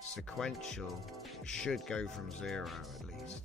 Sequential. It should go from 0 at least.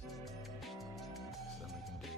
So then we can do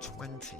20.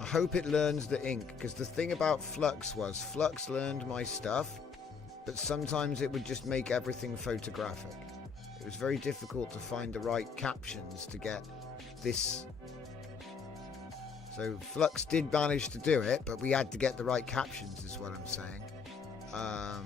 I hope it learns the ink, because the thing about Flux was Flux learned my stuff, but sometimes it would just make everything photographic. It was very difficult to find the right captions to get this. So Flux did manage to do it, but we had to get the right captions is what I'm saying. I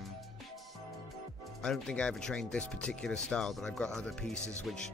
don't think I ever trained this particular style, but I've got other pieces which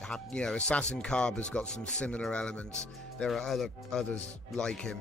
have, you know, Assassin Carb has got some similar elements. There are others like him.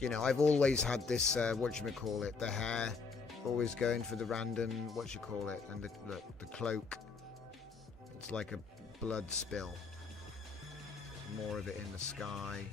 You know, I've always had this, whatchamacallit, the hair, always going for the random, and the cloak. It's like a blood spill. More of it in the sky.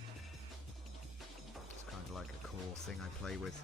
It's kind of like a core thing I play with.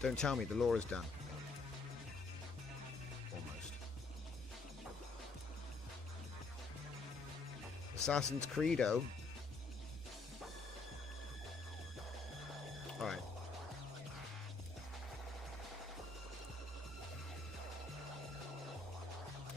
Don't tell me, the lore is done. Almost. Assassin's Credo. Alright.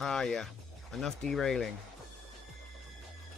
Ah, yeah. Enough derailing.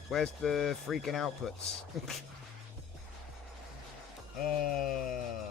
Where's the freaking outputs?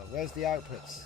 Where's the outputs?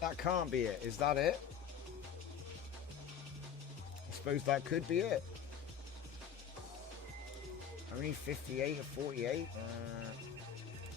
That can't be it. Is that it? I suppose that could be it. Only 58 or 48?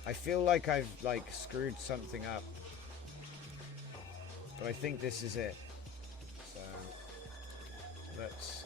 I feel like I've screwed something up. But I think this is it. So let's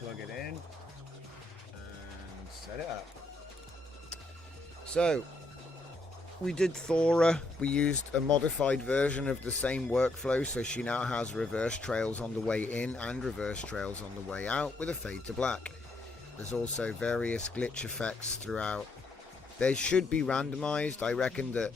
plug it in and set it up. So we did Thora. We used a modified version of the same workflow, so she now has reverse trails on the way in and reverse trails on the way out with a fade to black. There's also various glitch effects throughout. They should be randomized. I reckon that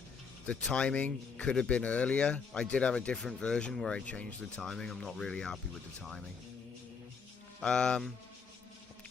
the timing could have been earlier. I did have a different version where I changed the timing. I'm not really happy with the timing.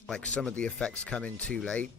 Like some of the effects come in too late,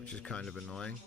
which is kind of annoying.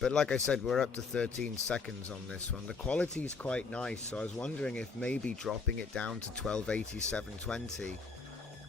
But like I said, we're up to 13 seconds on this one. The quality is quite nice, so I was wondering if maybe dropping it down to 1280 720,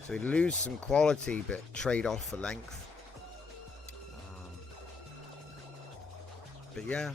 so we lose some quality but trade off for length. But yeah,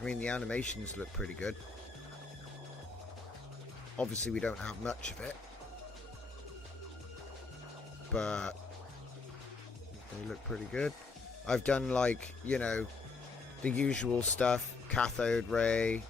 I mean, the animations look pretty good. Obviously we don't have much of it, but they look pretty good. I've done, like, you know, the usual stuff, cathode ray,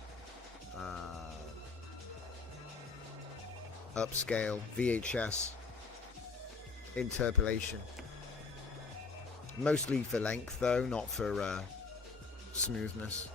upscale, VHS, interpolation. Mostly for length though, not for smoothness.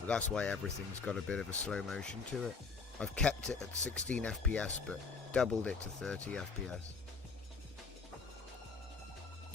So that's why everything's got a bit of a slow motion to it. I've kept it at 16 FPS but doubled it to 30 FPS.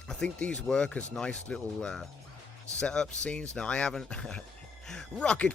I think these work as nice little setup scenes. Now I haven't rocket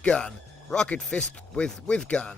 fist with gun.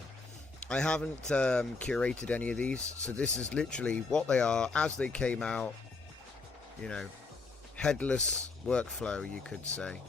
I haven't curated any of these, so this is literally what they are as they came out. You know, headless workflow, you could say.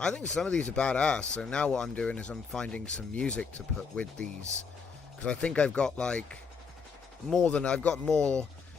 I think some of these are badass. So now what I'm doing is I'm finding some music to put with these, because I think I've got like more.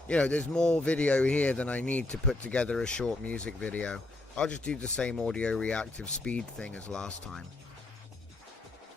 You know, there's more video here than I need to put together a short music video. I'll just do the same audio reactive speed thing as last time,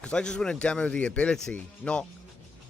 because I just want to demo the ability, not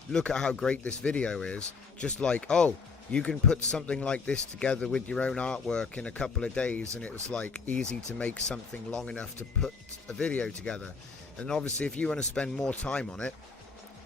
look at how great this video is. Just like, oh, you can put something like this together with your own artwork in a couple of days, and it was like easy to make something long enough to put a video together. And obviously if you want to spend more time on it,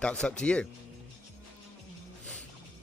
that's up to you.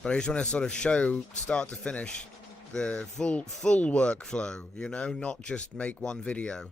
But I just want to sort of show, start to finish, the full workflow, you know, not just make one video.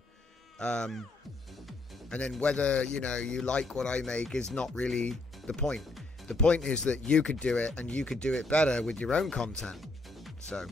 And then whether, you know, you like what I make is not really the point. The point is that you could do it, and you could do it better with your own content. So,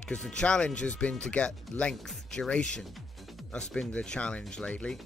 because the challenge has been to get length, duration. That's been the challenge lately.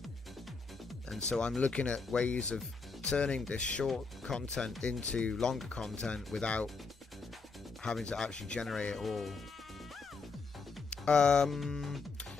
And so I'm looking at ways of turning this short content into longer content without having to actually generate it all.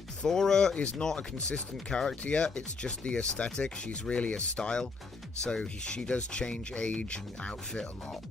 Thora is not a consistent character yet. It's just the aesthetic. She's really a style, so she does change age and outfit a lot.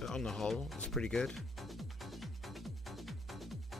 But on the whole, it's pretty good.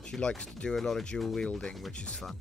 She likes to do a lot of dual wielding, which is fun.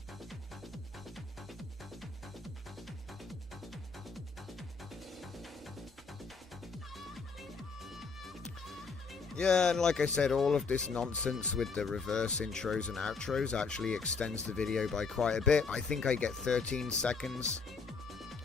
Yeah, and like I said, all of this nonsense with the reverse intros and outros actually extends the video by quite a bit. I think I get 13 seconds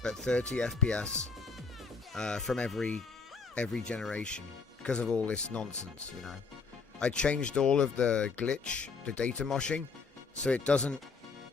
at 30 FPS from every generation because of all this nonsense, you know. I changed all of the glitch, the data moshing, so it doesn't,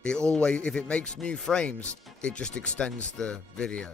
it always, if it makes new frames, it just extends the video.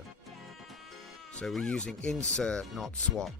So we're using insert, not swap.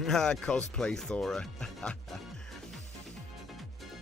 Cosplay Thora.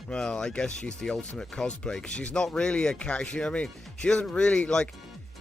Well, I guess she's the ultimate cosplay, because she's not really a cat. You know what I mean? She doesn't really, like,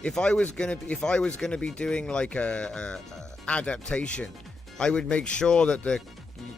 if I was gonna be doing like a adaptation, I would make sure that the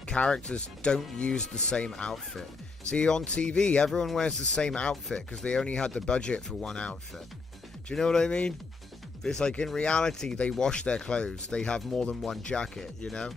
characters don't use the same outfit. See, on TV, everyone wears the same outfit because they only had the budget for one outfit. Do you know what I mean? It's like in reality, they wash their clothes. They have more than one jacket, you know?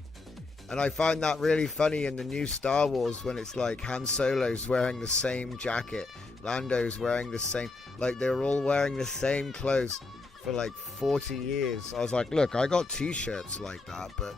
And I find that really funny in the new Star Wars when it's like Han Solo's wearing the same jacket. Lando's wearing the same... Like, they're all wearing the same clothes for like 40 years. I was like, look, I got t-shirts like that, but...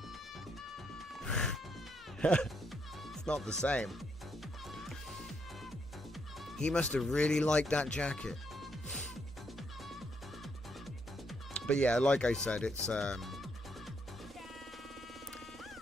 it's not the same. He must have really liked that jacket. But yeah, like I said, it's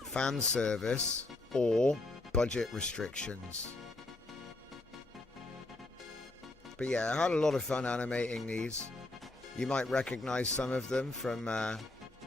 fan service or budget restrictions. But yeah, I had a lot of fun animating these. You might recognize some of them from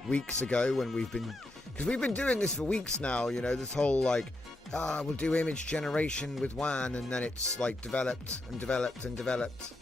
weeks ago when we've been... Because we've been doing this for weeks now, you know, this whole like, we'll do image generation with WAN, and then it's like developed and developed and developed.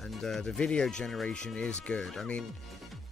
And the video generation is good. I mean,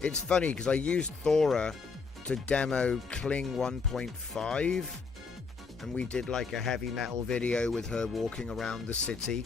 it's funny because I used Thora to demo Kling 1.5, and we did like a heavy metal video with her walking around the city,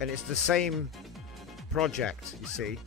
and it's the same project, you see,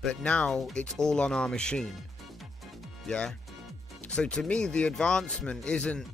but now it's all on our machine. Yeah, so to me the advancement isn't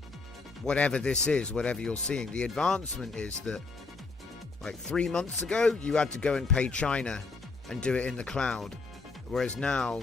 whatever this is, whatever you're seeing. The advancement is that like 3 months ago you had to go and pay China and do it in the cloud, whereas now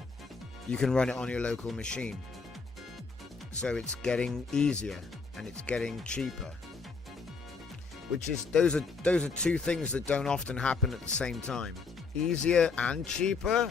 you can run it on your local machine. So it's getting easier and it's getting cheaper, which is those are two things that don't often happen at the same time. Easier and cheaper?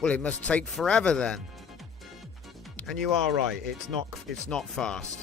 Well, it must take forever then. And you are right, it's not fast.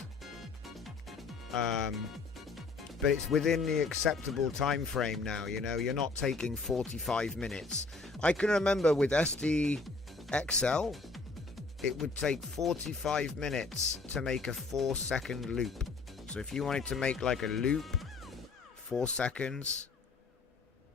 But it's within the acceptable time frame now, you know. You're not taking 45 minutes. I can remember with SD XL, it would take 45 minutes to make a 4-second loop. So if you wanted to make like a loop, 4 seconds,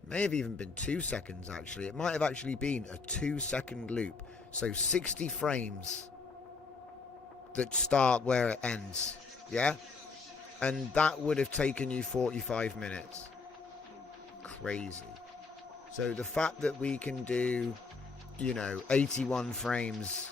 may have even been 2 seconds actually. It might have actually been a 2-second loop. So 60 frames that start where it ends. Yeah? And that would have taken you 45 minutes. Crazy. So the fact that we can do, you know, 81 frames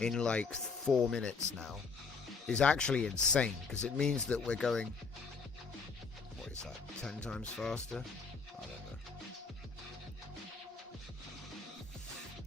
in like 4 minutes now is actually insane, because it means that we're going, what is that, 10 times faster? I don't know.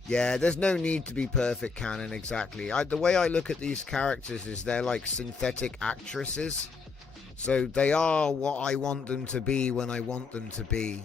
Yeah, there's no need to be perfect canon, exactly. The way I look at these characters is they're like synthetic actresses. So they are what I want them to be when I want them to be.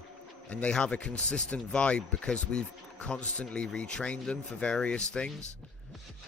And they have a consistent vibe because we've constantly retrained them for various things.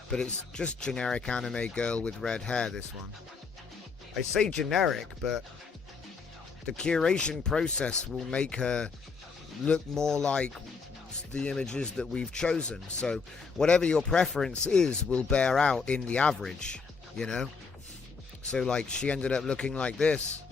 But it's just generic anime girl with red hair, this one. I say generic, but the curation process will make her look more like the images that we've chosen. So whatever your preference is will bear out in the average, you know? So like she ended up looking like this.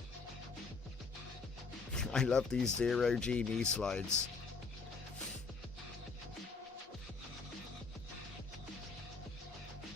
I love these 0G knee slides.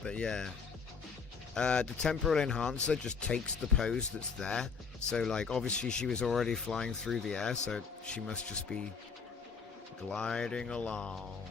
But yeah, the temporal enhancer just takes the pose that's there. So like obviously she was already flying through the air, so she must just be gliding along.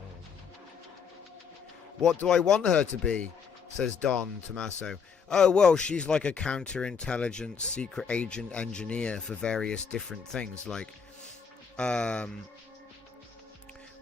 What do I want her to be? Says Don Tommaso. Oh, well, she's like a counterintelligence secret agent engineer for various different things. Like,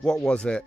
what was it?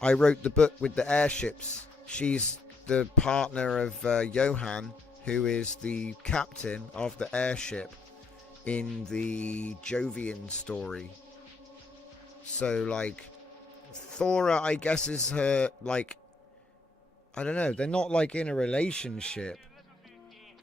I wrote the book with the airships. She's the partner of Johan, who is the captain of the airship in the Jovian story. So, like, Thora, I guess, is her, like, I don't know, they're not like in a relationship.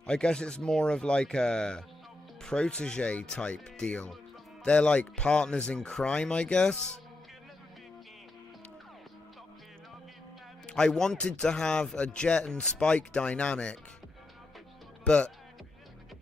I guess it's more of like a protege type deal. They're like partners in crime, I guess. I wanted to have a Jet and Spike dynamic, but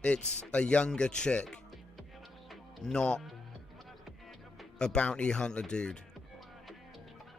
it's a younger chick, not a bounty hunter dude.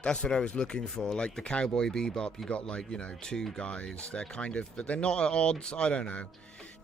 That's what I was looking for. Like the Cowboy Bebop, you got like, you know, two guys. They're kind of, but they're not at odds. I don't know.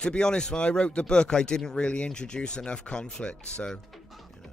To be honest, when I wrote the book, I didn't really introduce enough conflict. So, you know,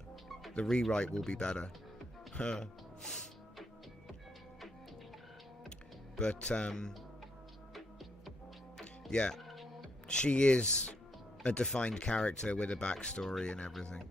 the rewrite will be better. But, yeah. She is a defined character with a backstory and everything.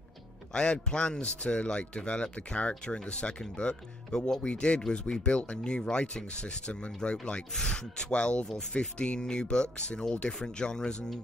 I had plans to like develop the character in the second book, but what we did was we built a new writing system and wrote like 12 or 15 new books in all different genres and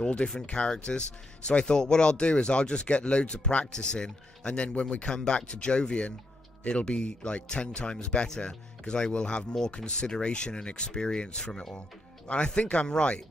all different characters. So I thought what I'll do is I'll just get loads of practice in, and then when we come back to Jovian, it'll be like 10 times better because I will have more consideration and experience from it all. And I think I'm right.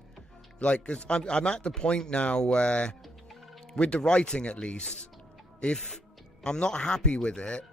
Like, 'cause I'm at the point now where, with the writing at least, if I'm not happy with it,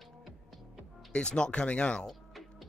it's not coming out.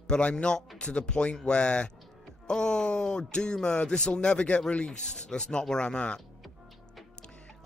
But I'm not to the point where, oh, Doomer, this will never get released. That's not where I'm at.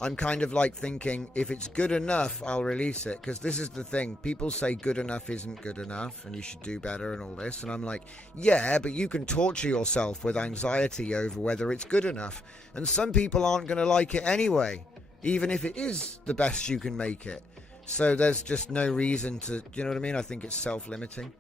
I'm kind of like thinking, if it's good enough, I'll release it. Because this is the thing. People say good enough isn't good enough and you should do better and all this. And I'm like, yeah, but you can torture yourself with anxiety over whether it's good enough. And some people aren't going to like it anyway, even if it is the best you can make it. So there's just no reason to, do you know what I mean? I think it's self-limiting.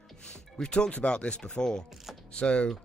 We've talked about this before. So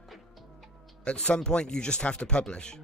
at some point you just have to publish.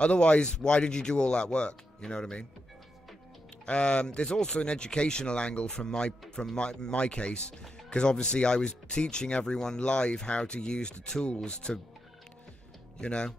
Otherwise, why did you do all that work? You know what I mean? There's also an educational angle from my case, because obviously I was teaching everyone live how to use the tools to, you know.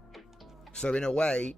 So in a way,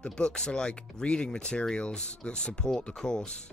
the books are like reading materials that support the course,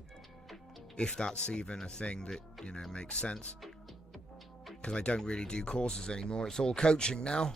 if that's even a thing that, you know, makes sense. Because I don't really do courses anymore. It's all coaching now.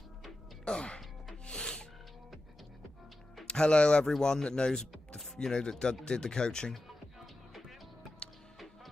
Ugh. Hello, everyone that knows, you know, that did the coaching.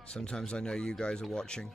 Sometimes I know you guys are watching.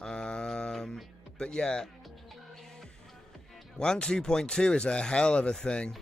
But yeah, 1.2.2 is a hell of a thing.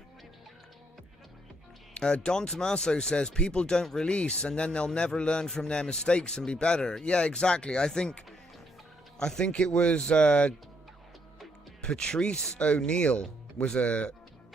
Don Tommaso says people don't release and then they'll never learn from their mistakes and be better. Yeah, exactly. I think it was Patrice O'Neill was a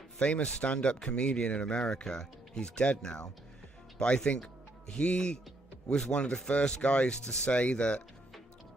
famous stand-up comedian in America. He's dead now, but I think he was one of the first guys to say that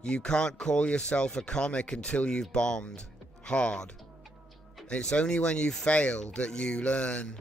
you can't call yourself a comic until you've bombed hard. It's only when you fail that you learn.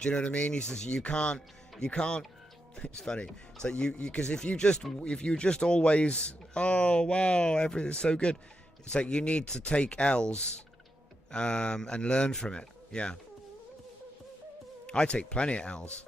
Do you know what I mean? He says you can't. It's funny. It's like you because if you just always, oh wow, everything's so good. It's like you need to take L's and learn from it. Yeah. I take plenty of L's,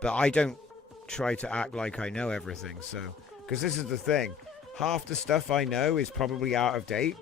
but I don't try to act like I know everything. So, because this is the thing, half the stuff I know is probably out of date,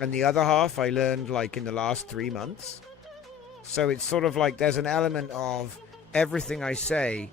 and the other half I learned like in the last 3 months. So it's sort of like there's an element of everything I say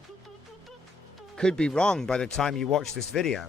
could be wrong by the time you watch this video.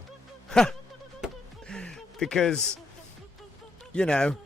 Because, you know,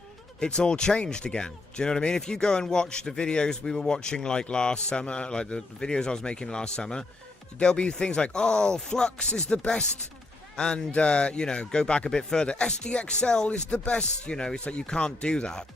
it's all changed again. Do you know what I mean? If you go and watch the videos we were watching like last summer, like the videos I was making last summer, there'll be things like, oh, Flux is the best. And, you know, go back a bit further. SDXL is the best. You know, it's like you can't do that.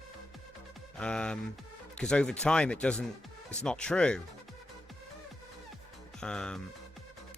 Because over time it's not true. I'm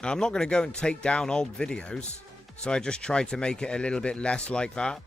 not going to go and take down old videos. So I just tried to make it a little bit less like that.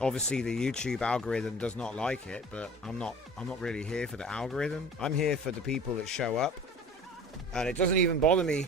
Obviously the YouTube algorithm does not like it, but I'm not really here for the algorithm. I'm here for the people that show up, and it doesn't even bother me,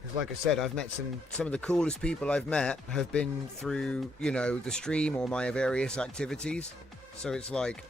because like I said, I've met some of the coolest people I've met have been through, you know, the stream or my various activities. So it's like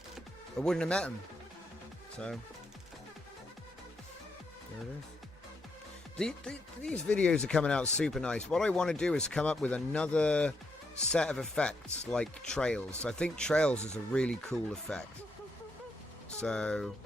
I wouldn't have met them. So there it is. These videos are coming out super nice. What I want to do is come up with another set of effects like trails. I think trails is a really cool effect. So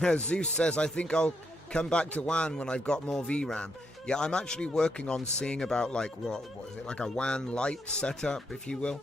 Zeus says, I think I'll come back to WAN when I've got more VRAM. Yeah, I'm actually working on seeing about like what is it, like a WAN light setup, if you will.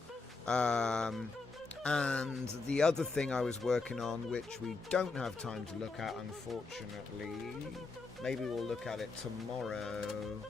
And the other thing I was working on, which we don't have time to look at, unfortunately. Maybe we'll look at it tomorrow.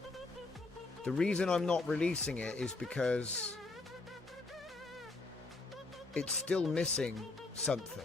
The reason I'm not releasing it is because it's still missing something.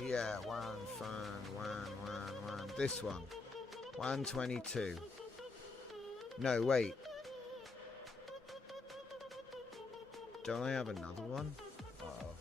Yeah, this one. 122. No, wait. Don't I have another one? Uh-oh.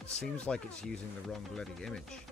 It seems like it's using the wrong bloody image.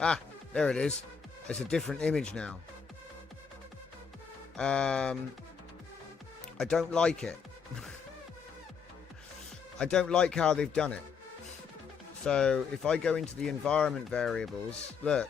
Ah, there it is. It's a different image now. I don't like it. I don't like how they've done it. So if I go into the environment variables, look.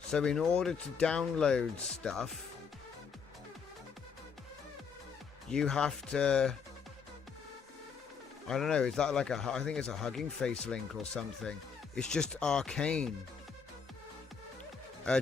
So in order to download stuff, you have to, I don't know, is that like I think it's a Hugging Face link or something. It's just arcane.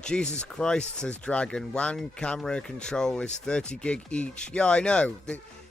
Jesus Christ, says Dragon. One camera control is 30 gig each. Yeah, I know.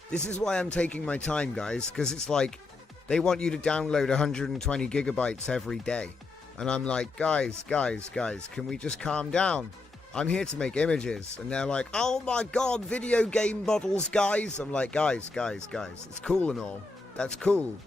This is why I'm taking my time, guys, because it's like they want you to download 120 gigabytes every day. And I'm like, guys, can we just calm down? I'm here to make images. And they're like, oh my God, video game models, guys. I'm like, guys, it's cool and all. That's cool.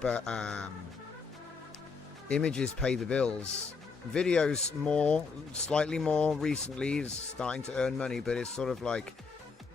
But images pay the bills. Videos slightly more recently is starting to earn money, but it's sort of like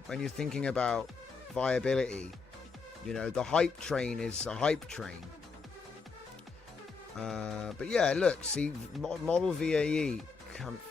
when you're thinking about viability, you know, the hype train is a hype train. But yeah, look, see, model VAE,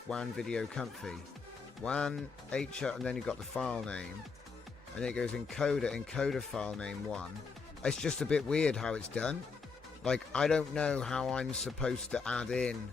WAN video comfy, WAN H, and then you've got the file name, and it goes encoder file name 1. It's just a bit weird how it's done. Like, I don't know how I'm supposed to add in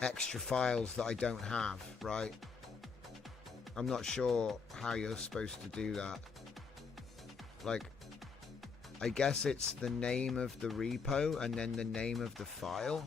extra files that I don't have, right? I'm not sure how you're supposed to do that. Like, I guess it's the name of the repo and then the name of the file.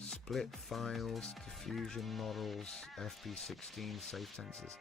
Split files, diffusion models, FP16, safe sensors.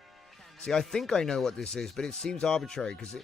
See, I think I know what this is, but it seems arbitrary because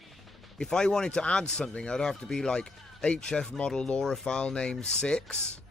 if I wanted to add something, I'd have to be like HF model LoRa file name 6,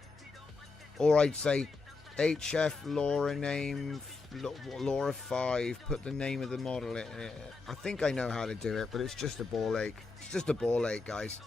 or I'd say HF LoRa name LoRa 5, put the name of the model in it. I think I know how to do it, but it's just a ball ache. It's just a ball ache, guys.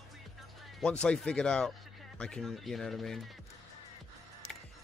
Once I figured out, I can, you know what I mean?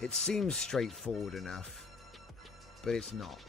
It seems straightforward enough, but it's not.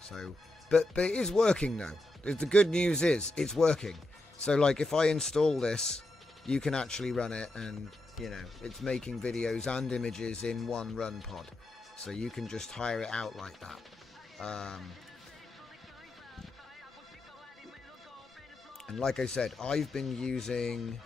So, but it is working though. The good news is it's working. So like if I install this, you can actually run it, and you know, it's making videos and images in one run pod. So you can just hire it out like that. And like I said, I've been using,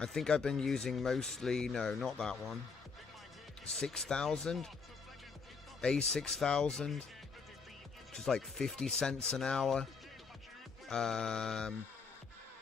I think I've been using mostly, no, not that one, 6000, A6000, which is like 50 cents an hour.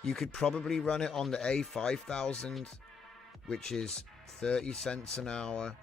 You could probably run it on the A5000, which is 30 cents an hour,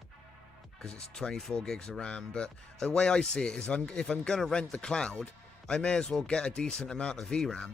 because it's 24 gigs of RAM. But the way I see it is, if I'm going to rent the cloud, I may as well get a decent amount of VRAM.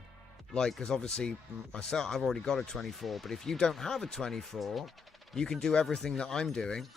Like, because obviously myself, I've already got a 24, but if you don't have a 24, you can do everything that I'm doing.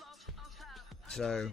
So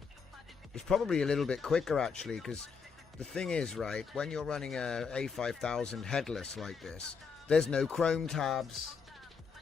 it's probably a little bit quicker actually, because the thing is, right, when you're running a A5000 headless like this, there's no Chrome tabs,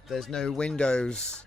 there's no Windows.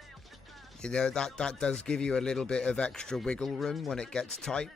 You know, that does give you a little bit of extra wiggle room when it gets tight.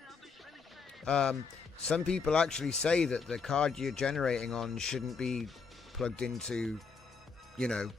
Some people actually say that the card you're generating on shouldn't be plugged into, you know,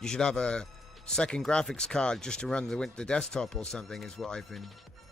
you should have a second graphics card just to run the desktop or something, is what I've been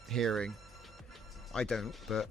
hearing. I don't, but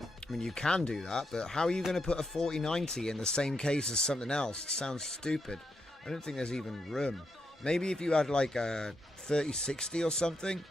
I mean, you can do that, but how are you going to put a 4090 in the same case as something else? It sounds stupid. I don't think there's even room. Maybe if you had like a 3060 or something.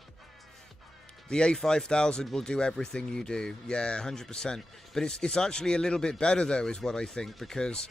The A5000 will do everything you do. Yeah, 100%. But it's actually a little bit better though, is what I think, because,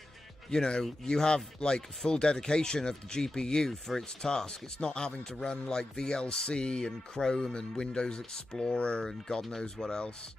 you know, you have like full dedication of the GPU for its task. It's not having to run like VLC and Chrome and Windows Explorer and God knows what else.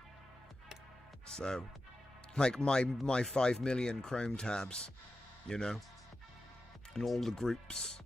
So, Like my 5 million Chrome tabs, you know, and all the groups.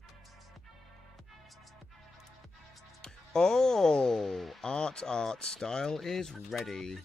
Oh, art style is ready.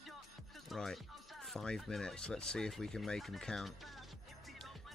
Right, 5 minutes. Let's see if we can make them count.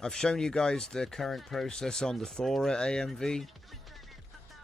I've shown you guys the current process on the Thora AMV.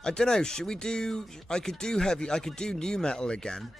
I don't know, should we do... I could do new metal again.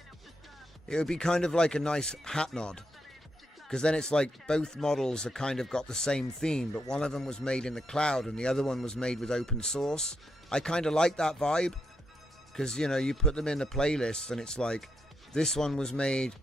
It would be kind of like a nice hat nod. Because then it's like both models are kind of got the same theme, but one of them was made in the cloud and the other one was made with open source. I kind of like that vibe. Because, you know, you put them in the playlist and it's like, this one was made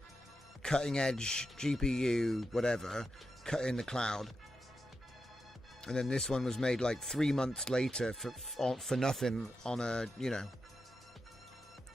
cutting edge GPU, whatever, cut in the cloud. And then this one was made like 3 months later for nothing on a, you know.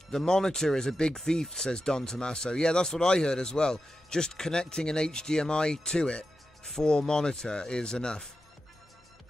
The monitor is a big thief, says Don Tommaso. Yeah, that's what I heard as well. Just connecting an HDMI to it for monitor is enough.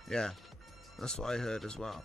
Yeah, that's what I heard as well.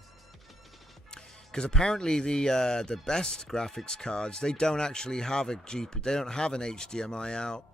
Because apparently the best graphics cards, they don't actually have a GPU. They don't have an HDMI out.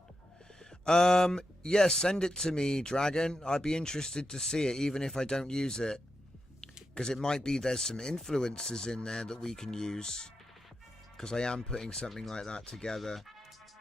Yeah, send it to me, Dragon. I'd be interested to see it, even if I don't use it. Because it might be there's some influences in there that we can use. Because I am putting something like that together.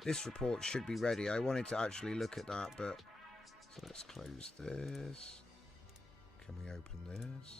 This report should be ready. I wanted to actually look at that, but... So let's close this. Can we open this?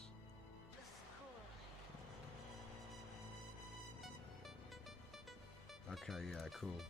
Okay, yeah, cool.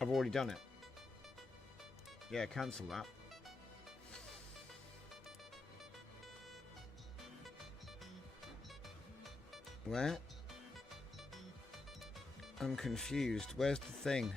I've already done it. Yeah, cancel that. Where? I'm confused. Where's the thing?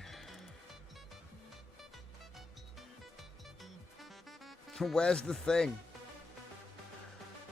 Where's the thing?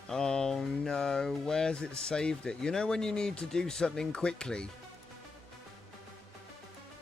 Oh no, where's it saved it? You know when you need to do something quickly?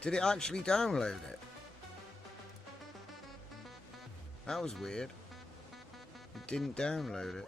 Did it actually download it? That was weird. It didn't download it.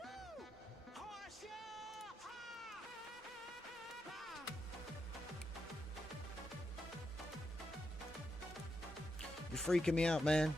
You're freaking me out, man.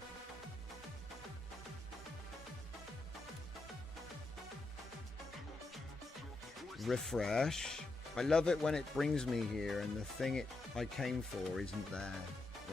Refresh. I love it when it brings me here and the thing I came for isn't there.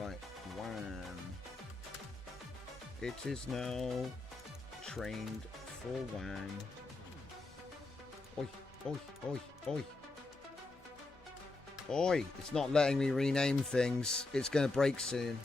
Right. Wham. It is now trained for wham. Oi, oi, oi, oi. Oi. It's not letting me rename things. It's going to break soon.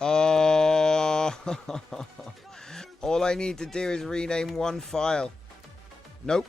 Oh. All I need to do is rename one file. Nope.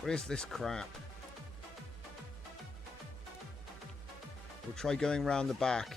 What is this crap? We'll try going round the back.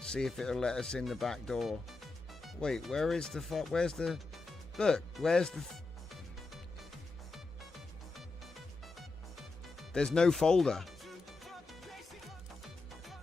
See if it'll let us in the back door. Wait, where is the... Where's the... Look, where's the... There's no folder.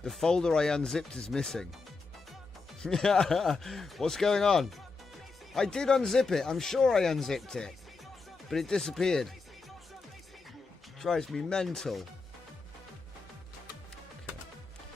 The folder I unzipped is missing. What's going on? I did unzip it. I'm sure I unzipped it. But it disappeared. Drives me mental.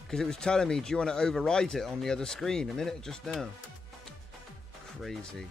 Because it was telling me, do you want to overwrite it on the other screen a minute just now? Crazy.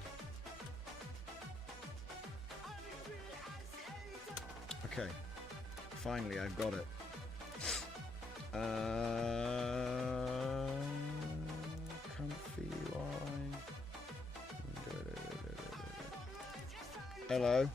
Okay. Finally, I've got it. Comfy line. Hello.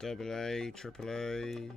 Double A, triple A.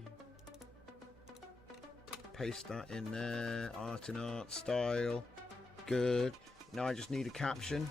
Paste that in there. Art and art style. Good. Now I just need a caption.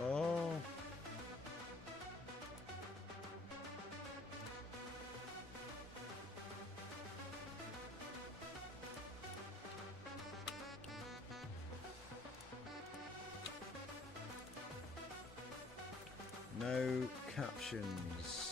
Oh. No captions.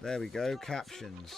There we go, captions.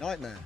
Nightmare.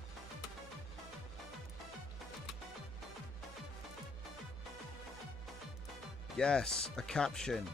Yes, a caption.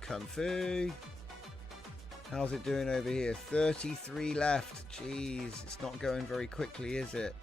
Comfy. How's it doing over here? 33 left. Jeez, it's not going very quickly, is it?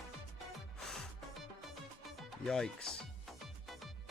Yikes.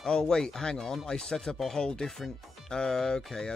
Oh, wait, hang on. I set up a whole different... okay.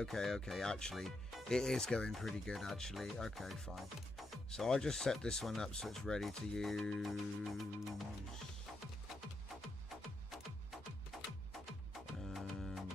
Actually, it is going pretty good, actually. Okay, fine. So I'll just set this one up so it's ready to use.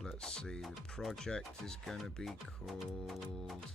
Let's see. The project is going to be called...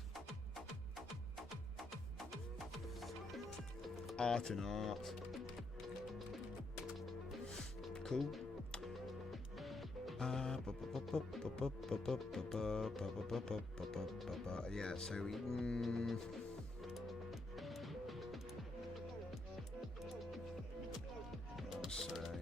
Art and Art. Cool. Yeah, so we... I'll say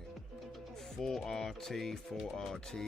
4RT, 4RT. There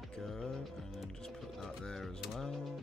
we go. And then just put that there as well.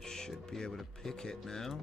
I should be able to pick it now.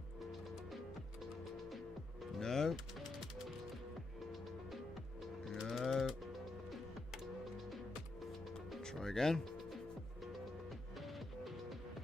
No. No. Try again.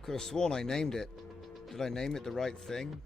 Could have sworn I named it. Did I name it the right thing?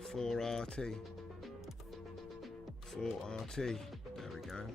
For RT. There we go.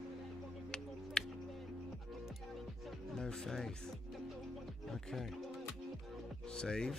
No faith. Okay. Save.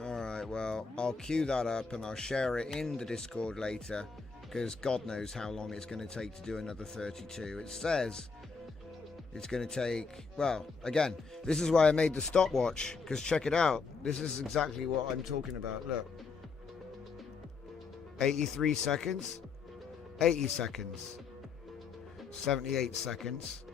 Alright, well, I'll queue that up and I'll share it in the Discord later, because God knows how long it's going to take to do another 32. It says it's going to take, well, again, this is why I made the stopwatch, because check it out. This is exactly what I'm talking about. Look. 83 seconds. 80 seconds. 78 seconds.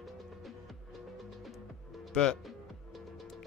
But,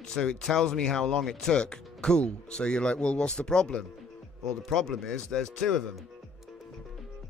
so it tells me how long it took. Cool. So you're like, well, what's the problem? Well, the problem is there's 2 of them.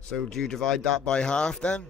So do you divide that by half then?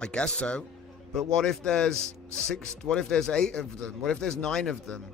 I guess so. But what if there's 6? What if there's 8 of them? What if there's 9 of them?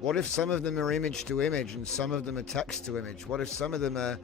What if some of them are image to image and some of them are text to image? What if some of them are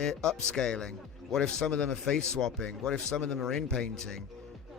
upscaling? What if some of them are face swapping? What if some of them are in painting?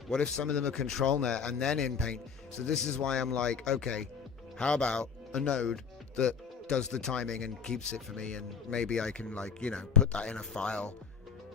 What if some of them are control net and then in paint? So this is why I'm like, okay, how about a node that does the timing and keeps it for me, and maybe I can, like, you know, put that in a file.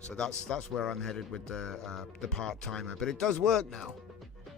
So that's where I'm headed with the part timer. But it does work now.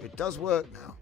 It does work now.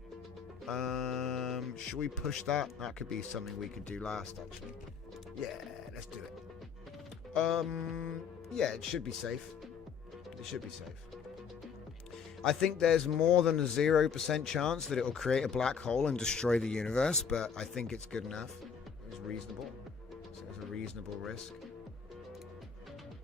Should we push that? That could be something we could do last, actually. Yeah, let's do it. Yeah, it should be safe. It should be safe. I think there's more than a 0% chance that it will create a black hole and destroy the universe, but I think it's good enough. It's reasonable. So it's a reasonable risk.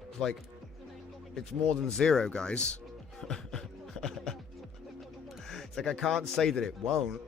It's like, it's more than 0, guys. It's like I can't say that it won't.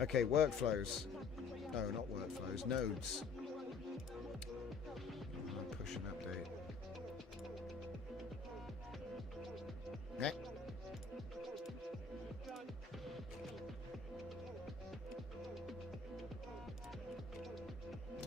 Okay, workflows. No, not workflows. Nodes. Push an update. Okay.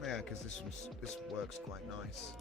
Yeah, because this works quite nice.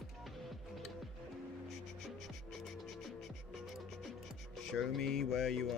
Show me where you are.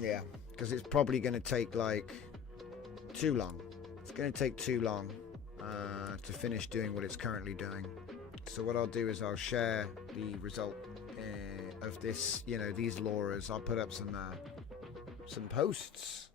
Yeah, because it's probably going to take like too long. It's going to take too long to finish doing what it's currently doing. So what I'll do is I'll share the result of this, you know, these LoRa's. I'll put up some posts.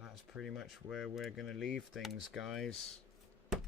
That's pretty much where we're going to leave things, guys.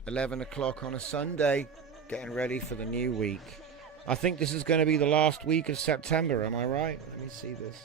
11 o'clock on a Sunday, getting ready for the new week. I think this is going to be the last week of September, am I right? Let me see this.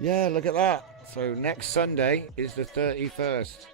Yeah, look at that. So next Sunday is the 31st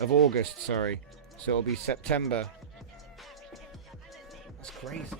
of August, sorry. So it'll be September. That's crazy.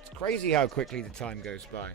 It's crazy how quickly the time goes by.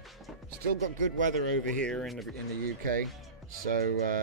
Still got good weather over here in the UK. So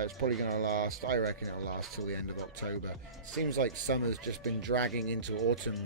it's probably going to last, I reckon it'll last till the end of October. Seems like summer's just been dragging into autumn,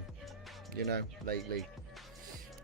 you know, lately.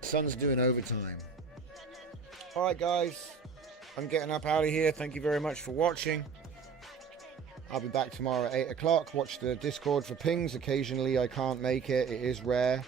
Sun's doing overtime. Alright guys, I'm getting up out of here. Thank you very much for watching. I'll be back tomorrow at 8 o'clock. Watch the Discord for pings. Occasionally I can't make it. It is rare.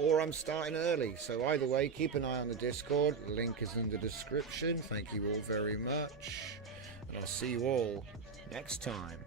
Or I'm starting early. So either way, keep an eye on the Discord. The link is in the description. Thank you all very much. And I'll see you all next time.